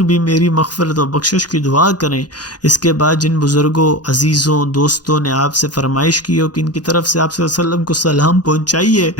بھی میری مغفرت و بخشش کی دعا کریں. اس کے بعد جن بزرگوں، عزیزوں، دوستوں نے آپ سے فرمائش کی ہو کہ ان کی طرف سے آپ صلی اللہ علیہ وسلم کو سلام پہنچائیے،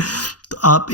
تو آپ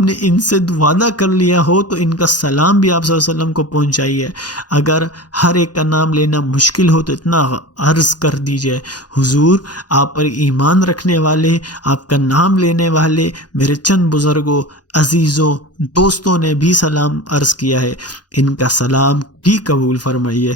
نے ان سے وعدہ کر لیا ہو تو ان کا سلام بھی آپ صلی اللہ علیہ وسلم کو پہنچائیے. اگر ہر ایک کا نام لینا مشکل ہو تو اتنا عرض کر دیجئے، حضور آپ پر ایمان رکھنے والے، آپ کا نام لینے والے میرے چند بزرگوں، عزیزوں، دوستوں نے بھی سلام عرض کیا ہے، ان کا سلام بھی قبول فرمائیے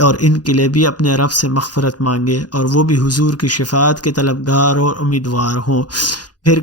اور ان کے لیے بھی اپنے رب سے مغفرت مانگے اور وہ بھی حضور کی شفاعت کے طلبگار اور امیدوار ہوں. پھر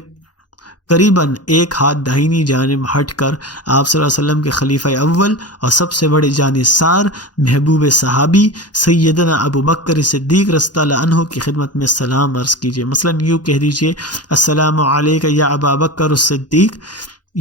قریباً ایک ہاتھ داہنی جانب ہٹ کر آپ صلی اللہ علیہ وسلم کے خلیفہ اول اور سب سے بڑے جانثار محبوب صحابی سیدنا ابو بکر صدیق رضی اللہ عنہ کی خدمت میں سلام عرض کیجیے. مثلاً یوں کہہ دیجیے، السلام علیکہ یا ابا بکر الصدیق،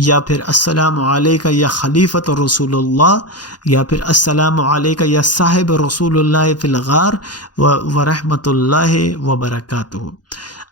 یا پھر السلام علیکہ یا خلیفۃ رسول اللہ، یا پھر السلام علیکہ یا صاحب رسول اللہ فی الغار ورحمۃ اللہ وبرکاتہ.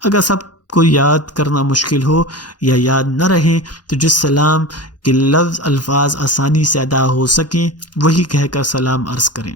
اگر سب کو یاد کرنا مشکل ہو یا یاد نہ رہیں تو جس سلام کے لفظ الفاظ آسانی سے ادا ہو سکیں وہی کہہ کر سلام عرض کریں.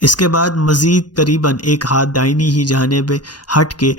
اس کے بعد مزید قریباً ایک ہاتھ دائنی ہی جانب ہٹ کے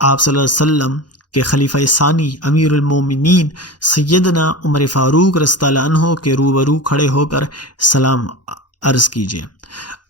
آپ صلی اللہ علیہ وسلم کہ خلیفہ ثانی امیر المومنین سیدنا عمر فاروق رضی اللہ عنہ کے روبرو کھڑے ہو کر سلام عرض کیجیے،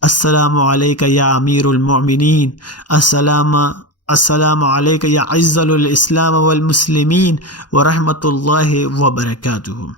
السلام علیکہ یا امیر المومنین، السلام علیکہ یا عز الاسلام والمسلمین ورحمۃ اللہ وبرکاتہ.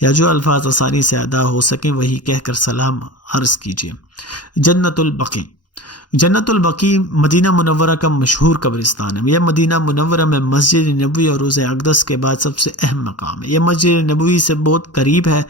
یا جو الفاظ آسانی سے ادا ہو سکیں وہی کہہ کر سلام عرض کیجیے. جنت البقیع مدینہ منورہ کا مشہور قبرستان ہے. یہ مدینہ منورہ میں مسجد نبوی اور روضہ اقدس کے بعد سب سے اہم مقام ہے. یہ مسجد نبوی سے بہت قریب ہے.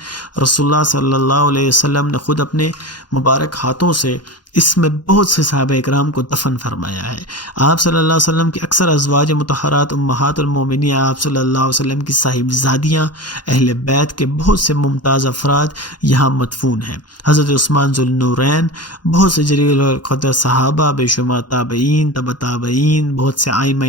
رسول اللہ صلی اللہ علیہ وسلم نے خود اپنے مبارک ہاتھوں سے اس میں بہت سے صحابہ اکرام کو دفن فرمایا ہے۔ آپ صلی اللہ علیہ وسلم کی اکثر ازواج مطہرات امہات المومنین، آپ صلی اللہ علیہ وسلم کی صاحبزادیاں، اہل بیت کے بہت سے ممتاز افراد یہاں مدفون ہیں۔ حضرت عثمان ذو النورین، بہت سے جلیل القدر صحابہ، بے شمار تابعین، تبع تابعین، بہت سے ائمہ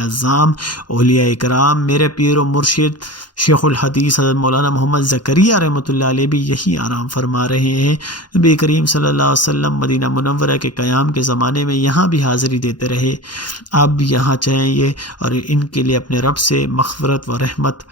اعظام، اولیاء اکرام، میرے پیر و مرشد شیخ الحدیث حضرت مولانا محمد زکریا رحمۃ اللہ علیہ بھی یہی آرام فرما رہے ہیں۔ نبی کریم صلی اللہ علیہ وسلم مدینہ منورہ کے قیام کے زمانے میں یہاں بھی حاضری دیتے رہے۔ آپ بھی یہاں چاہیے اور ان کے لیے اپنے رب سے مغفرت و رحمت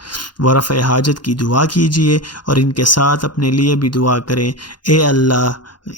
و رفع حاجت کی دعا کیجیے، اور ان کے ساتھ اپنے لیے بھی دعا کریں۔ اے اللہ،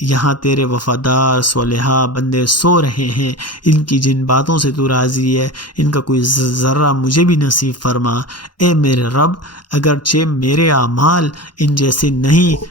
یہاں تیرے وفادار صالحہ بندے سو رہے ہیں، ان کی جن باتوں سے تو راضی ہے ان کا کوئی ذرہ مجھے بھی نصیب فرما۔ اے میرے رب، اگرچہ میرے اعمال ان جیسے نہیں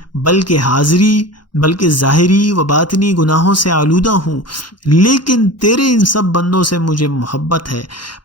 بلکہ ظاہری و باطنی گناہوں سے آلودہ ہوں، لیکن تیرے ان سب بندوں سے مجھے محبت ہے،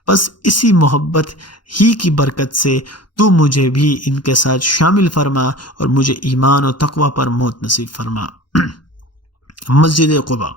بس اسی محبت ہی کی برکت سے تو مجھے بھی ان کے ساتھ شامل فرما اور مجھے ایمان و تقوی پر موت نصیب فرما۔ مسجد قباء۔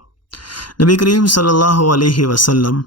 نبی کریم صلی اللہ علیہ وسلم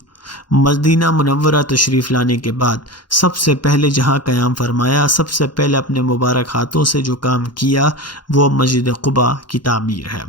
مدینہ منورہ تشریف لانے کے بعد سب سے پہلے جہاں قیام فرمایا، سب سے پہلے اپنے مبارک ہاتھوں سے جو کام کیا وہ مسجد قباء کی تعمیر ہے۔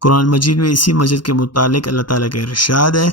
قرآن مجید میں اسی مسجد کے متعلق اللہ تعالیٰ کا ارشاد ہے،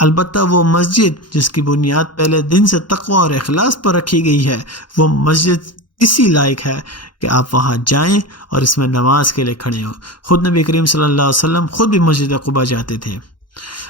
البتہ وہ مسجد جس کی بنیاد پہلے دن سے تقوی اور اخلاص پر رکھی گئی ہے، وہ مسجد اسی لائق ہے کہ آپ وہاں جائیں اور اس میں نماز کے لیے کھڑے ہوں۔ خود نبی کریم صلی اللہ علیہ وسلم خود بھی مسجد قباء جاتے تھے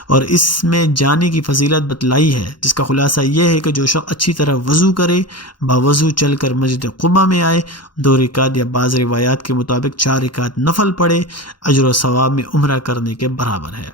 اور اس میں جانے کی فضیلت بتلائی ہے، جس کا خلاصہ یہ ہے کہ جو شخص اچھی طرح وضو کرے، باوضو چل کر مسجد قباء میں آئے، 2 رکعت یا بعض روایات کے مطابق 4 رکعت نفل پڑھے، اجر و ثواب میں عمرہ کرنے کے برابر ہے۔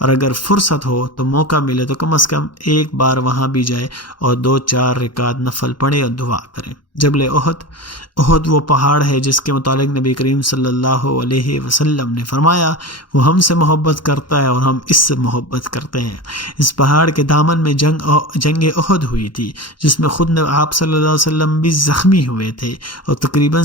اور اگر فرصت ہو تو موقع ملے تو کم از کم ایک بار وہاں بھی جائے اور 2-4 رکعت نفل پڑھے اور دعا کریں۔ جبل احد وہ پہاڑ ہے جس کے متعلق نبی کریم صلی اللہ علیہ وسلم نے فرمایا، وہ ہم سے محبت کرتا ہے اور ہم اس سے محبت کرتے ہیں۔ اس پہاڑ کے دامن میں جنگ احد ہوئی تھی، جس میں خود آپ صلی اللہ علیہ وسلم بھی زخمی ہوئے تھے اور تقریباً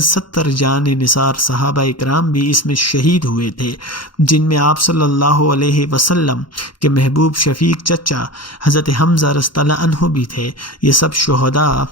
70 جان نثار صحابہ اکرام بھی اس میں شہید ہوئے تھے، جن میں آپ صلی اللہ علیہ وسلم کے محبوب شفیق چچا حضرت حمزہ رضی اللہ عنہ بھی تھے۔ یہ سب شہداء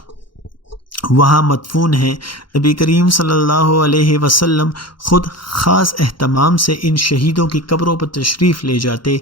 وہاں مدفون ہیں۔ نبی کریم صلی اللہ علیہ وسلم خود خاص اہتمام سے ان شہیدوں کی قبروں پر تشریف لے جاتے۔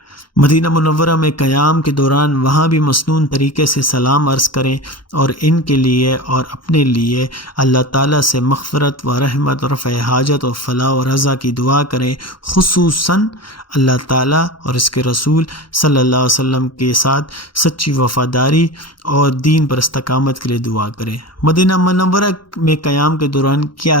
مدینہ منورہ میں قیام کے دوران وہاں بھی مسنون طریقے سے سلام عرض کریں اور ان کے لیے اور اپنے لیے اللہ تعالیٰ سے مغفرت و رحمت اور رفع حاجت و فلاح و رضا کی دعا کریں، خصوصاً اللہ تعالیٰ اور اس کے رسول صلی اللہ علیہ وسلم کے ساتھ سچی وفاداری اور دین پر استقامت کے لیے دعا کریں۔ مدینہ منورہ میں قیام کے دوران کیا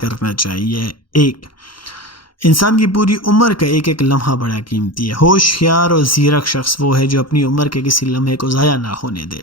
کرنا چاہیے؟ 1، انسان کی پوری عمر کا ایک ایک لمحہ بڑا قیمتی ہے۔ ہوشیار اور زیرک شخص وہ ہے جو اپنی عمر کے کسی لمحے کو ضائع نہ ہونے دے۔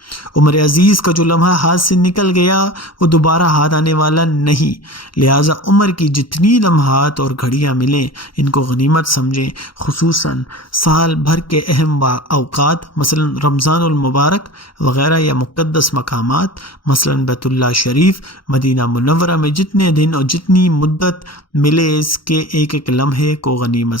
عمر عزیز کا جو لمحہ ہاتھ سے نکل گیا وہ دوبارہ ہاتھ آنے والا نہیں، لہٰذا عمر کی جتنی لمحات اور گھڑیاں ملیں ان کو غنیمت سمجھیں، خصوصاً سال بھر کے اہم اوقات مثلا رمضان المبارک وغیرہ یا مقدس مقامات مثلا بیت اللہ شریف، مدینہ منورہ میں جتنے دن اور جتنی مدت ملے اس کے ایک لمحے کو غنیمت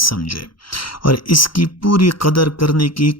سمجھے اور اس کی پوری قدر کرنے کی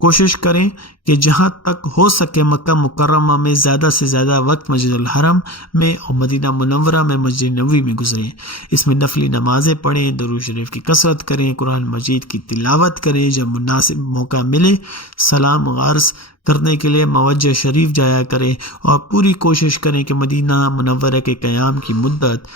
کوشش کریں کہ جہاں تک ہو سکے مکہ مکرمہ میں زیادہ سے زیادہ وقت مسجد الحرم میں اور مدینہ منورہ میں مسجد نبوی میں گزریں۔ اس میں نفلی نمازیں پڑھیں، درود شریف کی کثرت کریں، قرآن مجید کی تلاوت کریں، جب مناسب موقع ملے سلام عرض کرنے کے لیے موجہ شریف جایا کریں اور پوری کوشش کریں کہ مدینہ منورہ کے قیام کی مدت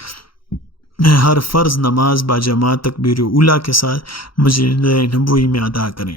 ہر فرض نماز باجماعت تکبیر اولیٰ کے ساتھ مسجد نبوی میں ادا کریں۔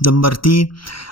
نمبر 3،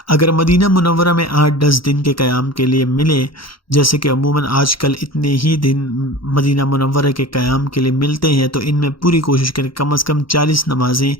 اگر مدینہ منورہ میں 8-10 دن کے قیام کے لیے ملے، جیسے کہ عموماً آج کل اتنے ہی دن مدینہ منورہ کے قیام کے لیے ملتے ہیں، تو ان میں پوری کوشش کریں کم از کم 40 نمازیں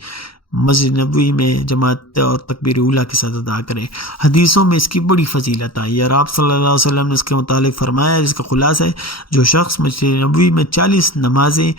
مسجد نبوی میں جماعت اور تکبیر اولیٰ کے ساتھ ادا کریں۔ حدیثوں میں اس کی بڑی فضیلت آئی اور آپ صلی اللہ علیہ وسلم نے اس کے متعلق فرمایا، جس کا خلاصہ ہے جو شخص مسجد نبوی میں 40 نمازیں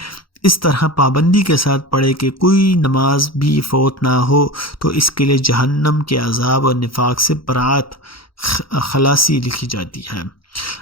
اس طرح پابندی کے ساتھ پڑھے کہ کوئی نماز بھی فوت نہ ہو تو اس کے لیے جہنم کے عذاب اور نفاق سے برات خلاصی لکھی جاتی ہے۔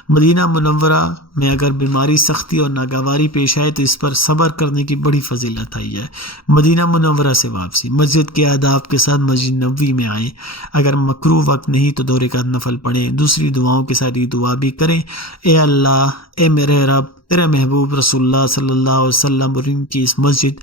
مدینہ منورہ میں اگر بیماری، سختی اور ناگواری پیش آئے تو اس پر صبر کرنے کی بڑی فضیلت آئی ہے۔ مدینہ منورہ سے واپسی، مسجد کے آداب کے ساتھ مسجد نبوی میں آئیں۔ اگر مکروہ وقت نہیں تو 2 رکعت نفل پڑھیں، دوسری دعاؤں کے ساتھ یہ دعا بھی کریں: اے اللہ، اے میرے رب، تیرے محبوب رسول اللہ صلی اللہ علیہ وسلم اور ان کی اس مسجد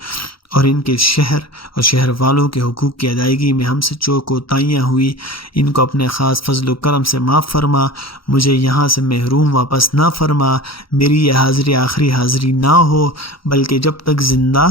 اور ان کے شہر اور شہر والوں کے حقوق کی ادائیگی میں ہم سے جو کوتاہیاں ہوئی ان کو اپنے خاص فضل و کرم سے معاف فرما، مجھے یہاں سے محروم واپس نہ فرما، میری یہ حاضری آخری حاضری نہ ہو، بلکہ جب تک زندہ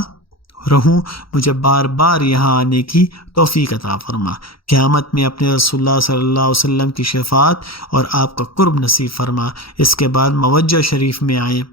رہوں مجھے بار بار یہاں آنے کی توفیق عطا فرما، قیامت میں اپنے رسول اللہ صلی اللہ علیہ وسلم کی شفاعت اور آپ کا قرب نصیب فرما۔ اس کے بعد موجہ شریف میں آئیں،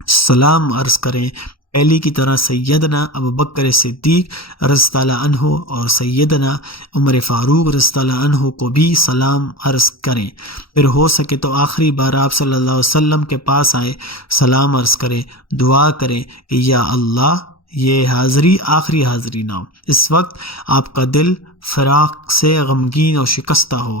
سلام عرض کریں، پہلی کی طرح سیدنا ابوبکر صدیق رضی اللہ عنہ اور سیدنا عمر فاروق رضی اللہ عنہ کو بھی سلام عرض کریں، پھر ہو سکے تو آخری بار آپ صلی اللہ علیہ وسلم کے پاس آئے، سلام عرض کریں، دعا کریں کہ یا اللہ یہ حاضری آخری حاضری نہ ہو۔ اس وقت آپ کا دل فراق سے غمگین اور شکستہ ہو،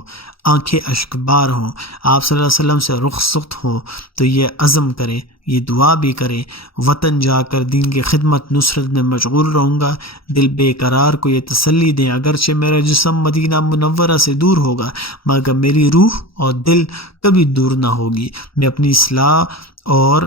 آنکھیں اشکبار ہوں، آپ صلی اللہ علیہ وسلم سے رخصت ہو تو یہ عزم کریں، یہ دعا بھی کریں: وطن جا کر دین کی خدمت نصرت میں مشغول رہوں گا۔ دل بے قرار کو یہ تسلی دیں: اگرچہ میرا جسم مدینہ منورہ سے دور ہوگا مگر میری روح اور دل کبھی دور نہ ہوگی، میں اپنی اصلاح اور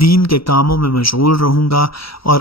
دین کے کاموں میں مشغول رہوں گا اور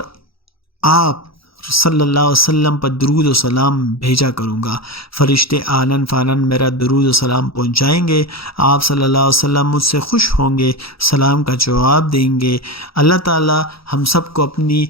آپ صلی اللہ علیہ وسلم پر درود و سلام بھیجا کروں گا، فرشتے آنن فانن میرا درود و سلام پہنچائیں گے، آپ صلی اللہ علیہ وسلم مجھ سے خوش ہوں گے، سلام کا جواب دیں گے۔ اللہ تعالی ہم سب کو اپنی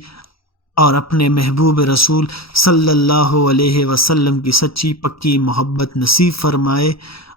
اور اپنے محبوب رسول صلی اللہ علیہ وسلم کی سچی پکی محبت نصیب فرمائے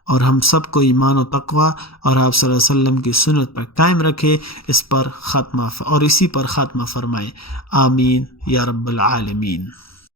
اور ہم سب کو ایمان و تقوی اور آپ صلی اللہ علیہ وسلم کی سنت پر قائم رکھے، اسی پر خاتمہ فرمائے، آمین یا رب العالمین۔